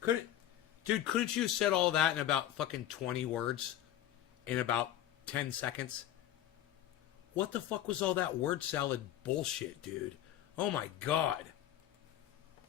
Couldn't you have said all that in about fucking 20 words? In about 10 seconds? What the fuck was all that word salad bullshit, dude? Oh my God.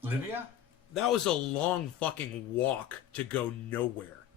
Libya That was a long fucking walk to go nowhere.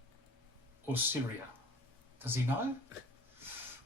or Syria? Does he know?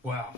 Wow,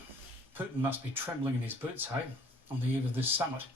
Putin must be trembling in his boots, hey, on the eve of this summit.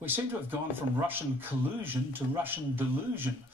We seem to have gone from Russian collusion to Russian delusion,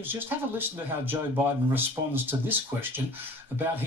because just have a listen to how Joe Biden responds to this question about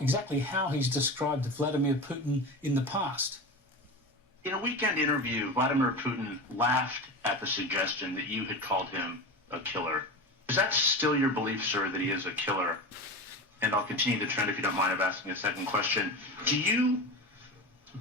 exactly how he's described Vladimir Putin in the past. In a weekend interview, Vladimir Putin laughed at the suggestion that you had called him a killer. Is that still your belief, sir, that he is a killer? And I'll continue the trend if you don't mind of asking a second question. Do you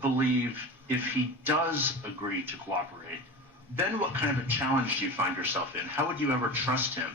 believe if he does agree to cooperate, then what kind of a challenge do you find yourself in? How would you ever trust him?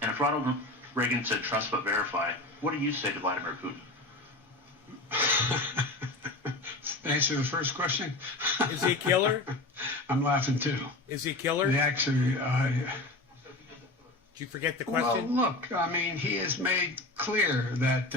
And if Ronald Reagan said trust but verify, what do you say to Vladimir Putin? Answer the first question. Is he a killer? I'm laughing too. Is he a killer? They actually, Did you forget the question? well, look, I mean, he has made clear that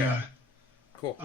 Cool.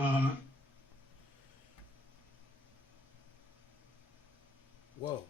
Whoa.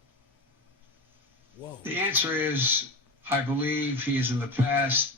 the answer is, I believe he has in the past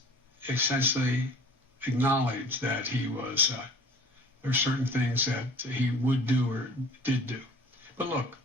essentially acknowledged that he was, there are certain things that he would do or did do. But look,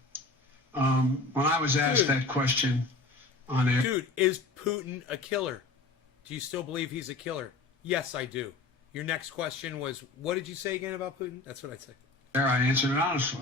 when I was asked that question on air. Dude, is Putin a killer? Do you still believe he's a killer? Yes, I do. Your next question was, what did you say again about Putin? That's what I'd say. There, I answered it honestly.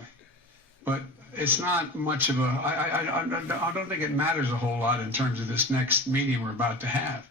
But it's not much of a, I don't think it matters a whole lot in terms of this next meeting we're about to have.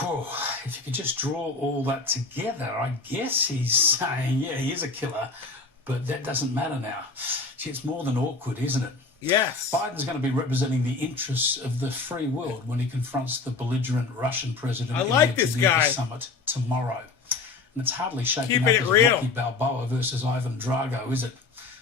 Whew, if you could just draw all that together, I guess he's saying, yeah, he is a killer, but that doesn't matter now. Gee, it's more than awkward, isn't it? Yes. Biden's going to be representing the interests of the free world when he confronts the belligerent Russian president I like this guy. summit tomorrow. And it's hardly shaping Keeping up it as real. Rocky Balboa versus Ivan Drago, is it?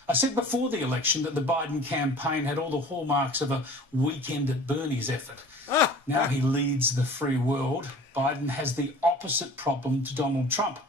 I said before the election that the Biden campaign had all the hallmarks of a weekend at Bernie's effort. Now he leads the free world. Biden has the opposite problem to Donald Trump.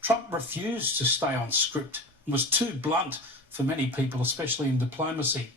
Trump refused to stay on script and was too blunt for many people, especially in diplomacy.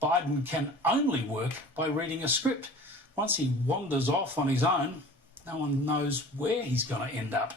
Biden can only work by reading a script. Once he wanders off on his own, no one knows where he's going to end up.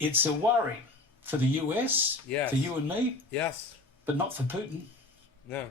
It's a worry for the US, Yes. for you and me, Yes. but not for Putin. No.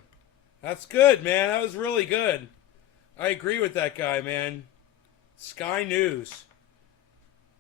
That's good, man. That was really good. I agree with that guy, man. Sky News.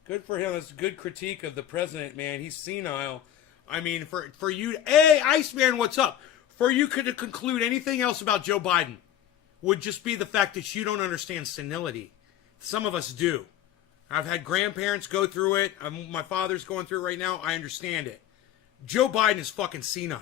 Good for him. That's a good critique of the president, man. He's senile. I mean, for you... Hey, Iceman, what's up? For you to conclude anything else about Joe Biden would just be the fact that you don't understand senility. Some of us do. I've had grandparents go through it. My father's going through it right now. I understand it. Joe Biden is fucking senile.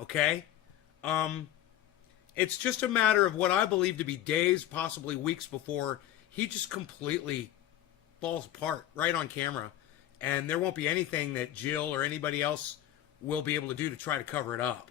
Okay? It's just a matter of what I believe to be days, possibly weeks before he just completely falls apart right on camera. And there won't be anything that Jill or anybody else will be able to do to try to cover it up.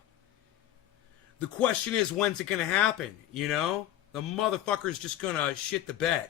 The question is, when's it going to happen? You know? The motherfucker's just going to shit the bed.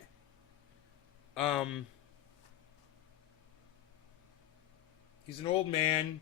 He's an old man.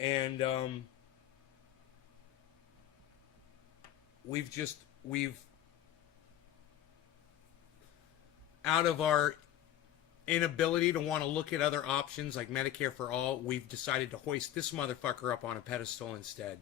And, we've out of our inability to want to look at other options like Medicare for all, we've decided to hoist this motherfucker up on a pedestal instead.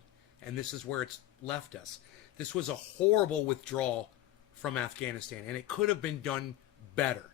And this is where it's left us. This was a horrible withdrawal from Afghanistan, and it could have been done better.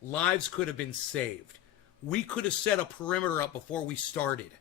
Lives could have been saved. We could have set a perimeter up before we started.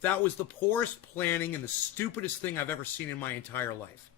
That was the poorest planning and the stupidest thing I've ever seen in my entire life.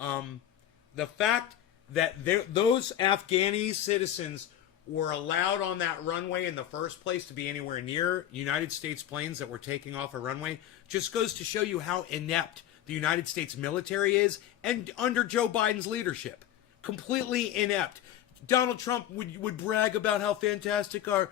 The fact that those Afghani citizens were allowed on that runway in the first place to be anywhere near United States planes that were taking off a runway just goes to show you how inept the United States military is, and under Joe Biden's leadership. Completely inept. Donald Trump would brag about how fantastic our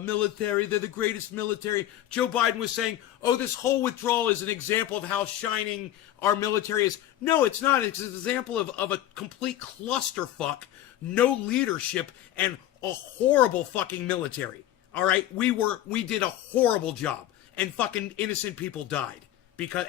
military, they're the greatest military. Joe Biden was saying, oh, this whole withdrawal is an example of how shining our military is. No, it's not. It's an example of a complete clusterfuck, no leadership, and a horrible fucking military. All right? We did a horrible job, and fucking innocent people died,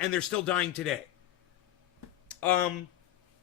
and they're still dying today. I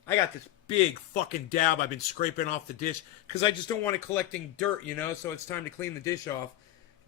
got this big fucking dab I've been scraping off the dish because I just don't want it collecting dirt, you know, so it's time to clean the dish off.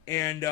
And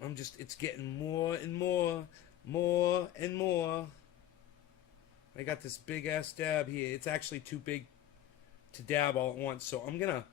it's getting more and more. I got this big ass dab here. It's actually too big to dab all at once, so I'm gonna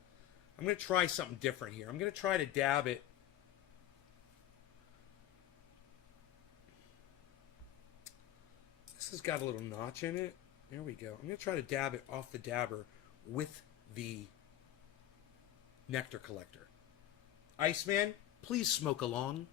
try something different here. I'm gonna try to dab it. This has got a little notch in it. There we go. I'm gonna try to dab it off the dabber with the nectar collector. Iceman, please smoke along.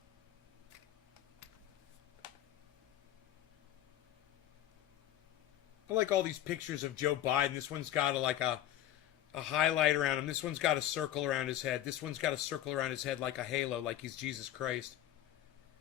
I like all these pictures of Joe Biden. This one's got a highlight around him. This one's got a circle around his head. This one's got a circle around his head like a halo, like he's Jesus Christ.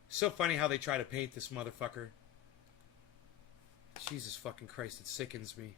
So funny how they try to paint this motherfucker. Jesus fucking Christ, it sickens me.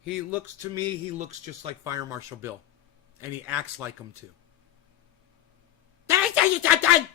He looks just like Fire Marshal Bill. And he acts like him too. Did I tell you something?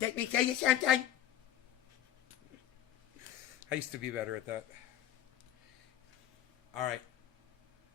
Let me tell you something. I used to be better at that. Alright.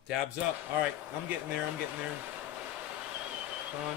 Dabs up. Alright, I'm getting there. Fun.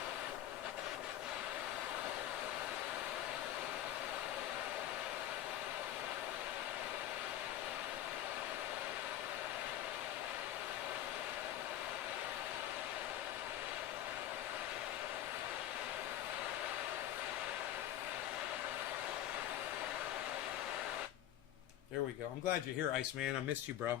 There we go. I'm glad you're here, Iceman. I missed you, bro.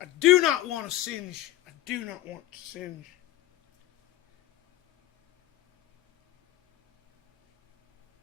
I do not want to singe. I do not want to singe.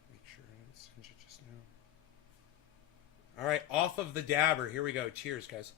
Make sure I didn't singe it just now. All right, off of the dabber. Here we go. Cheers, guys.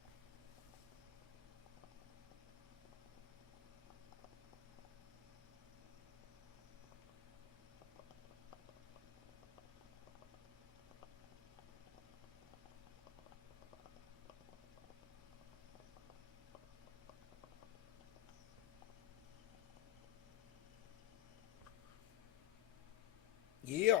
Yeah.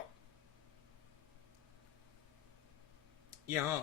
Yeah.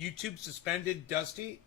YouTube suspended Dusty?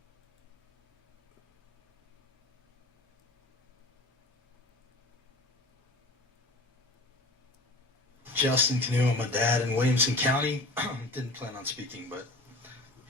Justin Canoe, I'm a dad in Williamson County. Didn't plan on speaking, but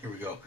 here we go.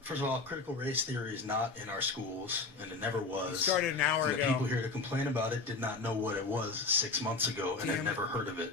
First of all, critical race theory is not in our schools, and it never was. It started an hour and ago. The people here to complain about it did not know what it was 6 months ago, and had never heard of it.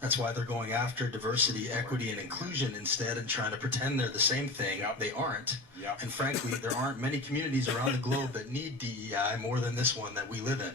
That's why they're going after diversity, equity, and inclusion instead, and trying to pretend they're the same thing. Yep. They aren't. Yep. And frankly, there aren't many communities around the globe that need DEI more than this one that we live in.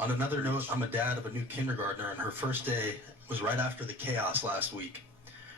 On another note, I'm a dad of a new kindergartner, and her first day was right after the chaos last week.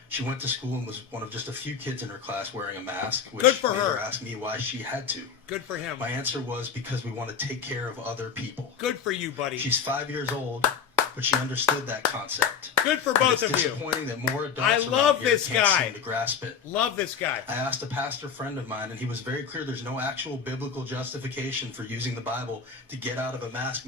She went to school and was one of just a few kids in her class wearing a mask, which Good for made her. her ask me why she had to. Good for him. My answer was because we want to take care of other people. Good for you, buddy. She's 5 years old, but she understood that concept. Good for both of you. It's disappointing that more adults I around love here this can't guy. seem to grasp it. Love this guy. I asked a pastor friend of mine, and he was very clear there's no actual biblical justification for using the Bible to get out of a mask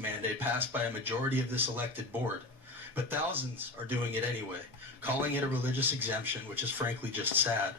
mandate passed by a majority of this elected board. But thousands are doing it anyway, calling it a religious exemption, which is frankly just sad.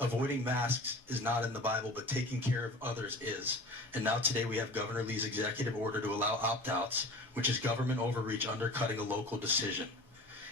Avoiding masks is not in the Bible, but taking care of others is. And now today we have Governor Lee's executive order to allow opt-outs, which is government overreach undercutting a local decision.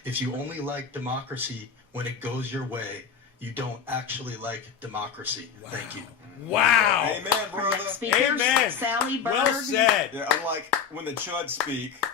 If you only like democracy when it goes your way, you don't actually like democracy. Wow. Thank you. Wow. Amen, brother. Amen. Sally Berg. Well said. Yeah, unlike when the Chuds speak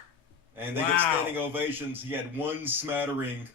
and they get standing ovations, he had one smattering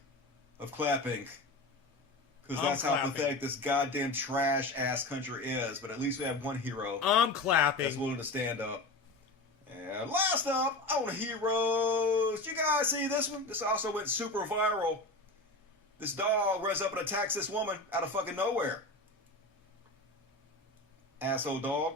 of clapping. Because that's how pathetic this goddamn trash-ass country is. But at least we have one hero. I'm clapping. That's willing to stand up. And last up on Heroes, you guys see this one? This also went super viral. This dog runs up and attacks this woman out of fucking nowhere. Asshole dog.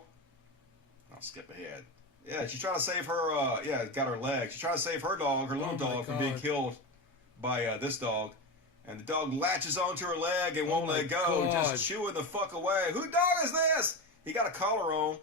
I'll skip ahead. Yeah, she's trying to save her, got her leg. She's trying to save her dog, her little dog, from being killed by this dog. And the dog latches onto her leg and won't let go, God. just chewing the fuck away. Who dog is this? He got a collar on.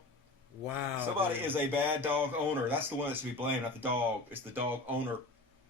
Wow. Somebody dude. is a bad dog owner. That's the one that should be blamed, not the dog. It's the dog owner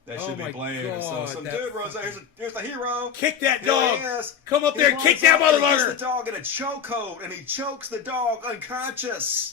that should be blamed. God, so some that dude runs out. Here's the hero. Kick that Here dog. he is. Come up He there, runs kick that up and he motherfucker. gets the dog in a chokehold, and he chokes the dog unconscious.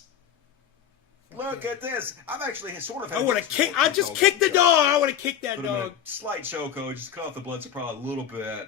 Look at this. I've actually sort of had I want to kick. I just kicked the dog. I want to kick that Put him in dog. a slight chokehold, just cut off the blood supply a little bit,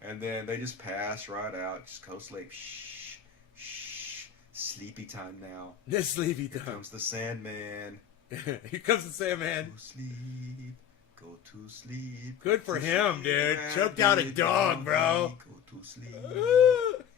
and then they just pass right out. Just go sleep. Shh. Shh. Sleepy time now. This sleepy Here time. comes the Sandman. Here comes the Sandman. Go sleep. Go to sleep. Good for him, dude. Choked out a dog, bro. Go to sleep.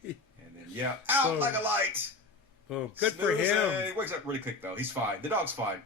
And then, yeah, out Boom. like a light. Boom. Good for Snooze, him. He wakes up really quick, though. He's fine. The dog's fine.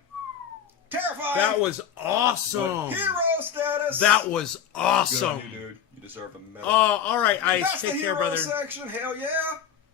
Terrifying. That was awesome. Hero status. That was Good awesome. on you, dude. You deserve a medal. Oh, all right, Ice. That's Take the care, hero brother. section. Hell yeah.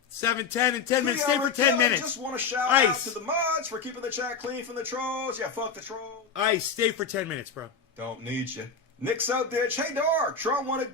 7:10 and 10 minutes. Stay for 10 I minutes. just want to shout out Ice. to the mods for keeping the chat clean from the trolls. Yeah, fuck the trolls. Ice, stay for 10 minutes, bro. Don't need you. Nick Soapditch. Hey, Dark. Trump wanted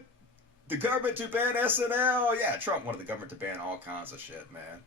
the government to ban SNL. Yeah, Trump wanted the government to ban all kinds of shit, man.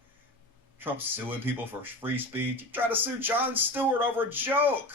Trump's suing people for free speech. He tried to sue Jon Stewart over a joke.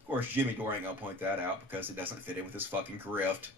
Of course, Jimmy Dore ain't gonna point that out because it doesn't fit in with his fucking grift.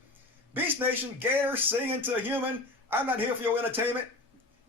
Beast Nation, Gator singing to a human. I'm not here for your entertainment.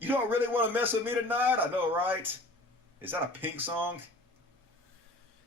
You don't really want to mess with me tonight? I know, right? Is that a Pink song?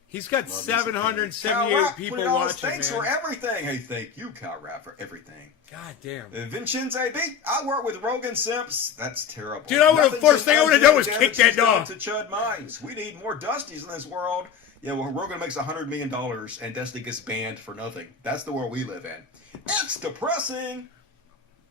He's got Love me some 778 Cal Rapp, people $20. watching, Thanks man. for everything. Hey, thank you, Cal Rapp, for everything. God damn. Vincenzo B. I work with Rogan Simps. That's terrible. Dude, I would've- Nothing first thing I would've done was damage kick that he's done dog. To Chud Mines. We need more Dusties in this world. Yeah, well, Rogan makes $100 million and Dusty gets banned for nothing. That's the world we live in. It's depressing.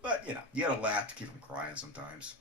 But, you know, you gotta laugh to keep from crying sometimes.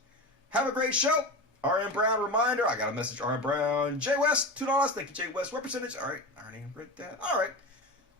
Have a great show. R.M. Brown reminder. I got a message. R.M. Brown. J. West, $2. Thank you, J. West. What percentage? All right. I already read that. All right.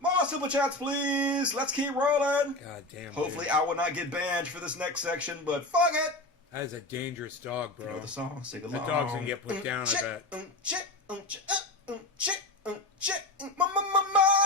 More super chats, please. Let's keep rolling. God damn. Hopefully, dude. I will not get banned for this next section, but fuck it. That is a dangerous dog, bro. You know the song. Sing along. That dog's gonna get put down, I bet.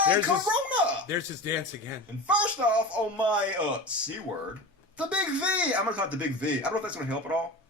There's his, Corona. there's his dance again. And first off, on my C word, the Big V. I'm gonna call it the Big V. I don't know if that's gonna help at all,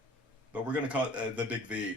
but we're gonna call it the Big V.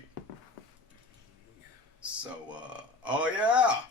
So, oh yeah.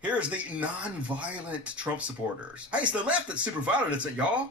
Here's the non-violent Trump supporters. Hey, it's the left that's super violent, isn't it, y'all?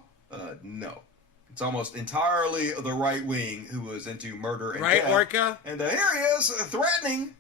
No. It's almost entirely the right wing who was into murder and Right, death. Orca? And here he is threatening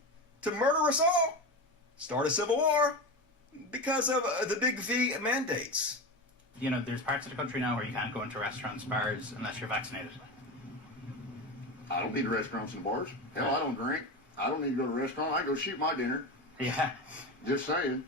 to murder us all. Start a civil war because of the Big V mandates. You know, there's parts of the country now where you can't go into restaurants, bars, unless you're vaccinated. I don't need the restaurants and bars. Hell, I don't drink. I don't need to go to a restaurant. I go shoot my dinner. Yeah. Just saying.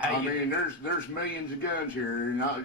I mean, there's millions of guns here, and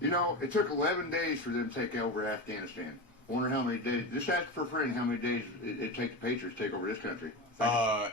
you know, it took 11 days for them to take over Afghanistan. Wonder how many days. Just ask for a friend how many days it takes the Patriots to take over this country.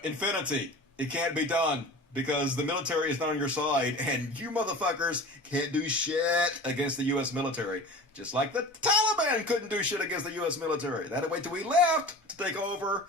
Infinity. It can't be done because the military is not on your side, and you motherfuckers can't do shit against the U.S. military. Just like the Taliban couldn't do shit against the U.S. military. They had to wait till we left to take over.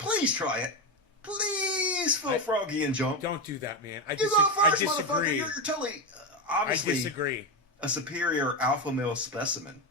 Please try it. Please, Phil Froggy and jump. Don't do that, man. I You go first, disagree. motherfucker. You're totally, obviously, I disagree. A superior alpha male specimen.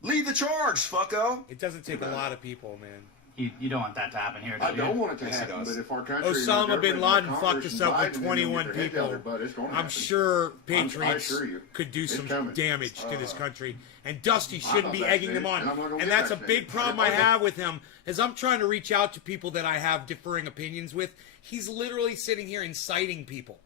Lead the charge, fucko. It doesn't take a lot of people, man. You don't want that to happen here, do I you? don't want it to happen, but if our country... Osama bin Laden fucked Congress us and up with Biden and 21 them get their heads out people. of their butt, it's gonna I'm happen. sure I Patriots assure you. could do It's some coming. damage to this country. And Dusty I'm shouldn't not be egging them vaccinated, on. and I'm not gonna And get that's a vaccinated. big problem I have with him, is I'm trying to reach out to people that I have differing opinions with. He's literally sitting here inciting people.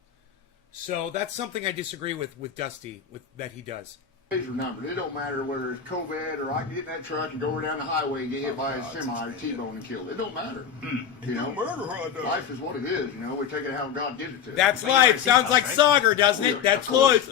So that's something I disagree with Dusty, that he does. Days are numbered. It don't matter whether it's COVID or I can get in that truck and go down the highway and get hit by a semi or T-bone and killed. It don't matter. You know, life is what it is. You know, we take it how God gives it to us. That's life. Sounds like Saagar, doesn't it? That's life.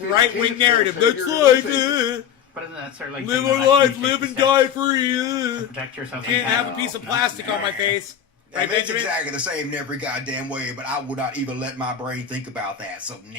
Right-wing narrative. That's life. But isn't that sort of like Live saying our that life, you live take and steps die free. to protect yourself? Can't have a piece of plastic on my face. Right, It's Benjamin? exactly the same in every goddamn way, but I would not even let my brain think about that, so nah.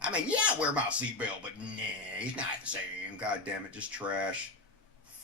I mean, yeah, I wear my seatbelt, but nah, it's not the same. God damn it, just trash.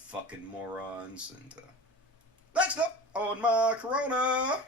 Fucking morons. And next up on my Corona.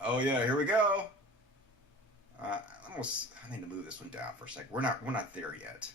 Oh yeah, here we go. I need to move this one down for a second. We're not there yet.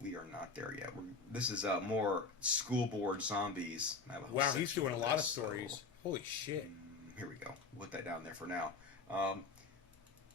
We are not there yet. This is more school board zombies. Wow, he's doing a lot of stories. So, holy shit. Here we go. Put that down there for now.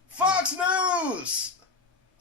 Fox News!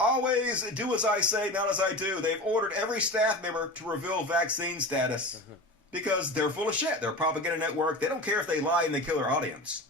Always do as I say, not as I do. They've ordered every staff member to reveal vaccine status because they're full of shit. They're a propaganda network. They don't care if they lie and they kill their audience.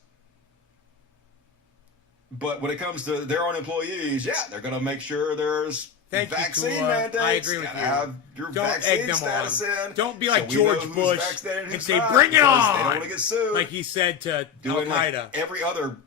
But when it comes to their own employees, yeah, they're going to make sure there's vaccine mandates. I agree with you. Have your don't vaccine egg them status on. In, Don't be like so George Bush and say, bring it on! They don't want to get sued. Like he said to Al-Qaeda. Like every other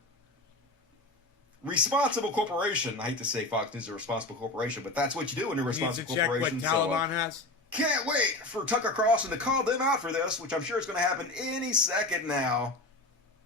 responsible corporation. I hate to say Fox News is a responsible corporation, but that's what you do when you're a responsible corporation. Check what Taliban has. Can't wait for Tucker Carlson to call them out for this, which I'm sure is going to happen any second now.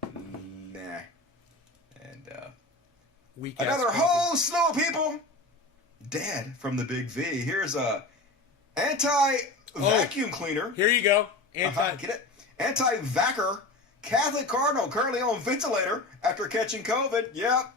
Nah. And another whole slew of people dead from the big V. Here's a anti-vacuum cleaner. Here you go. Get it? Anti-vacker Catholic cardinal currently on ventilator after catching COVID. Yep.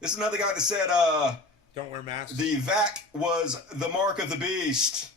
This is another guy that said don't wear masks. The vac was the mark of the beast.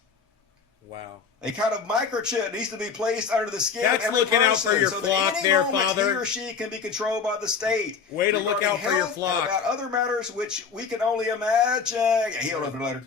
Wow. A kind of microchip needs to be placed under the skin That's of every looking person out for your so flock that any there, moment Father. He or she can be controlled by the state. Way to look out for your health flock. And about other matters which we can only imagine. Yeah, he'll open the letter.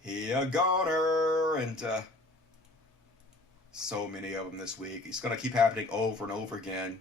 He a goner. And so many of them this week. It's going to keep happening over and over again.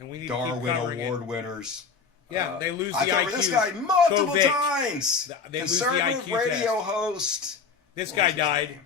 And we need Darwin to keep Award winners. Yeah, they lose the I IQ. covered this guy multiple COVID. times. They lose the Conservative IQ radio test. host. This guy died.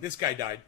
This guy died.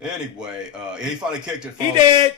Anyway, he finally kicked it, folks. He did.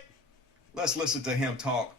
Let's listen to him talk.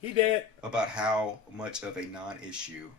He did. About how much of a non-issue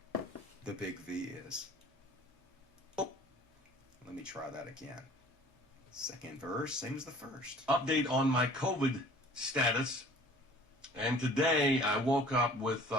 the big V is. Let me try that again. Second verse, same as the first. Update on my COVID status. And today I woke up with,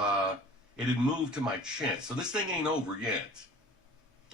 it had moved to my chest. So this thing ain't over yet.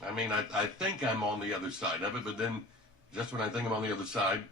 I mean, I think I'm on the other side of it, but then just when I think I'm on the other side,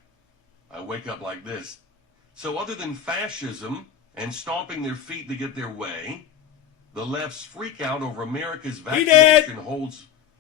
I wake up like this. So other than fascism and stomping their feet to get their way, the left's freak out over America's vaccination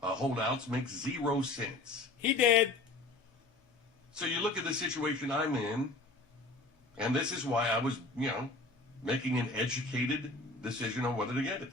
holdouts makes 0 sense. He did. So you look at the situation I'm in, and this is why I was, making an educated decision on whether to get it.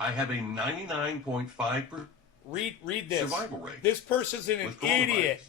I have a 99.5% Read this. survival rate. This person's an idiot.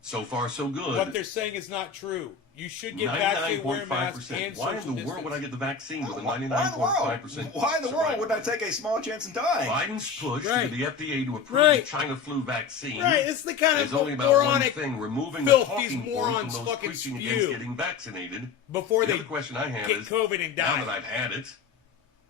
So far, so good. What they're saying is not true. You should get vaccinated, wear masks, and Why in social the world distance. would I get the vaccine with a 99.5%? Why in the world would I take a small chance and die? Biden's push to the FDA to approve the China flu vaccine. Right, it's the kind of is only about moronic one thing: removing filth the talking these points morons from those fucking preaching spew against getting vaccinated. before the they other question I have get is, COVID and die. now that I've had it,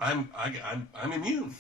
I'm immune.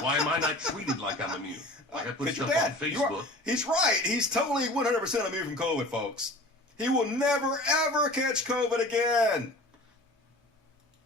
Why am I not treated like I'm immune? Like I put stuff on Facebook. He's right. He's totally 100% immune from COVID, folks. He will never, ever catch COVID again.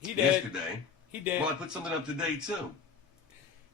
He did. Yesterday. He did. Well, I put something up today, too.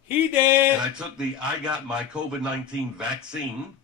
He did. And I took I got my COVID-19 vaccine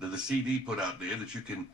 that the CD put out there that you can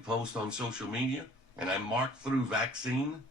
post on social media, and I marked through vaccine,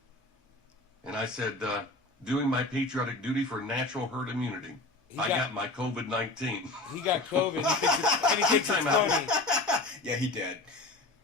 and I said, doing my patriotic duty for natural herd immunity. I got my COVID-19. He got COVID, and he thinks it's funny. Yeah, he did.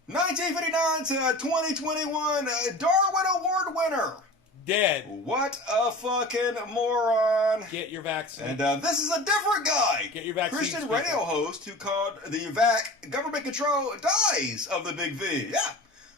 1959 to 2021 Darwin Award winner. Dead. What a fucking moron. Get your vaccine. And this is a different guy. Get your vaccine. Christian radio host who called the VAC government control dies of the big V. Yeah.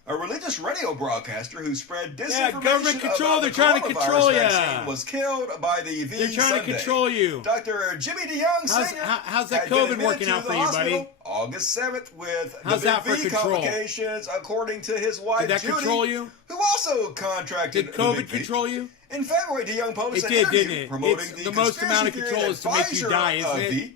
A religious radio broadcaster who spread disinformation government control. about They're the trying to control coronavirus you. vaccine was killed by the V. They're trying to control you. Dr. Jimmy DeYoung Sr. How's that had been COVID admitted working to out the for you, buddy? hospital August 7th with How's the that big for V control? complications, according to his wife Did that Judy, control you? who also contracted Did the COVID big V. control you? In February, DeYoung published It an did, interview didn't it? promoting It's the most amount of conspiracy control theory is to make you that die, isn't it? V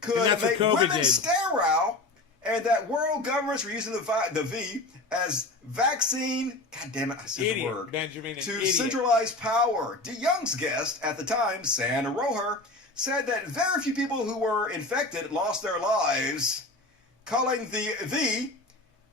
could And that's what make COVID women did. sterile, and that world governments were using the V as vaccine. God damn it, I said the word. Benjamin, an to idiot. centralize power. DeYoung's guest at the time, Sandra Roher, said that very few people who were infected lost their lives, calling the V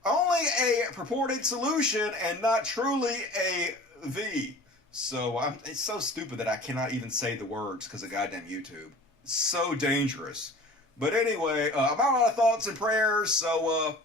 only a purported solution and not truly a V. So it's so stupid that I cannot even say the words because of goddamn YouTube. It's so dangerous. But anyway, I'm out of thoughts and prayers, so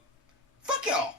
fuck y'all.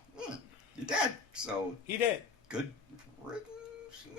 You're dead. So he did. Good riddance.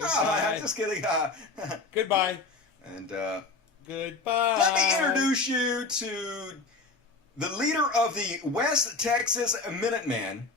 No, I'm just kidding. Goodbye. And goodbye. Let me introduce you to the leader of the West Texas Minutemen,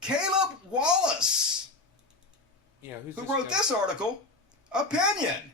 Caleb Wallace. Yeah, who wrote this article? Opinion.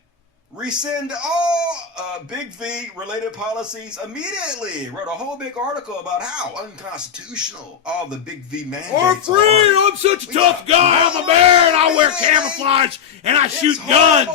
Rescind all Big V related policies immediately. Wrote a whole big article about how unconstitutional all the Big V mandates are. I'm such a tough guy. I'm a bear and I wear camouflage and I shoot guns.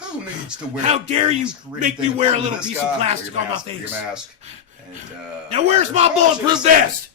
Who needs to wear? How dare you make me wear a little piece of plastic on my face? Your mask. And, now where's my bulletproof vest?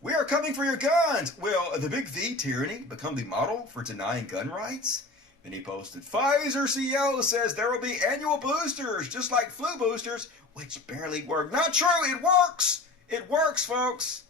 We are coming for your guns. Will the Big V tyranny become the model for denying gun rights? Then he posted, Pfizer CEO says there will be annual boosters, just like flu boosters, which barely work. Not true. It works. It works, folks.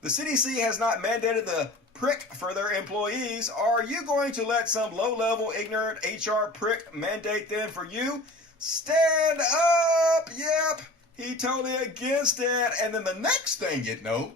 The CDC has not mandated the prick for their employees. Are you going to let some low-level, ignorant HR prick mandate them for you? Stand up. Yep. He totally against it. And then the next thing you'd know,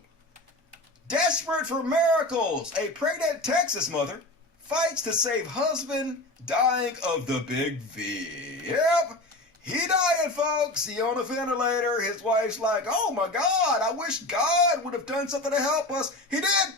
desperate for miracles, a pregnant Texas mother fights to save husband dying of the Big V. Yep, he dying, folks. He on a ventilator. His wife's like, oh my God, I wish God would have done something to help us. He did.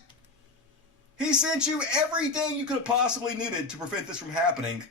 He sent you everything you could have possibly needed to prevent this from happening,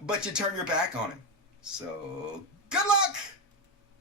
but you turn your back on him. So, good luck.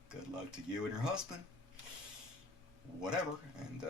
Good luck to you and your husband. Whatever. And,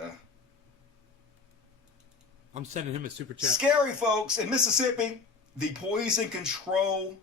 I'm sending him a super chat. Scary, folks. In Mississippi, the poison control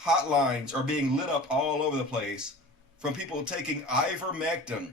hotlines are being lit up all over the place from people taking ivermectin,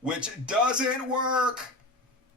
which doesn't work.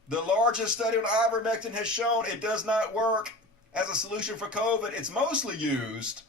The largest study on ivermectin has shown it does not work as a solution for COVID. It's mostly used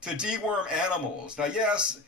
to deworm animals. Now, yes,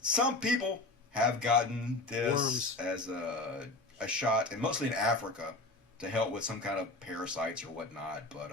some people have gotten this as a shot, and mostly in Africa, to help with some kind of parasites or whatnot, but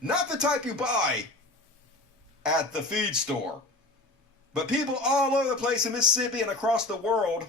not the type you buy at the feed store. But people all over the place in Mississippi and across the world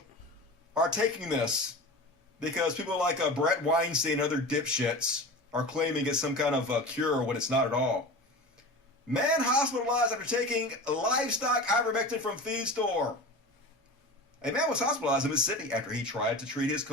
are taking this because people like Brett Weinstein and other dipshits are claiming it's some kind of cure when it's not at all. Man hospitalized after taking livestock ivermectin from feed store. A man was hospitalized in Mississippi after he tried to treat his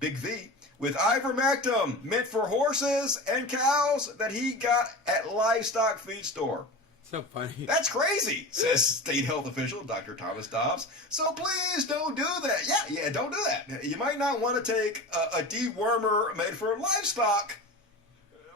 Big V with ivermectin, meant for horses and cows, that he got at livestock feed store. So funny. That's crazy, says state health official Dr. Thomas Dobbs. So please don't do that. Yeah, don't do that. You might not want to take a dewormer made for livestock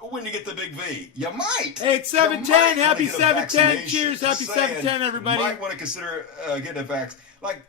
when you get the Big V. You might. Hey, it's 710. Happy 710. Cheers. Happy 710, everybody. You might want to consider getting a vaccine. Like,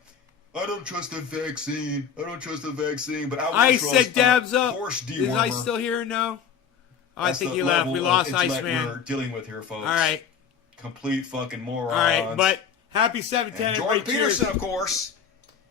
I don't trust the vaccine. But I will trust said dabs up. Horse dewormer. Is Ice still here? No? Oh, I think he left. We lost Iceman. We're dealing with here, folks. All right. Complete fucking morons. All right, but happy 710. Jordan Peterson, of course,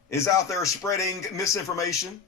is out there spreading misinformation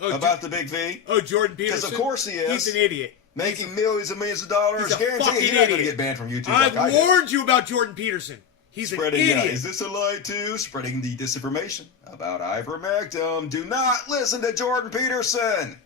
about the Big V. Oh, Jordan Peterson. Because of course he is. He's an idiot. Making millions and millions of dollars. He's a Guaranteed fucking he's not going to idiot. get banned from YouTube. I've warned you about Jordan Peterson. He's Spreading, an idiot. Is this a lie too? Spreading the disinformation about ivermectin. Do not listen to Jordan Peterson.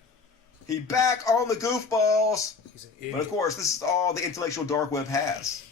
He back on the goofballs. He's an idiot. But of course, this is all the intellectual dark web has.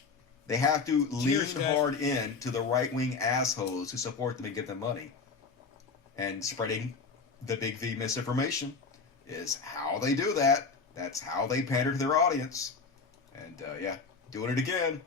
They have to lean hard in to the right-wing assholes who support them and give them money. And spreading the Big V misinformation is how they do that. That's how they pander to their audience. And doing it again.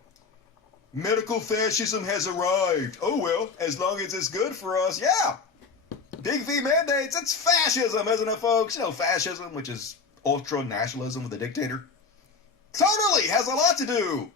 Medical fascism has arrived. Oh, well, as long as it's good for us, yeah. Big V mandates, it's fascism, isn't it, folks? You know, fascism, which is ultra-nationalism with a dictator. Totally has a lot to do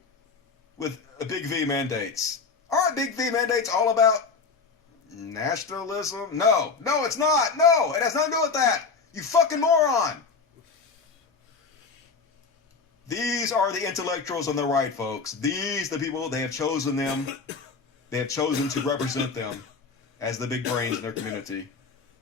with Big V mandates. Aren't Big V mandates all about nationalism? No, it's not. No, it has nothing to do with that. You fucking moron. These are the intellectuals on the right, folks. These, the people, they have chosen them. They have chosen to represent them as the big brains in their community.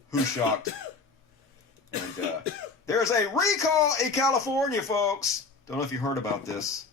Who's shocked? And there's a recall in California, folks. Don't know if you heard about this.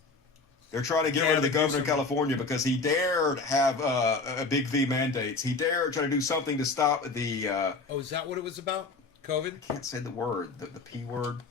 They're trying to get rid of the governor of California because he dared have a big V mandates. He dared try to do something to stop the... oh, is that what it was about? COVID? I can't say the word, the P word.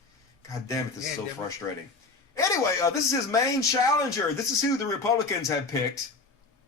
God damn it, this is so frustrating. Anyway, this is his main challenger. This is who the Republicans have picked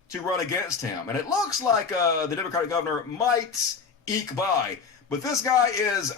to run against him. And it looks like the Democratic governor might eke by. But this guy is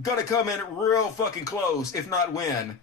going to come in real fucking close, if not win.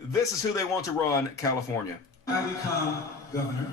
This is who they want to run California. I become governor,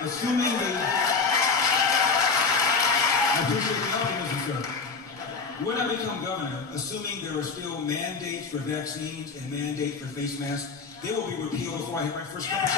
assuming the... I appreciate the optimism, sir. When I become governor, assuming there are still mandates for vaccines and mandates for face masks, they will be repealed before I hit my first cup of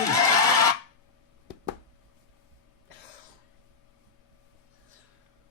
tea.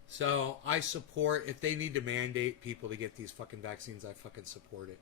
So I support, if they need to mandate people to get these fucking vaccines, I fucking support it.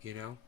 You know?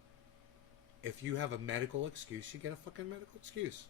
If you have a medical excuse, you get a fucking medical excuse.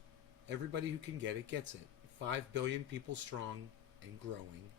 Everybody who can get it gets it. 5 billion people strong and growing.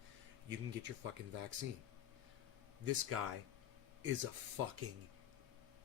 You can get your fucking vaccine. This guy is a fucking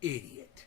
idiot.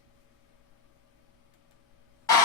I'm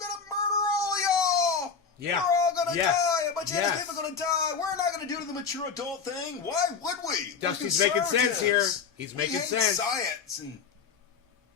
gonna murder all y'all! Yeah. We're all gonna die! A bunch of other people are gonna die! We're not gonna do the mature adult thing! Why would we? Dusty's making sense here. He's making sense. Science and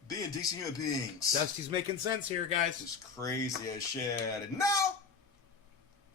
being decent human beings. Dusty's making sense here, guys. It's crazy as shit. And now,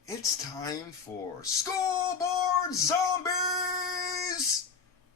it's time for school board zombies!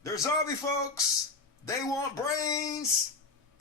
They're zombie folks. They want brains.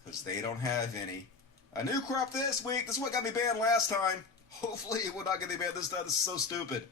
Because they don't have any. A new crop this week. This is what got me banned last time. Hopefully it will not get me banned this time. This is so stupid.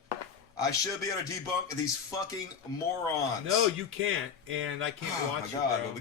I should be able to debunk these fucking morons. No, you can't. And I can't watch it, bro. But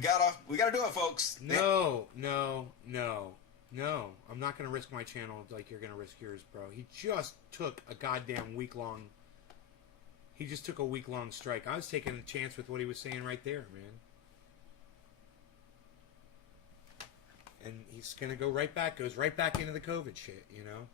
we gotta do it, folks. No. I'm not going to risk my channel like you're going to risk yours, bro. He just took a goddamn week-long... He just took a week-long strike. I was taking a chance with what he was saying right there, man. And he's going to go right back, goes right back into the COVID shit, you know?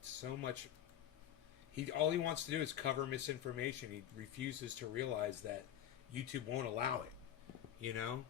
So much... All he wants to do is cover misinformation. He refuses to realize that YouTube won't allow it, you know?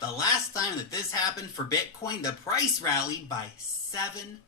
The last time that this happened for Bitcoin, the price rallied by 7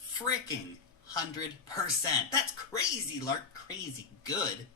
freaking 100%. That's crazy, Lark. Crazy good.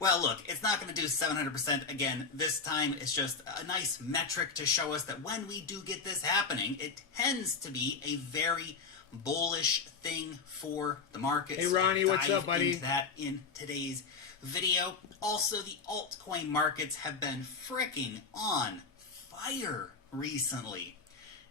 Well, look, it's not going to do 700% again this time. It's just a nice metric to show us that when we do get this happening, it tends to be a very bullish thing for the market. Hey, Ronnie, what's up, buddy? Into that in today's video. Also, the altcoin markets have been freaking on fire recently.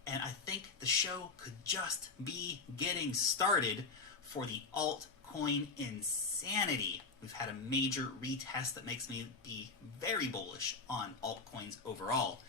And I think the show could just be getting started for the altcoin insanity. We've had a major retest that makes me be very bullish on altcoins overall.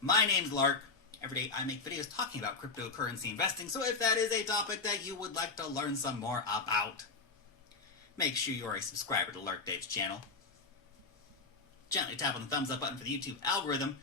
My name's Lark. Every day I make videos talking about cryptocurrency investing, so if that is a topic that you would like to learn some more about, make sure you are a subscriber to Lark Dave's channel. Gently tap on the thumbs up button for the YouTube algorithm,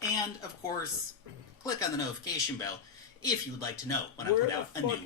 and of course, click on the notification bell if you would like to know when I put out a new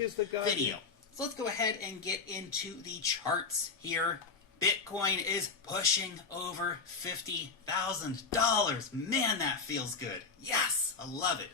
video. So let's go ahead and get into the charts here. Bitcoin is pushing over $50,000. Man, that feels good. Yes, I love it.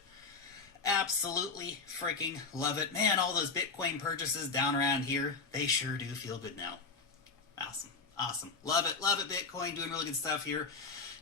Absolutely freaking love it. Man, all those Bitcoin purchases down around here, they sure do feel good now. Awesome. Awesome. Love it, Bitcoin. Doing really good stuff here.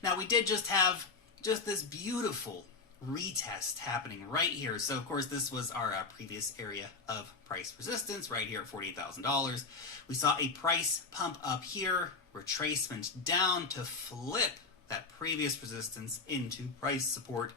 Now, we did just have this beautiful retest happening right here. So, of course, this was our previous area of price resistance right here at $48,000. We saw a price pump up here, retracement down to flip that previous resistance into price support,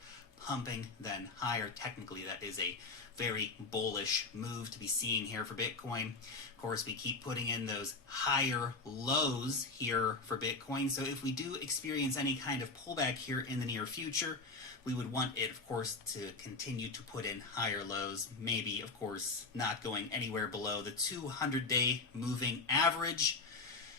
pumping then higher. Technically, that is a very bullish move to be seeing here for Bitcoin. Of course, we keep putting in those higher lows here for Bitcoin. So if we do experience any kind of pullback here in the near future, we would want it, of course, to continue to put in higher lows. Maybe, of course, not going anywhere below the 200-day moving average.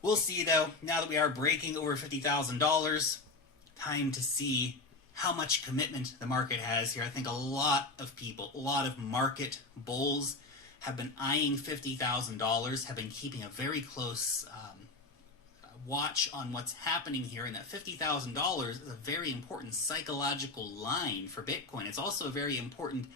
We'll see, though. Now that we are breaking over $50,000, time to see how much commitment the market has here. I think a lot of people, a lot of market bulls have been eyeing $50,000, have been keeping a very close watch on what's happening here, and that $50,000 is a very important psychological line for Bitcoin. It's also a very important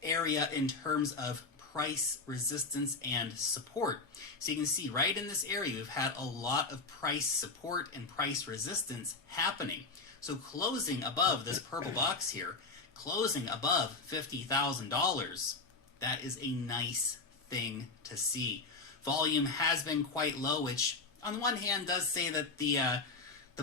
area in terms of price resistance and support. So you can see right in this area we've had a lot of price support and price resistance happening. So closing above this purple box here, closing above $50,000, that is a nice thing to see. Volume has been quite low, which on the one hand does say that the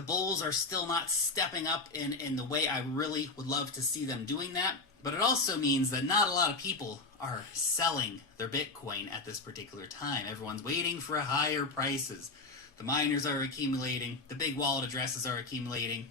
bulls are still not stepping up in the way I really would love to see them doing that. But it also means that not a lot of people are selling their Bitcoin at this particular time. Everyone's waiting for higher prices. The miners are accumulating. The big wallet addresses are accumulating.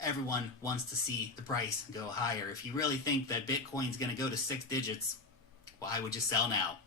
Everyone wants to see the price go higher. If you really think that Bitcoin's going to go to 6 digits, why would you sell now?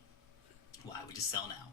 Why would you sell now?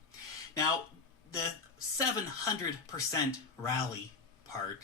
Now, the 700% rally part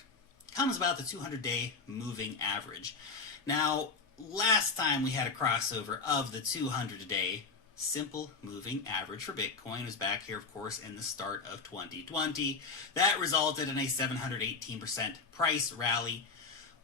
comes about the 200-day moving average. Now, last time we had a crossover of the 200-day simple moving average for Bitcoin was back here, of course, in the start of 2020. That resulted in a 718% price rally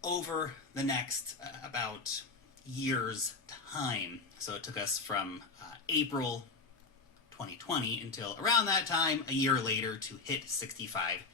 over the next about year's time. So it took us from April 2020 until around that time, a year later, to hit $65,000,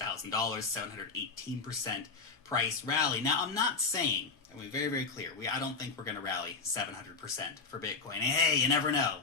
718% price rally. Now, I'm not saying, and we're very, very clear, I don't think we're going to rally 700% for Bitcoin. Hey, you never know.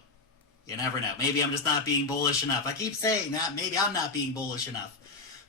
You never know. Maybe I'm just not being bullish enough. I keep saying that. Maybe I'm not being bullish enough.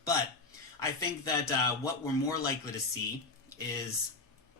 But I think that what we're more likely to see is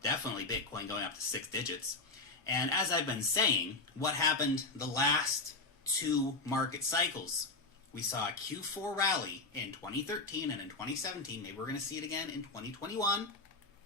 definitely Bitcoin going up to 6 digits. And as I've been saying, what happened the last 2 market cycles? We saw a Q4 rally in 2013 and in 2017. Maybe we're going to see it again in 2021.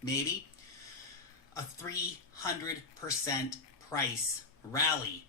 Maybe. A 300% price rally.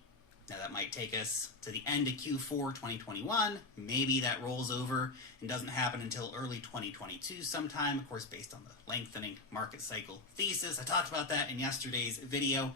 Now that might take us to the end of Q4 2021. Maybe that rolls over and doesn't happen until early 2022 sometime, of course, based on the lengthening market cycle thesis. I talked about that in yesterday's video.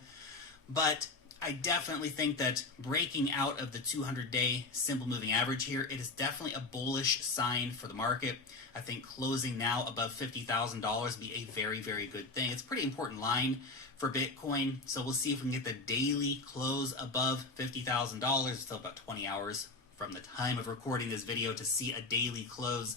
But I definitely think that breaking out of the 200-day simple moving average here, it is definitely a bullish sign for the market. I think closing now above $50,000 would be a very, very good thing. It's a pretty important line for Bitcoin, so we'll see if we can get the daily close above $50,000. It's still about 20 hours from the time of recording this video to see a daily close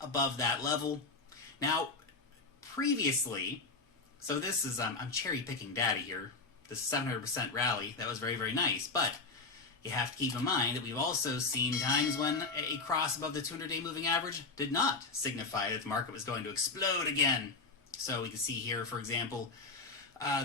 above that level. Now, previously, so this is, I'm cherry-picking data here, this 700% rally, that was very, very nice, but you have to keep in mind that we've also seen times when a cross above the 200-day moving average did not signify that the market was going to explode again. So we can see here, for example,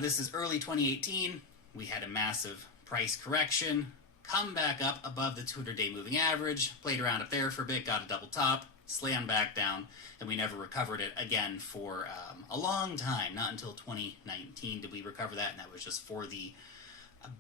this is early 2018. We had a massive price correction, come back up above the 200-day moving average, played around up there for a bit, got a double top, slammed back down, and we never recovered it again for a long time. Not until 2019 did we recover that, and that was just for the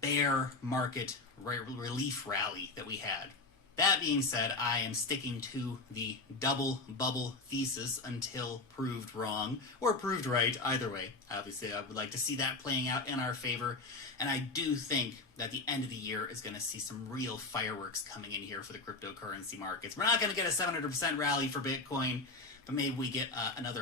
bear market relief rally that we had. That being said, I am sticking to the double bubble thesis until proved wrong, or proved right, either way. Obviously, I would like to see that playing out in our favor, and I do think that the end of the year is going to see some real fireworks coming in here for the cryptocurrency markets. We're not going to get a 700% rally for Bitcoin, but maybe we get another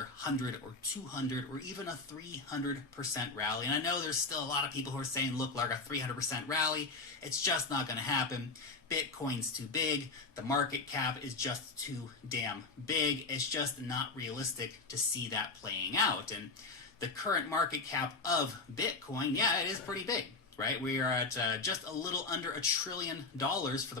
100 or 200 or even a 300% rally. And I know there's still a lot of people who are saying, look, like a 300% rally, it's just not going to happen. Bitcoin's too big. The market cap is just too damn big. It's just not realistic to see that playing out. And the current market cap of Bitcoin, yeah, it is pretty big, right? We are at just a little under $1 trillion for the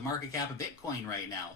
market cap of Bitcoin right now.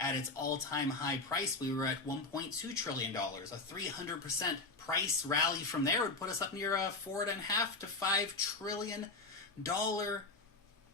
At its all-time high price, we were at $1.2 trillion. A 300% price rally from there would put us up near a $4.5 to $5 trillion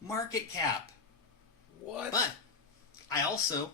market cap. What? But I also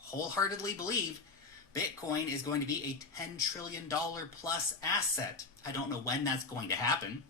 wholeheartedly believe Bitcoin is going to be a $10 trillion plus asset. I don't know when that's going to happen,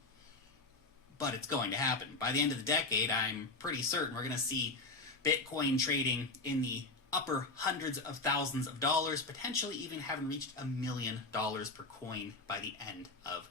but it's going to happen. By the end of the decade, I'm pretty certain we're going to see Bitcoin trading in the upper hundreds of thousands of dollars, potentially even having reached $1 million per coin by the end of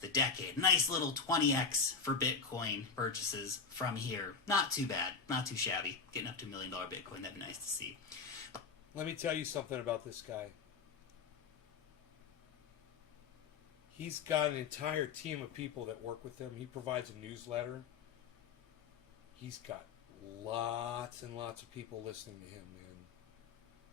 the decade. Nice little 20x for Bitcoin purchases from here. Not too bad, not too shabby. Getting up to $1 million Bitcoin, that'd be nice to see. Let me tell you something about this guy. He's got an entire team of people that work with him. He provides a newsletter. He's got lots and lots of people listening to him, man.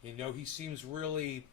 You know, he seems really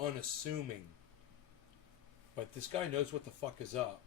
unassuming. But this guy knows what the fuck is up.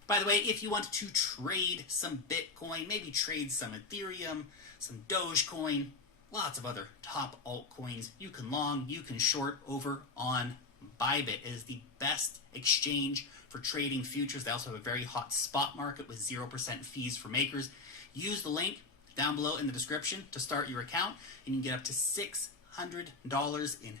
By the way, if you want to trade some Bitcoin, maybe trade some Ethereum, some Dogecoin, lots of other top altcoins, you can long, you can short over on Bybit. It is the best exchange for trading futures. They also have a very hot spot market with 0% fees for makers. Use the link down below in the description to start your account, and you can get up to $600 in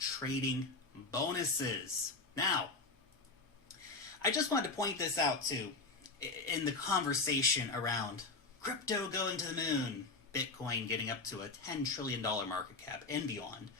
trading bonuses. Now, I just wanted to point this out too in the conversation around crypto going to the moon, Bitcoin getting up to a $10 trillion market cap and beyond.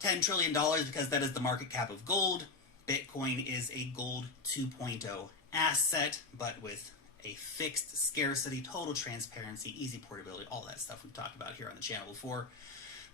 $10 trillion because that is the market cap of gold. Bitcoin is a gold 2.0 asset, but with a fixed scarcity, total transparency, easy portability, all that stuff we've talked about here on the channel before.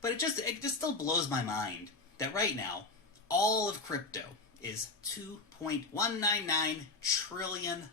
But it just still blows my mind that right now, all of crypto is $2.199 trillion.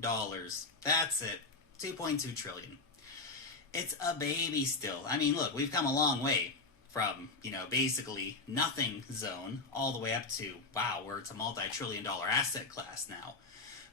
That's it. 2.2 trillion. It's a baby still. I mean, look, we've come a long way from, basically nothing zone all the way up to, wow, where it's a multi-trillion dollar asset class now.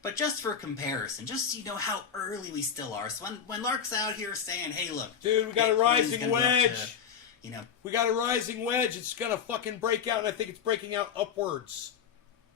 But just for comparison, just so you know how early we still are. So when Lark's out here saying, hey, look. Dude, we got a rising wedge. To, we got a rising wedge. It's going to fucking break out, and I think it's breaking out upwards.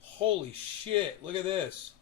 Holy shit. Look at this.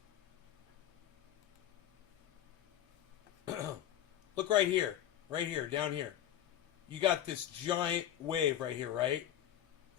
Look right here. Right here, down here. You got this giant wave right here, right?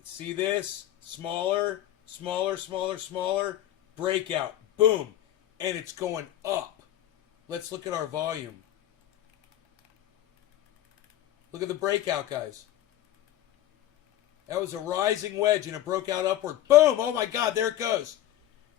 See this? Smaller, smaller, smaller, smaller. Breakout. Boom. And it's going up. Let's look at our volume. Look at the breakout, guys. That was a rising wedge and it broke out upward. Boom! Oh my God, there it goes.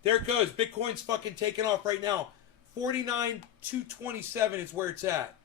There it goes. Bitcoin's fucking taking off right now. 49,227 is where it's at.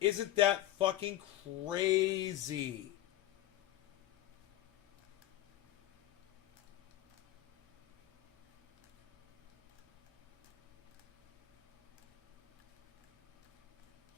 Isn't that fucking crazy?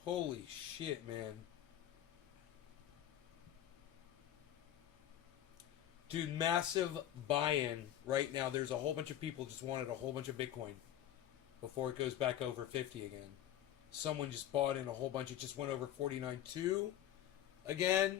Holy shit, man. Dude, massive buy-in right now. There's a whole bunch of people just wanted a whole bunch of Bitcoin before it goes back over 50 again. Someone just bought in a whole bunch. It just went over 49.2 again.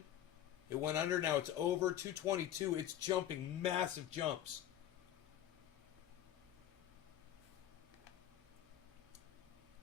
It went under. Now it's over 222. It's jumping massive jumps.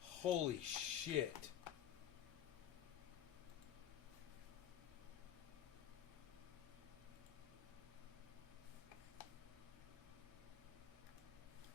Holy shit.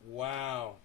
Wow.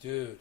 Dude.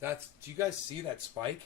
Do you guys see that spike?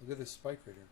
Look at this spike right here.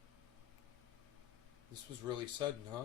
This was really sudden, huh?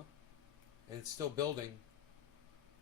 And it's still building.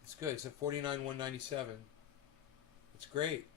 It's good. It's at 49,197. It's great.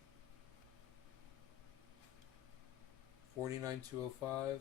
49,205.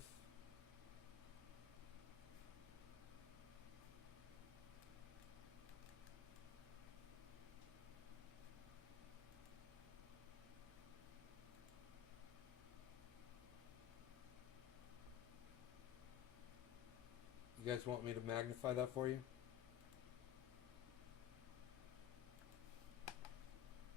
You guys want me to magnify that for you?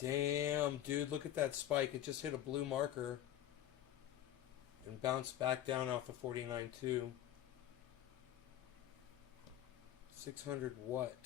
Damn, dude, look at that spike. It just hit a blue marker and bounced back down off of 49.2. 600 what?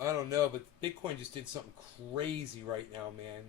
I don't know, but Bitcoin just did something crazy right now, man.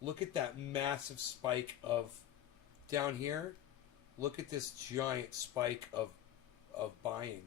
Look at that massive spike of down here. Look at this giant spike of buying.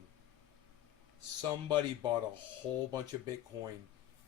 Somebody bought a whole bunch of Bitcoin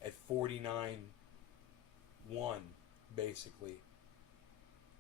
at 49.1, basically.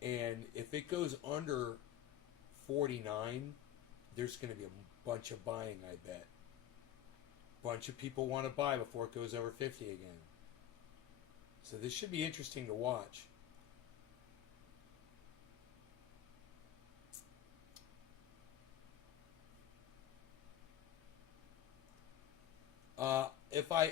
And if it goes under 49, there's going to be a bunch of buying, I bet. Bunch of people want to buy before it goes over 50 again. So this should be interesting to watch.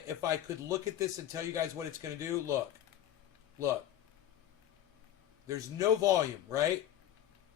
If I could look at this and tell you guys what it's going to do, look. There's no volume, right?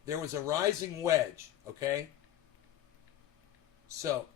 There was a rising wedge, okay? So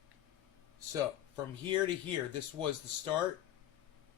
from here to here, this was the start.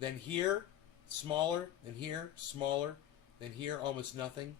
Then here, smaller. Then here, smaller. Then here, almost nothing.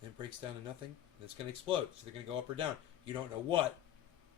Then it breaks down to nothing. And it's going to explode. So they're going to go up or down. You don't know what.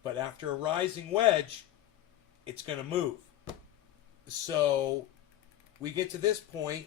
But after a rising wedge, it's going to move. So we get to this point.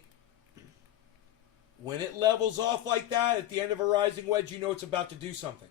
When it levels off like that at the end of a rising wedge, you know it's about to do something.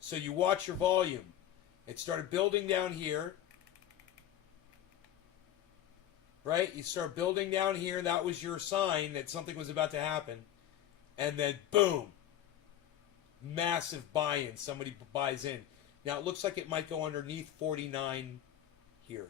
So you watch your volume. It started building down here. Right? You start building down here. That was your sign that something was about to happen. And then, boom. Massive buy-in. Somebody buys in. Now, it looks like it might go underneath 49 here.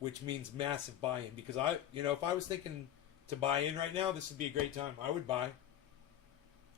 Which means massive buy-in. Because, if I was thinking to buy in right now, this would be a great time. I would buy.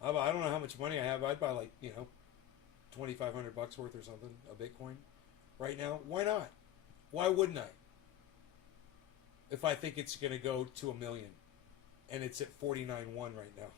I don't know how much money I have. I'd buy like, $2,500 worth or something of Bitcoin right now. Why not? Why wouldn't I? If I think it's going to go to $1 million and it's at 49.1 right now.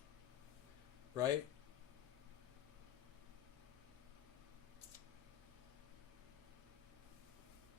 Right?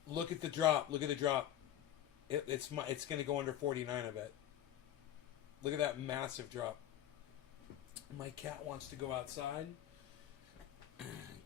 Look at the drop. Look at the drop. It's going to go under 49, I bet. Look at that massive drop. My cat wants to go outside.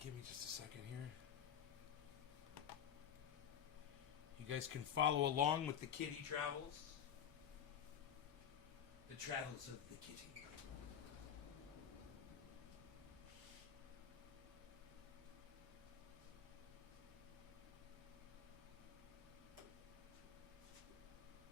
Give me just a second here. You guys can follow along with the kitty travels. The travels of the kitty.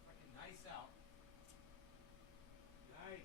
Fucking nice out. Nice.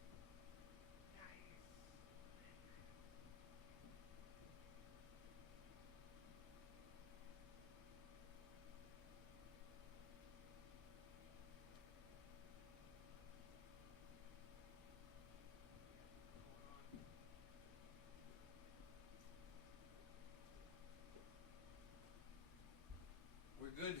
We're good.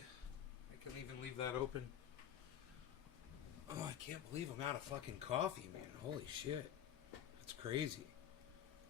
I can even leave that open. Oh, I can't believe I'm out of fucking coffee, man. Holy shit. That's crazy.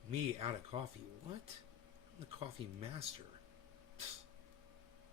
Me out of coffee. What? I'm the coffee master.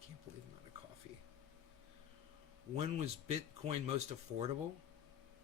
Can't believe I'm out of coffee. When was Bitcoin most affordable?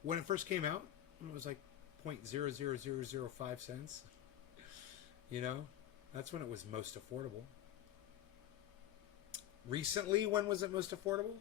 When it first came out, it was like 0.00005 cents. That's when it was most affordable. Recently, when was it most affordable?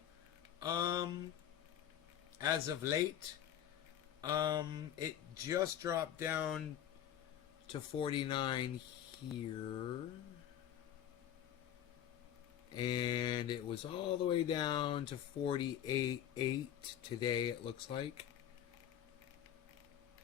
As of late, it just dropped down to 49 here. And it was all the way down to 48.8 today, it looks like.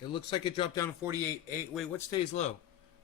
It looks like it dropped down to 48.8. Wait, what's today's low?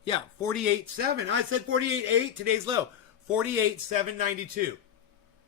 Yeah, 48.7. I said 48.8. Today's low. 48.792.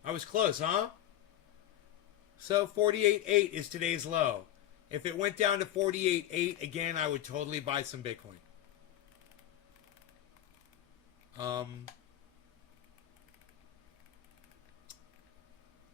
I was close, huh? So 48.8 is today's low. If it went down to 48.8 again, I would totally buy some Bitcoin.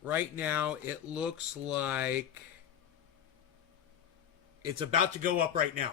Right now, it looks like it's about to go up right now.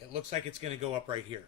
It looks like it's going to go up right here.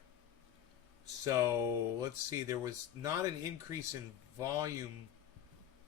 So, let's see. There was not an increase in volume,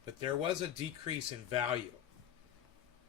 but there was a decrease in value.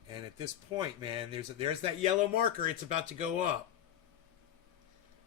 And at this point, man, there's that yellow marker. It's about to go up.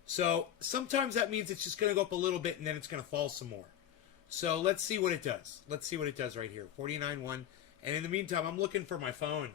So, sometimes that means it's just going to go up a little bit and then it's going to fall some more. So, let's see what it does. Let's see what it does right here. 49.1. And in the meantime, I'm looking for my phone.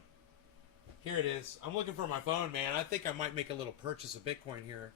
Here it is. I'm looking for my phone, man. I think I might make a little purchase of Bitcoin here.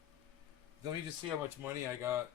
Let me just see how much money I got.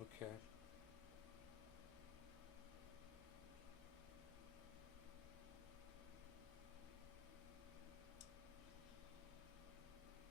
Okay.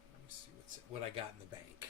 Let me see what I got in the bank.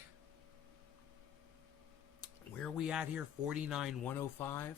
Where are we at here? 49.105.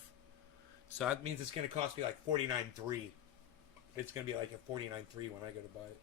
So that means it's going to cost me like 49.3. It's going to be like a 49.3 when I go to buy it.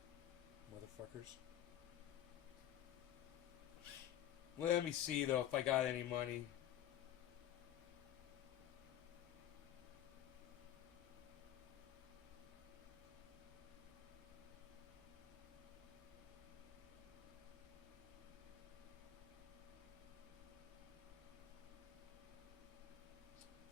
Motherfuckers. Let me see, though, if I got any money.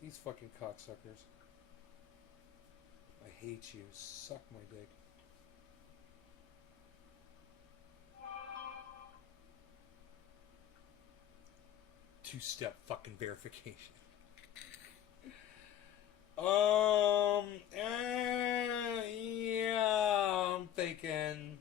These fucking cocksuckers. I hate you. Suck my dick. Two-step fucking verification. Yeah, I'm thinking.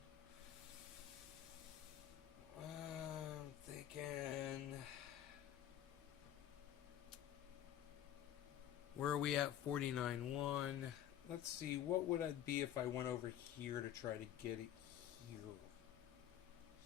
Where are we at? 49.1. Let's see. What would it be if I went over here to try to get it here?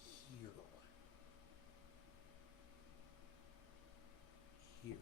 Here. Here.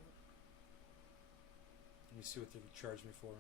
Let me see what they would charge me for.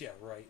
Yeah, right.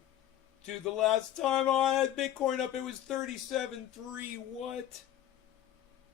Dude, the last time I had Bitcoin up, it was 37.3. What?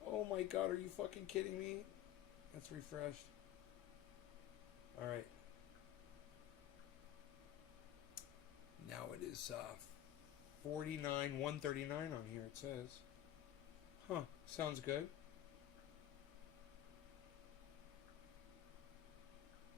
Oh my god, are you fucking kidding me? That's refreshed. Alright. Now it is 49.139 on here, it says. Huh, sounds good.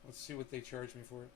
Let's see what they charge me for it.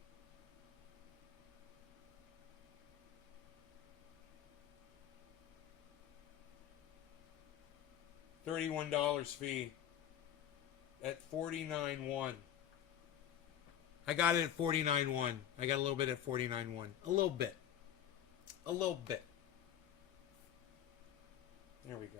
$31 fee at 49.1. I got it at 49.1. I got a little bit at 49.1. A little bit. A little bit. There we go.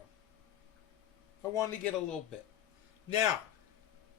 I wanted to get a little bit. Now,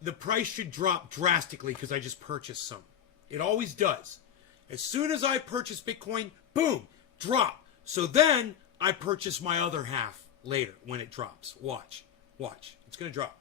the price should drop drastically because I just purchased some. It always does. As soon as I purchase Bitcoin, boom, drop. So then I purchase my other half later when it drops. Watch. Watch. It's going to drop.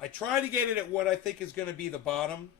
I try to get it at what I think is going to be the bottom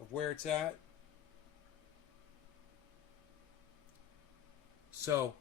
of where it's at. So,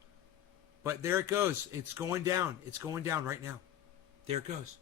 but there it goes. It's going down. It's going down right now. There it goes.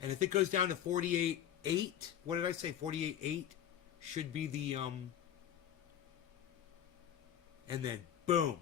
And if it goes down to 48.8, what did I say? 48.8 should be the, and then, boom.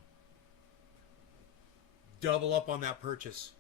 Double up on that purchase.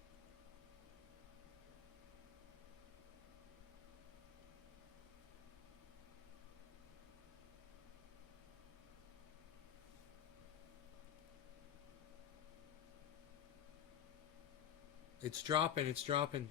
It's dropping, it's dropping.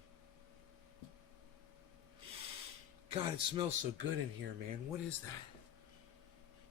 God, it smells so good in here, man. What is that?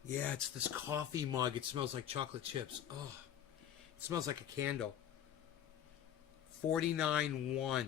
Yeah, it's this coffee mug. It smells like chocolate chips. Oh, it smells like a candle. 49.1.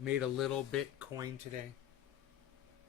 Made a little Bitcoin today.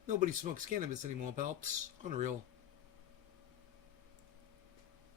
Nobody smokes cannabis anymore, Belps. Unreal.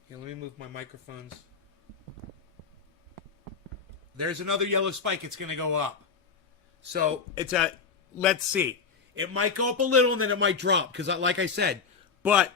Here, let me move my microphones. There's another yellow spike. It's going to go up. So it's a, let's see. It might go up a little and then it might drop because, like I said, but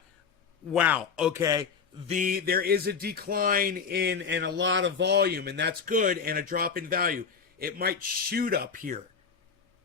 wow, okay. There is a decline in and a lot of volume, and that's good, and a drop in value. It might shoot up here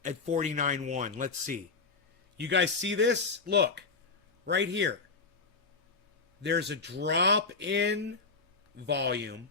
at 49.1. Let's see. You guys see this? Look, right here. There's a drop in volume,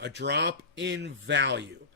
a drop in value.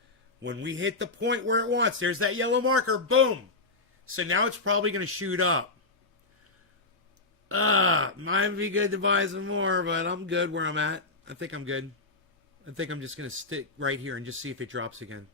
When we hit the point where it wants, there's that yellow marker, boom. So now it's probably going to shoot up. Might be good to buy some more, but I'm good where I'm at. I think I'm good. I think I'm just going to stick right here and just see if it drops again.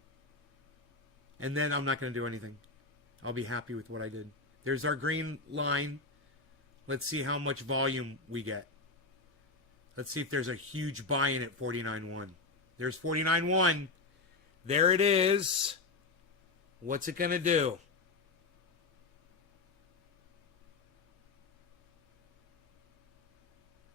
And then I'm not going to do anything. I'll be happy with what I did. There's our green line. Let's see how much volume we get. Let's see if there's a huge buy-in at 49.1. There's 49.1. There it is. What's it going to do?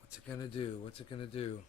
What's it going to do? What's it going to do?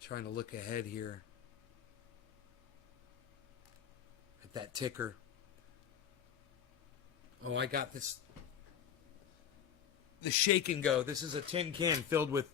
Trying to look ahead here at that ticker. Oh, I got this. The shake and go. This is a tin can filled with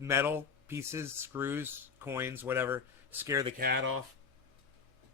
metal pieces, screws, coins, whatever. Scare the cat off.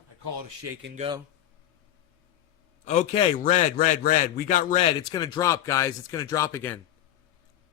I call it a shake and go. Okay, red, red, red. We got red. It's going to drop, guys. It's going to drop again.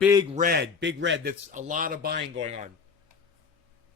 Big red, big red. That's a lot of buying going on.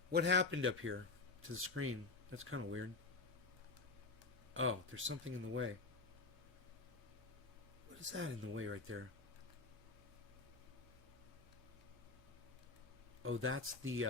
What happened up here to the screen? That's kind of weird. Oh, there's something in the way. What is that in the way right there? Oh, that's the,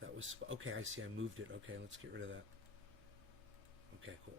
that was, okay, I see, I moved it. Okay, let's get rid of that. Okay, cool.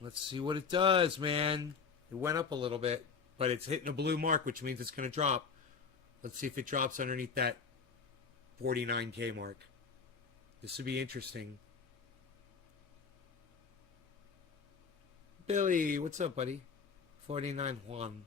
Let's see what it does, man. It went up a little bit, but it's hitting a blue mark, which means it's going to drop. Let's see if it drops underneath that 49K mark. This would be interesting. Billy, what's up, buddy? 49 Juan.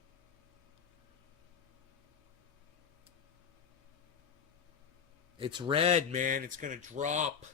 It's red, man. It's going to drop.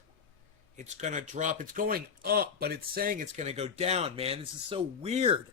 It's going to drop. It's going up, but it's saying it's going to go down, man. This is so weird.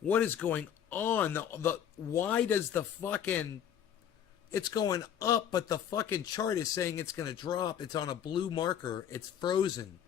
What is going on? Why does the fucking... It's going up, but the fucking chart is saying it's going to drop. It's on a blue marker. It's frozen.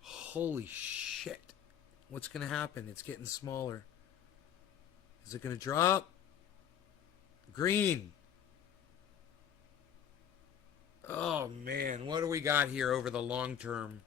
Holy shit. What's going to happen? It's getting smaller. Is it going to drop? Green. Oh, man. What do we got here over the long term?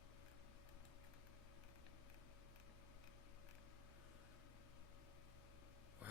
Wow,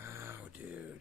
dude.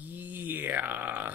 Yeah.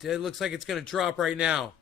It looks like it's going to drop right now.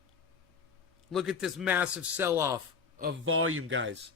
Look at this massive sell-off of volume, guys.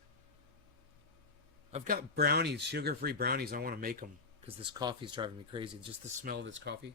I've got brownies, sugar-free brownies. I want to make them because this coffee is driving me crazy. Just the smell of this coffee.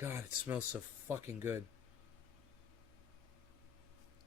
God, it smells so fucking good.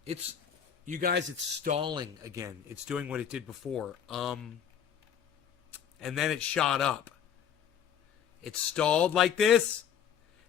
It's, you guys, it's stalling again. It's doing what it did before. And then it shot up. It stalled like this.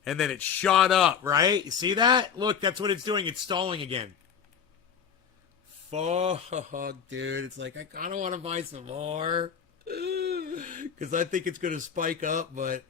And then it shot up, right? You see that? Look, that's what it's doing. It's stalling again. Fuck, dude. It's like, I kind of want to buy some more. Because I think it's going to spike up, but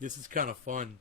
this is kind of fun.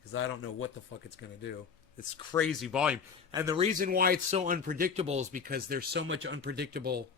Because I don't know what the fuck it's going to do. It's crazy volume. And the reason why it's so unpredictable is because there's so much unpredictable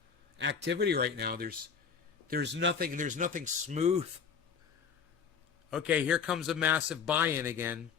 activity right now. There's nothing smooth. Okay, here comes a massive buy-in again.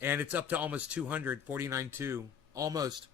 And it's up to almost 200, 49.2. Almost.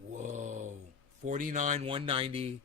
Whoa. 49,190.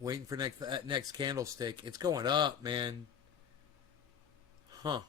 Waiting for next candlestick. It's going up, man. Huh.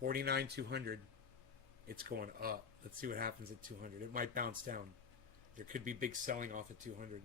49,200. It's going up. Let's see what happens at 200. It might bounce down. There could be big selling off at 200.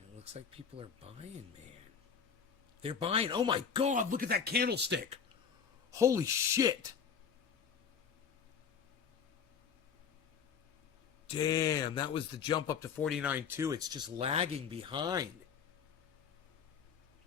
It looks like people are buying, man. They're buying. Oh my God, look at that candlestick. Holy shit. Damn, that was the jump up to 49.2. It's just lagging behind.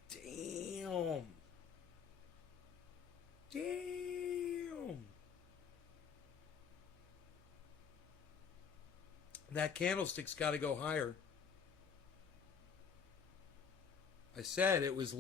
Damn. Damn. That candlestick's got to go higher. I said it was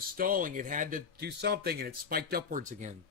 stalling. It had to do something, and it spiked upwards again.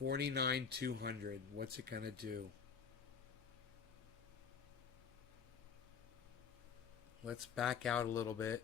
$49,200. What's it gonna do? Let's back out a little bit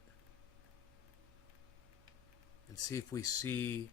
and see if we see.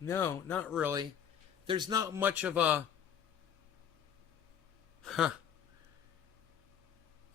No, not really. There's not much of a.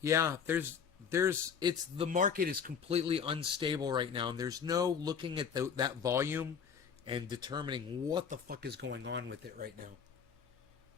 Yeah, it's the market is completely unstable right now, and there's no looking at that volume and determining what the fuck is going on with it right now.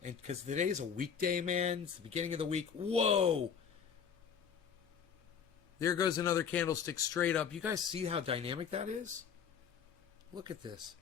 And because today's a weekday, man. It's the beginning of the week. Whoa! There goes another candlestick straight up. You guys see how dynamic that is? Look at this.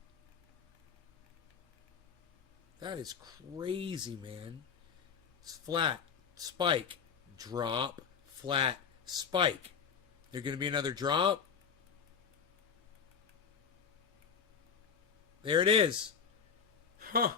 That is crazy, man. It's flat, spike, drop, flat, spike. There's going to be another drop. There it is. Huh.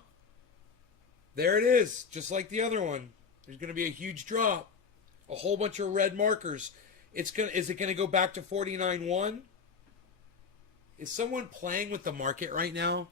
There it is. Just like the other one. There's going to be a huge drop. A whole bunch of red markers. Is it going to go back to 49.1? Is someone playing with the market right now?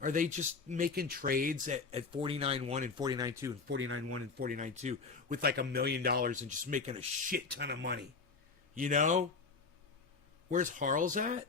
Are they just making trades at 49.1 and 49.2 and 49.1 and 49.2 with like $1 million and just making a shit ton of money? You know? Where's Harles at?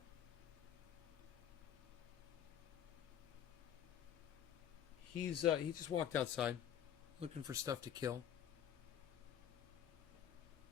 He just walked outside looking for stuff to kill.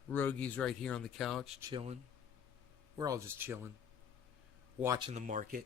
Rogi's right here on the couch chilling. We're all just chilling. Watching the market.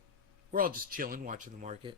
We're all just chilling watching the market.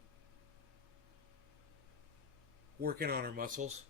Working on our muscles.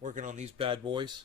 Working on these bad boys.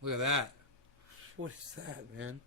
Look at that. What is that, man?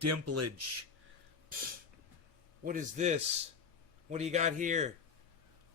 Dimplage. Pfft. What is this? What do you got here?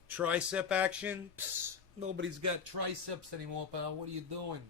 Tricep action? Psst, nobody's got triceps anymore, pal. What are you doing?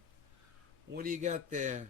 What do you got there?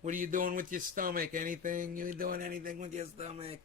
What are you doing with your stomach? Anything? You doing anything with your stomach?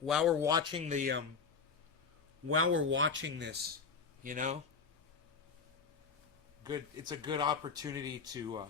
While we're watching this, you know, good. It's a good opportunity to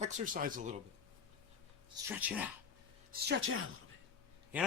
exercise a little bit, stretch it out. Stretch it out a little bit, you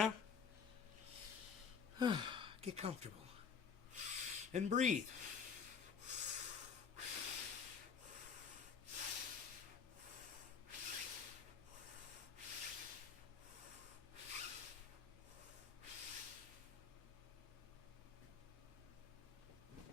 know? Get comfortable. And breathe.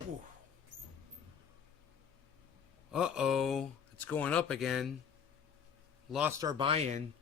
Ooh. Uh-oh. It's going up again. Lost our buy-in.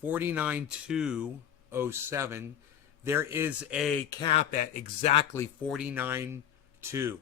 49,207. There is a cap at exactly 49.2.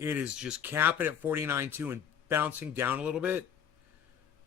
It is just capping at 49.2 and bouncing down a little bit.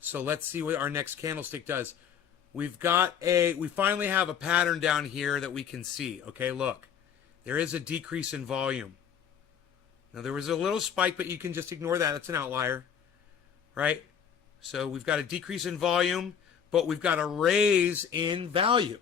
So let's see what our next candlestick does. We finally have a pattern down here that we can see. Okay, look. There is a decrease in volume. Now there was a little spike, but you can just ignore that. That's an outlier. Right? So we've got a decrease in volume, but we've got a raise in value.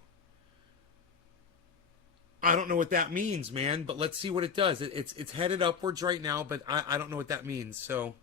I don't know what that means, man, but let's see what it does. It's headed upwards right now, but I don't know what that means. So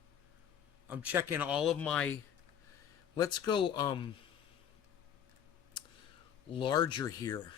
I'm checking all of my... Let's go larger here.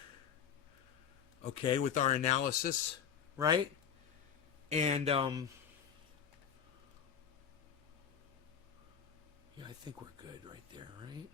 Okay, with our analysis, right? And yeah, I think we're good right there, right?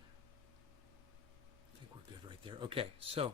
I think we're good right there. Okay, so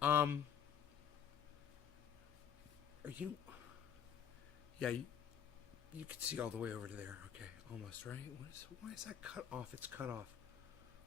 are you... Yeah, you can see all the way over to there. Okay, almost, right? Why is that cut off? It's cut off.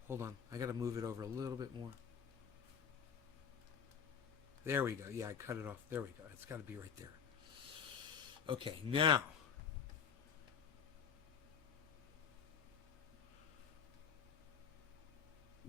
Hold on. I got to move it over a little bit more. There we go. Yeah, I cut it off. There we go. It's got to be right there. Okay, now.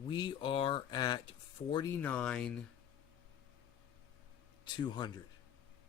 We are at 49,200.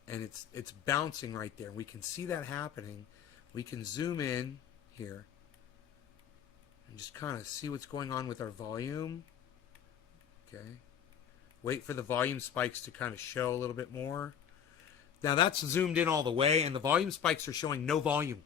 And it's bouncing right there. We can see that happening. We can zoom in here and just kind of see what's going on with our volume. Okay. Wait for the volume spikes to kind of show a little bit more. Now that's zoomed in all the way, and the volume spikes are showing no volume.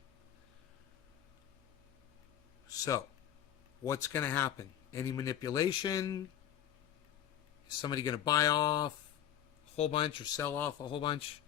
So, what's going to happen? Any manipulation? Is somebody going to buy off a whole bunch or sell off a whole bunch?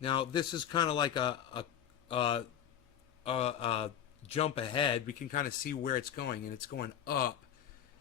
Now, this is kind of like a jump ahead. We can kind of see where it's going, and it's going up.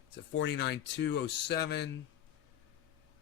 It's at 49,207,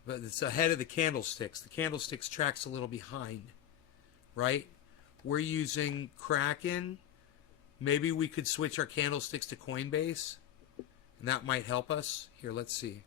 but it's ahead of the candlesticks. The candlesticks tracks a little behind, right? We're using Kraken. Maybe we could switch our candlesticks to Coinbase, and that might help us. Here, let's see.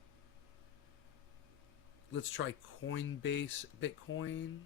Let's try Coinbase Bitcoin.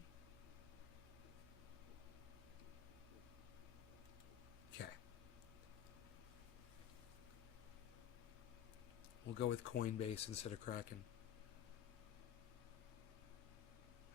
We'll go with Coinbase instead of Kraken.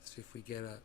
Let's see if we get a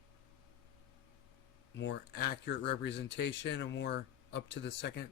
more accurate representation, a more up to the second.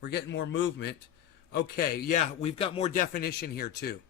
We're getting more movement. Okay, yeah, we've got more definition here too.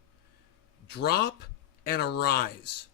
Drop and a rise.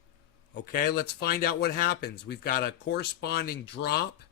Okay, let's find out what happens. We've got a corresponding drop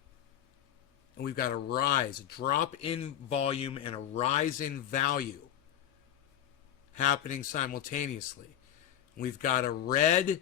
and we've got a rise. A drop in volume and a rise in value happening simultaneously. We've got a red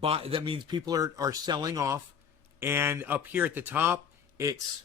buy, that means people are selling off, and up here at the top it's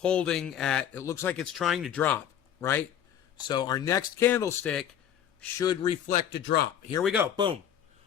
holding at, it looks like it's trying to drop, right? So our next candlestick should reflect a drop. Here we go. Boom.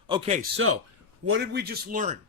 Okay, so what did we just learn?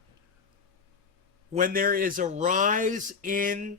When there is a rise in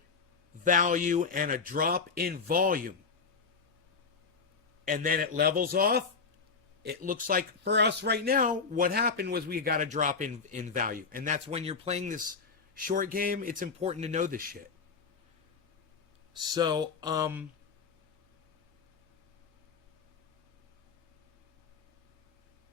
value and a drop in volume, and then it levels off, it looks like for us right now, what happened was we got a drop in value. And that's when you're playing this short game, it's important to know this shit. So,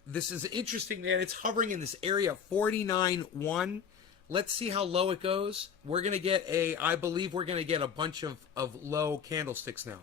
this is interesting, man. It's hovering in this area, 49.1. Let's see how low it goes. We're going to get I believe we're going to get a bunch of low candlesticks now.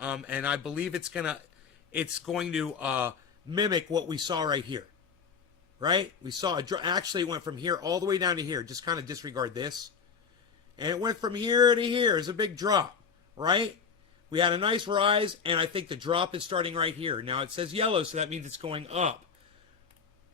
And I believe it's going to mimic what we saw right here. Right? We saw actually it went from here all the way down to here. Just kind of disregard this. And it went from here to here. It's a big drop. Right? We had a nice rise, and I think the drop is starting right here. Now it says yellow, so that means it's going up.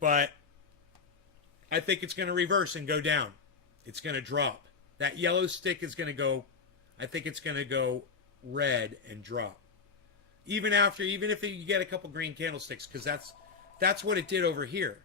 But I think it's going to reverse and go down. It's going to drop. That yellow stick is going to go, I think it's going to go red and drop. Even if you get a couple green candlesticks, because that's what it did over here.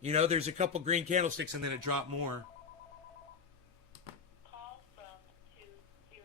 You know, there's a couple green candlesticks and then it dropped more. Call from 209719645.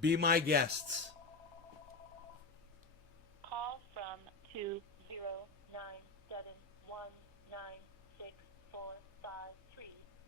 Be my guests. Call from 209719645.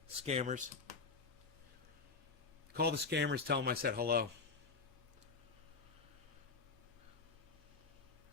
Scammers. Call the scammers, tell them I said hello.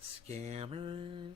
Scammers.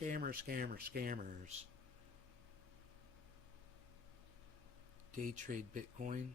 Scammers. Day trade Bitcoin.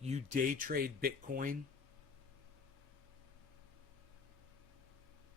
You day trade Bitcoin?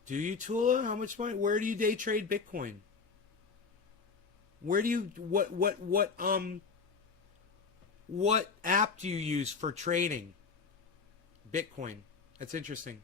Do you, Tula? How much money? Where do you day trade Bitcoin? Where do you what app do you use for trading Bitcoin? That's interesting.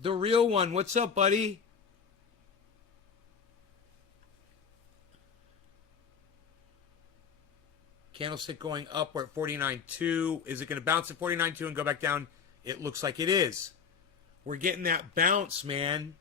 The real one. What's up, buddy? Candlestick going up. We're at 49.2. Is it going to bounce at 49.2 and go back down? It looks like it is. We're getting that bounce, man.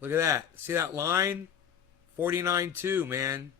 Look at that. See that line? 49.2, man.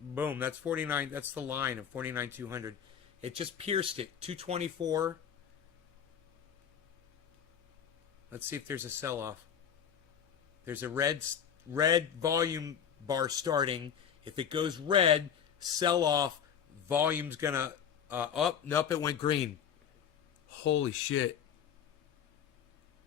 Boom. That's 49. That's the line of 49.200. It just pierced it. 224. Let's see if there's a sell-off. There's a red volume bar starting. If it goes red, sell-off. Volume's gonna up. Nope, it went green. Holy shit.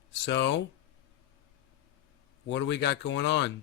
So, what do we got going on?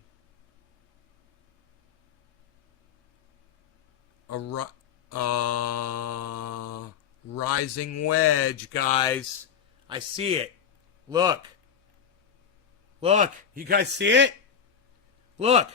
Rising wedge, guys. I see it. Look. Look. You guys see it? Look.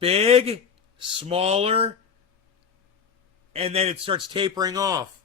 Big, smaller, and then it starts tapering off.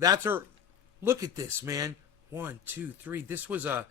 Look at this, man. 1, 2, 3. This was a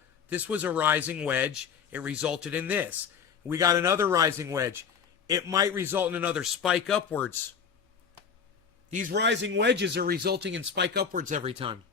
rising wedge. It resulted in this. We got another rising wedge. It might result in another spike upwards. These rising wedges are resulting in spike upwards every time.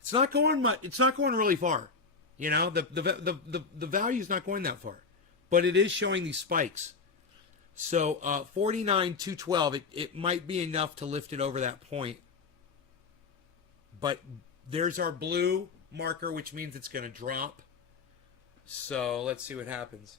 It's not going much. It's not going really far. You know, the value is not going that far, but it is showing these spikes. So 49,212. It might be enough to lift it over that point. But there's our blue marker, which means it's going to drop. So let's see what happens.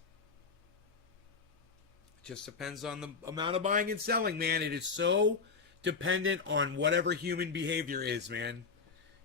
It just depends on the amount of buying and selling, man. It is so dependent on whatever human behavior is, man.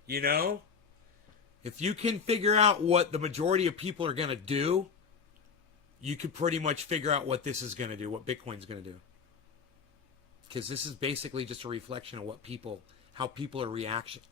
You know? If you can figure out what the majority of people are going to do, you could pretty much figure out what this is going to do, what Bitcoin's going to do. Because this is basically just a reflection of how people are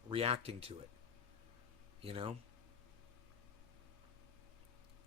reacting to it. You know?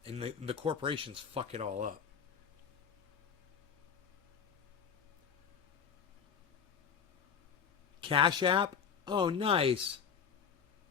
And the corporations fuck it all up. Cash App? Oh, nice.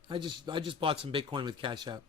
I just bought some Bitcoin with Cash App.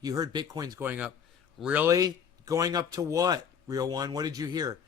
You heard Bitcoin's going up. Really? Going up to what? Real one, what did you hear?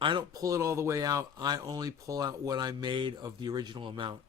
I don't pull it all the way out. I only pull out what I made of the original amount.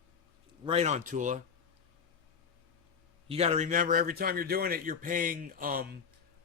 Right on, Tula. You got to remember, every time you're doing it, you're paying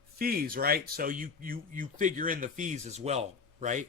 fees, right? So you figure in the fees as well, right?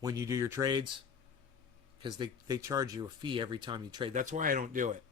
When you do your trades. Because they charge you a fee every time you trade. That's why I don't do it.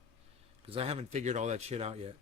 Because I haven't figured all that shit out yet.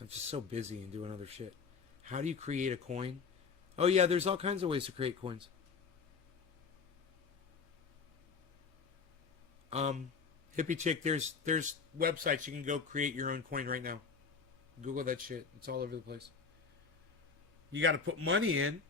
I'm just so busy and doing other shit. How do you create a coin? Oh yeah, there's all kinds of ways to create coins. Hippie chick, there's websites you can go create your own coin right now. Google that shit. It's all over the place. You got to put money in.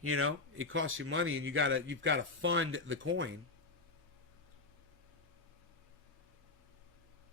You know, it costs you money, and you've got to fund the coin.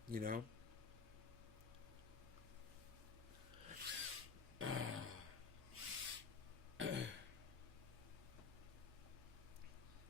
You know.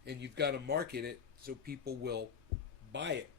And you've got to market it so people will buy it,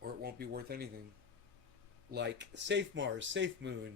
or it won't be worth anything. Like Safe Mars, Safe Moon,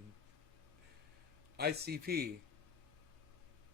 ICP,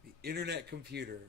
the Internet Computer,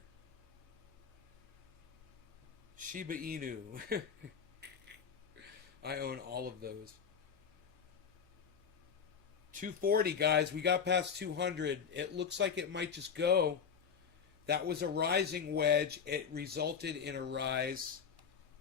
Shiba Inu. I own all of those. 240, guys. We got past 200. It looks like it might just go. That was a rising wedge. It resulted in a rise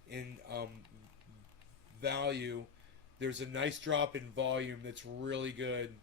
in value. There's a nice drop in volume that's really good.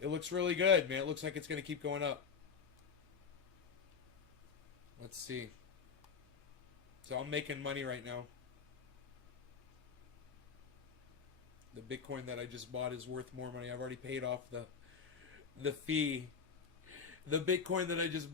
It looks really good, man. It looks like it's going to keep going up. Let's see. So I'm making money right now. The Bitcoin that I just bought is worth more money. I've already paid off the fee. The Bitcoin that I just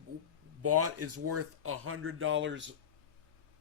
bought is worth $100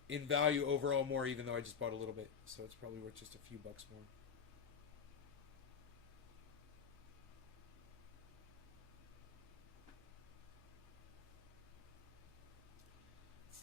in value overall more, even though I just bought a little bit. So it's probably worth just a few bucks more.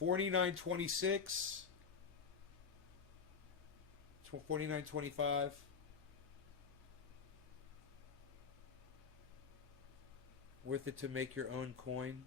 $49.26, $49.25. Worth it to make your own coin?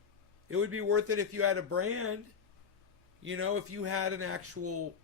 It would be worth it if you had a brand. You know, if you had an actual,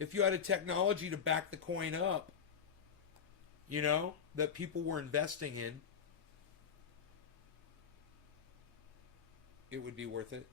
if you had a technology to back the coin up, you know, that people were investing in, it would be worth it.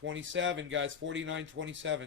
27, guys, 49.27.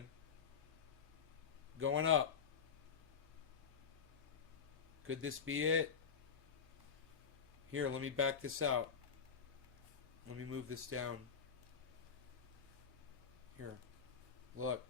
Going up. Could this be it? Here, let me back this out. Let me move this down. Here. Look.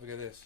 Look at this.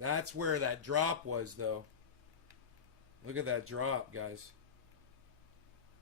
That's where that drop was, though. Look at that drop, guys.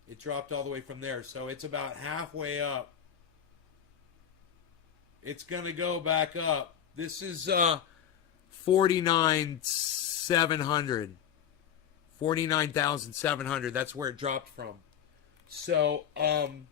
It dropped all the way from there, so it's about halfway up. It's going to go back up. This is 49,700. 49,700. That's where it dropped from. So, and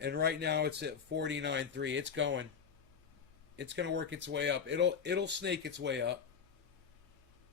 right now it's at 49.3. It's going. It's going to work its way up. It'll snake its way up.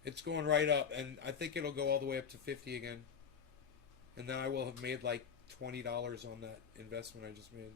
It's going right up, and I think it'll go all the way up to 50 again. And then I will have made like $20 on that investment I just made.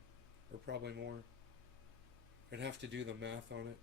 Or probably more. I'd have to do the math on it.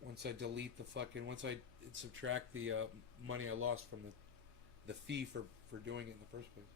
Once I delete the fucking... Once I subtract the money I lost from the fee for doing it in the first place.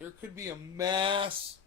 There could be a mass...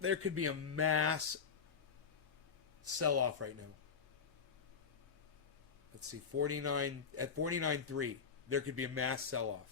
There could be a mass sell-off right now. Let's see, 49 at 49.3. There could be a mass sell-off.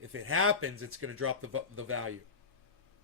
If it happens, it's going to drop the value.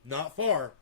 Not far,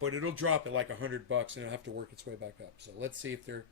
but it'll drop at like $100, and it'll have to work its way back up. So let's see if they're...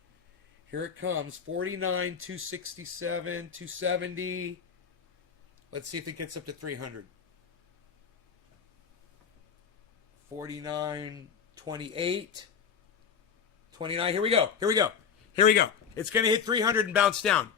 Here it comes, 49, 267, 270. Let's see if it gets up to 300. 49, 28, 29. Here we go. Here we go. Here we go. It's going to hit 300 and bounce down.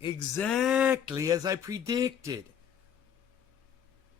Exactly as I predicted.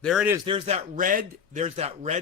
There it is. There's that red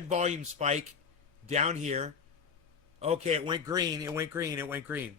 volume spike down here. Okay, it went green. It went green. It went green.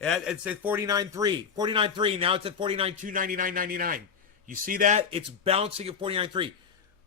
It's at 49.3. 49.3. Now it's at 49.2, 99.99. You see that? It's bouncing at 49.3.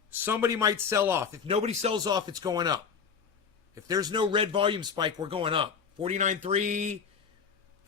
Somebody might sell off. If nobody sells off, it's going up. If there's no red volume spike, we're going up. 49.3.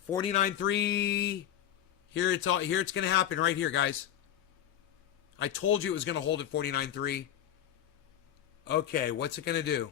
49.3. Here it's going to happen right here, guys. I told you it was going to hold at 49.3. Okay, what's it going to do?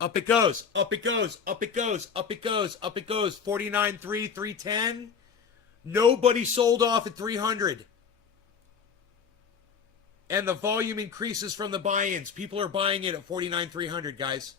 Up it goes. Up it goes. Up it goes. Up it goes. Up it goes. 49.3, 310. Nobody sold off at 300. And the volume increases from the buy-ins. People are buying it at 49,300, guys.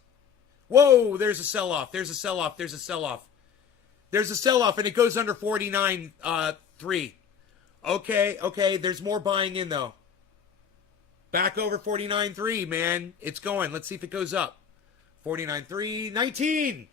Whoa, there's a sell-off. There's a sell-off. There's a sell-off. There's a sell-off, and it goes under 49.3. Okay, there's more buying in, though. Back over 49.3, man. It's going. Let's see if it goes up. 49.3, 19.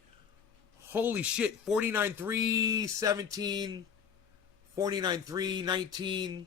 Holy shit, 49.3, 17. 49.3, 19.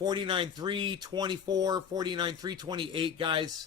49.3, 24. 49.3, 28, guys.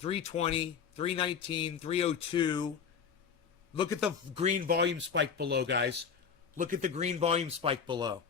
320, 319, 302. Look at the green volume spike below, guys. Look at the green volume spike below.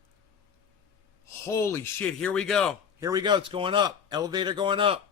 Holy shit, here we go. Here we go. It's going up. Elevator going up.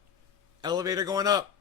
Elevator going up.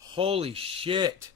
Holy shit.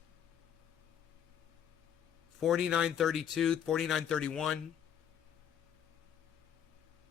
49.32, 49.31.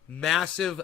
Massive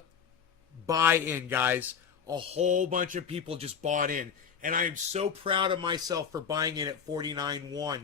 buy-in, guys. A whole bunch of people just bought in. And I am so proud of myself for buying in at 49.1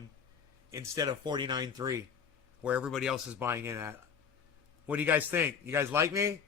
instead of 49.3, where everybody else is buying in at. What do you guys think? You guys like me?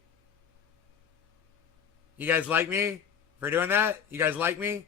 You guys like me for doing that? You guys like me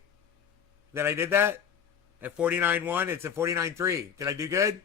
that I did that? At 49.1, it's at 49.3. Did I do good?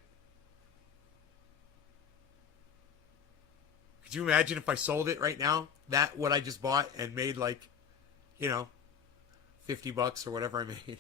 Could you imagine if I sold it right now? That what I just bought and made like, you know, $50 or whatever I made.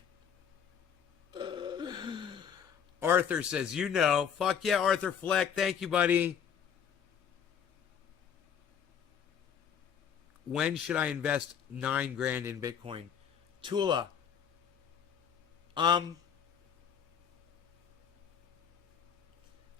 Arthur says, you know. Fuck yeah, Arthur Fleck. Thank you, buddy. When should I invest $9,000 in Bitcoin? Tula.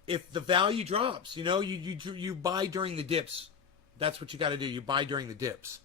If the value drops, you know, you buy during the dips. That's what you got to do. You buy during the dips.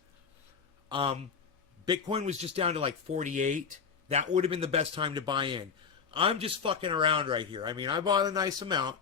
Bitcoin was just down to like 48. That would have been the best time to buy in. I'm just fucking around right here. I mean, I bought a nice amount,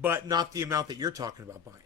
but not the amount that you're talking about buying.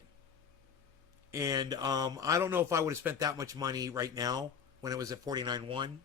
And I don't know if I would have spent that much money right now when it was at 49.1,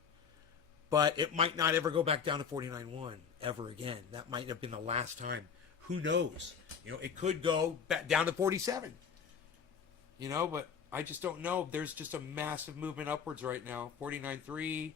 but it might not ever go back down to 49.1 ever again. That might have been the last time. Who knows? You know, it could go back down to 47. You know, but I just don't know. There's just a massive movement upwards right now. 49.3.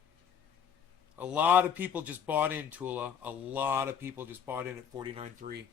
A lot of people just bought in, Tula. A lot of people just bought in at 49.3.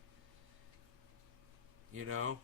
You know?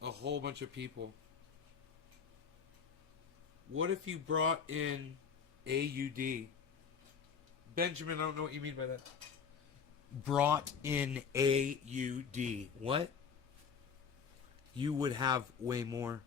A whole bunch of people. What if you brought in AUD? Benjamin, I don't know what you mean by that. Brought in AUD. What? You would have way more.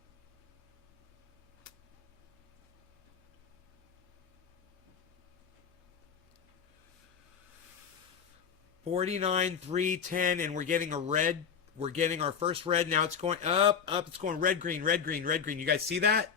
$49,310, and we're getting a red. We're getting our first red. Now it's going up, up. It's going red, green, red, green, red, green. You guys see that?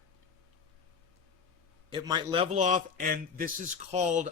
It might level off, and this is called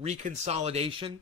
reconsolidation.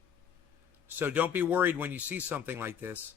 So don't be worried when you see something like this.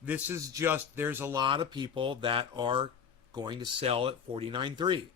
This is just, there's a lot of people that are going to sell at 49.3.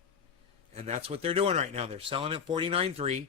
And that's what they're doing right now. They're selling at 49.3.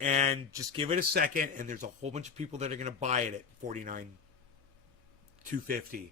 And just give it a second, and there's a whole bunch of people that are going to buy it at 49.250,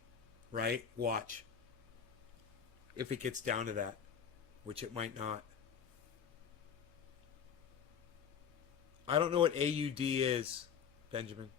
right? Watch. If it gets down to that, which it might not. I don't know what AUD is, Benjamin.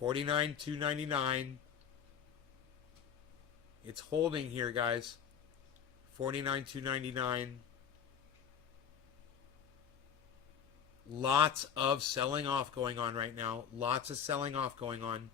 $49,299. It's holding here, guys. $49,299. Lots of selling off going on right now. Lots of selling off going on.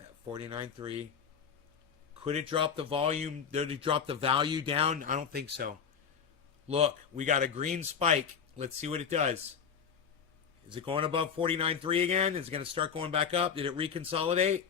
At 49.3. Could it drop the volume? Did it drop the value down? I don't think so. Look, we got a green spike. Let's see what it does. Is it going above 49.3 again? Is it going to start going back up? Did it reconsolidate?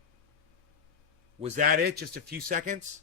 Was that it? Just a few seconds?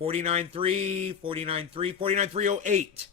49.3, 49.3, 49.308.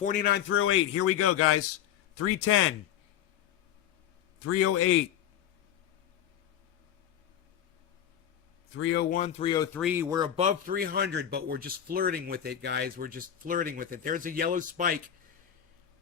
49.308. Here we go, guys. 310. 308. 301, 303. We're above 300, but we're just flirting with it, guys. We're just flirting with it. There's a yellow spike,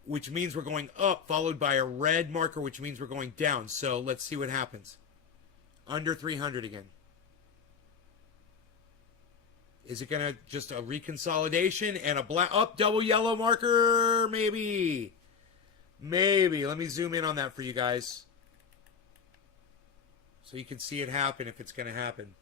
which means we're going up, followed by a red marker, which means we're going down. So let's see what happens. Under 300 again. Is it going to just a reconsolidation and a black up double yellow marker? Maybe. Maybe. Let me zoom in on that for you guys, so you can see it happen if it's going to happen.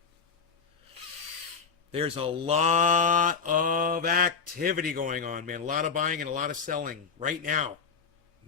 There's a lot of activity going on, man. A lot of buying and a lot of selling right now.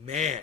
Man.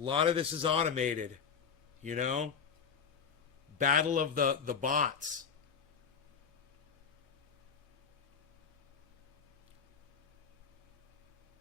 A lot of this is automated, you know? Battle of the bots.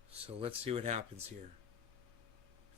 So let's see what happens here.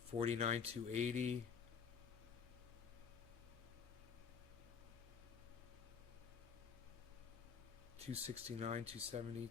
49,280. 269, 270.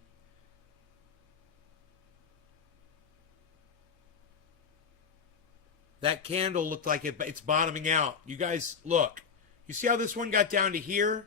That candle looked like it's bottoming out. You guys, look. You see how this one got down to here?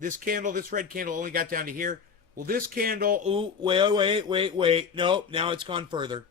This candle, this red candle only got down to here. Well, this candle, ooh, wait. Nope, now it's gone further.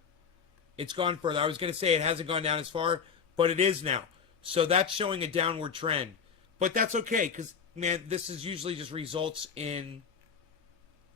It's gone further. I was going to say it hasn't gone down as far, but it is now. So that's showing a downward trend. But that's okay, because, man, this is usually just results in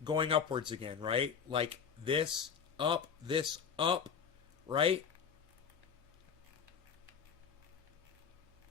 going upwards again, right? Like this, up, right?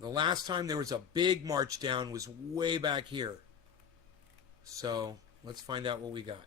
The last time there was a big march down was way back here. So let's find out what we got.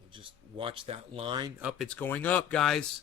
We'll just watch that line up. It's going up, guys.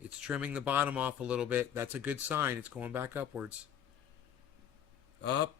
It's trimming the bottom off a little bit. That's a good sign. It's going back upwards. Up.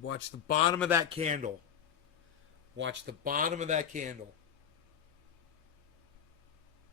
Watch the bottom of that candle. Watch the bottom of that candle.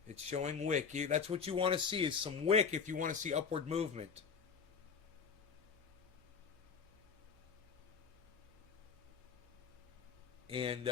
It's showing wick. That's what you want to see, is some wick if you want to see upward movement. And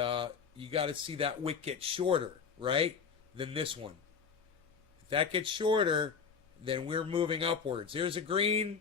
you got to see that wick get shorter, right, than this one. If that gets shorter, then we're moving upwards. Here's a green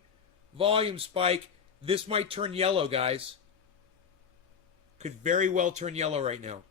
volume spike. This might turn yellow, guys. Could very well turn yellow right now.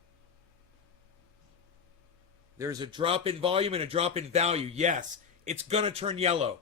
There's a drop in volume and a drop in value. Yes, it's going to turn yellow.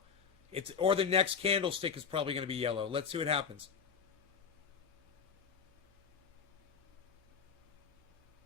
Or the next candlestick is probably going to be yellow. Let's see what happens.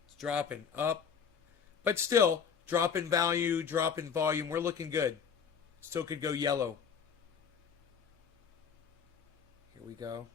It's dropping up. But still, drop in value, drop in volume. We're looking good. Still could go yellow. Here we go.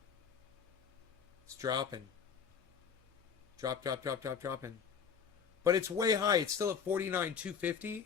It's dropping. Dropping. But it's way high. It's still at 49,250.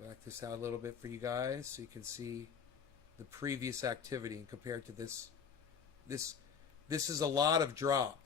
Back this out a little bit for you guys so you can see the previous activity and compared to this. This is a lot of drop.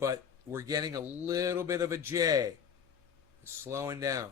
But we're getting a little bit of a J. Slowing down.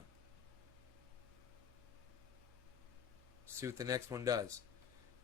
See what the next one does.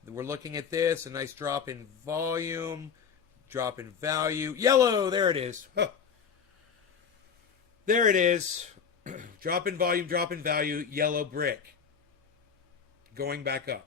We're looking at this, a nice drop in volume, drop in value. Yellow, there it is. Huh. There it is. Drop in volume, drop in value, yellow brick. Going back up.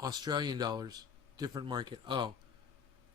Australian dollars, different market. Oh,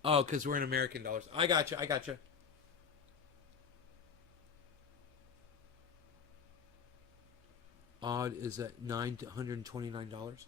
because we're in American dollars. I gotcha. Odd is at $929.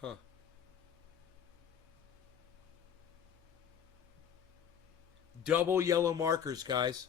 Huh. Double yellow markers, guys.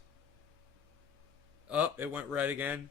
Oh, it went red again.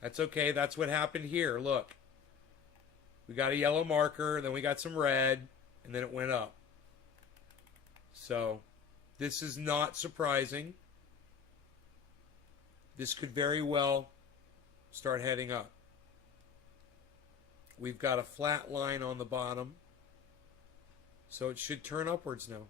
That's okay. That's what happened here. Look. We got a yellow marker, then we got some red, and then it went up. So, this is not surprising. This could very well start heading up. We've got a flat line on the bottom, so it should turn upwards now.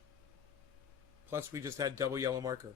Plus, we just had double yellow marker.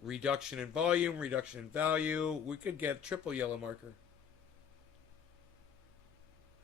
Reduction in volume, reduction in value. We could get triple yellow marker.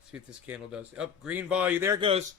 See what this candle does. Oh, green volume. There it goes.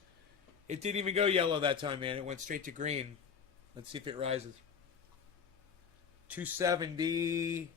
It didn't even go yellow that time, man. It went straight to green. Let's see if it rises. 270.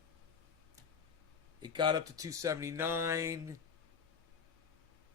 It got up to 279.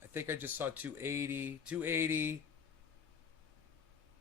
I think I just saw 280. 280.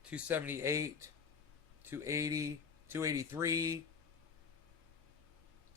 278. 280. 283.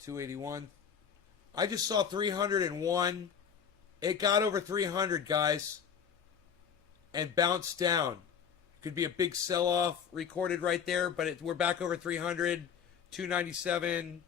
281. I just saw 301. It got over 300, guys, and bounced down. Could be a big sell-off recorded right there, but we're back over 300, 297,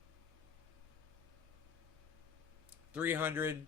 300.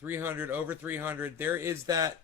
$300, over 300. There is that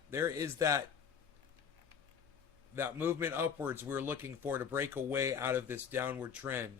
that movement upwards we're looking for to break away out of this downward trend.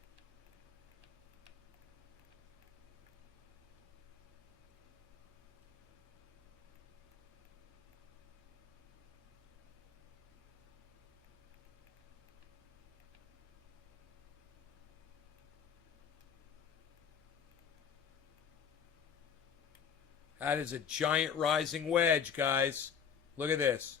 That is a giant rising wedge, guys. Look at this.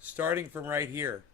Starting from right here.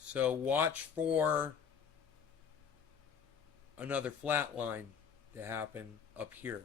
So watch for another flat line to happen up here.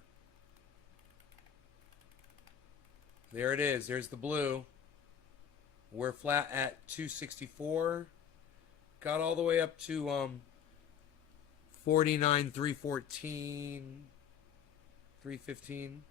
There it is. There's the blue. We're flat at 264. Got all the way up to 49, 314, 315.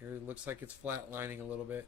Here it looks like it's flatlining a little bit.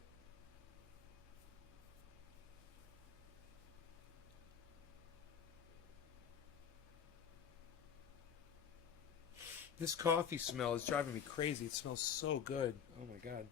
This coffee smell is driving me crazy. It smells so good. Oh my God.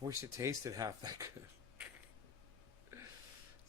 I wish it tasted half that good.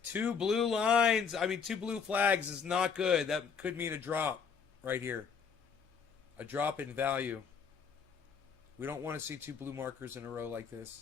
Two blue lines, two blue flags is not good. That could mean a drop right here. A drop in value. We don't want to see two blue markers in a row like this.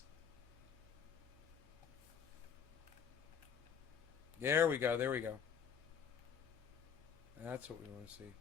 There we go, there we go. That's what we want to see.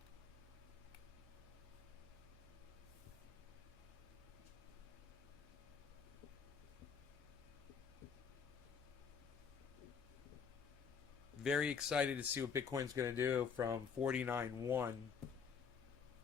Very excited to see what Bitcoin's going to do from 49.1,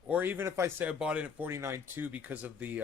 or even if I say I bought it at 49.2 because of the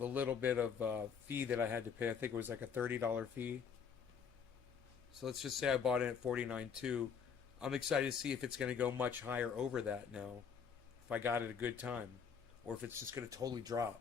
little bit of fee that I had to pay. I think it was like a $30 fee. So let's just say I bought it at 49.2. I'm excited to see if it's going to go much higher over that now, if I got it a good time, or if it's just going to totally drop.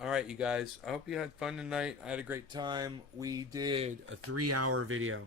Alright, you guys. I hope you had fun tonight. I had a great time. We did a 3-hour video.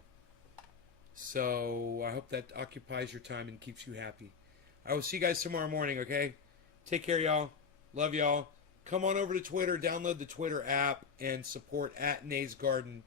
So I hope that occupies your time and keeps you happy. I will see you guys tomorrow morning, okay? Take care, y'all. Love y'all. Come on over to Twitter. Download the Twitter app and support @NaysGarden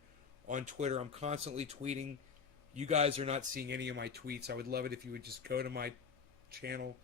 on Twitter. I'm constantly tweeting. You guys are not seeing any of my tweets. I would love it if you would just go to my channel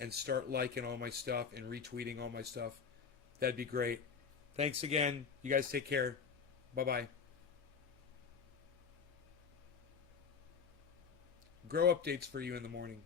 and start liking all my stuff and retweeting all my stuff. That'd be great. Thanks again. You guys take care. Bye-bye. Grow updates for you in the morning.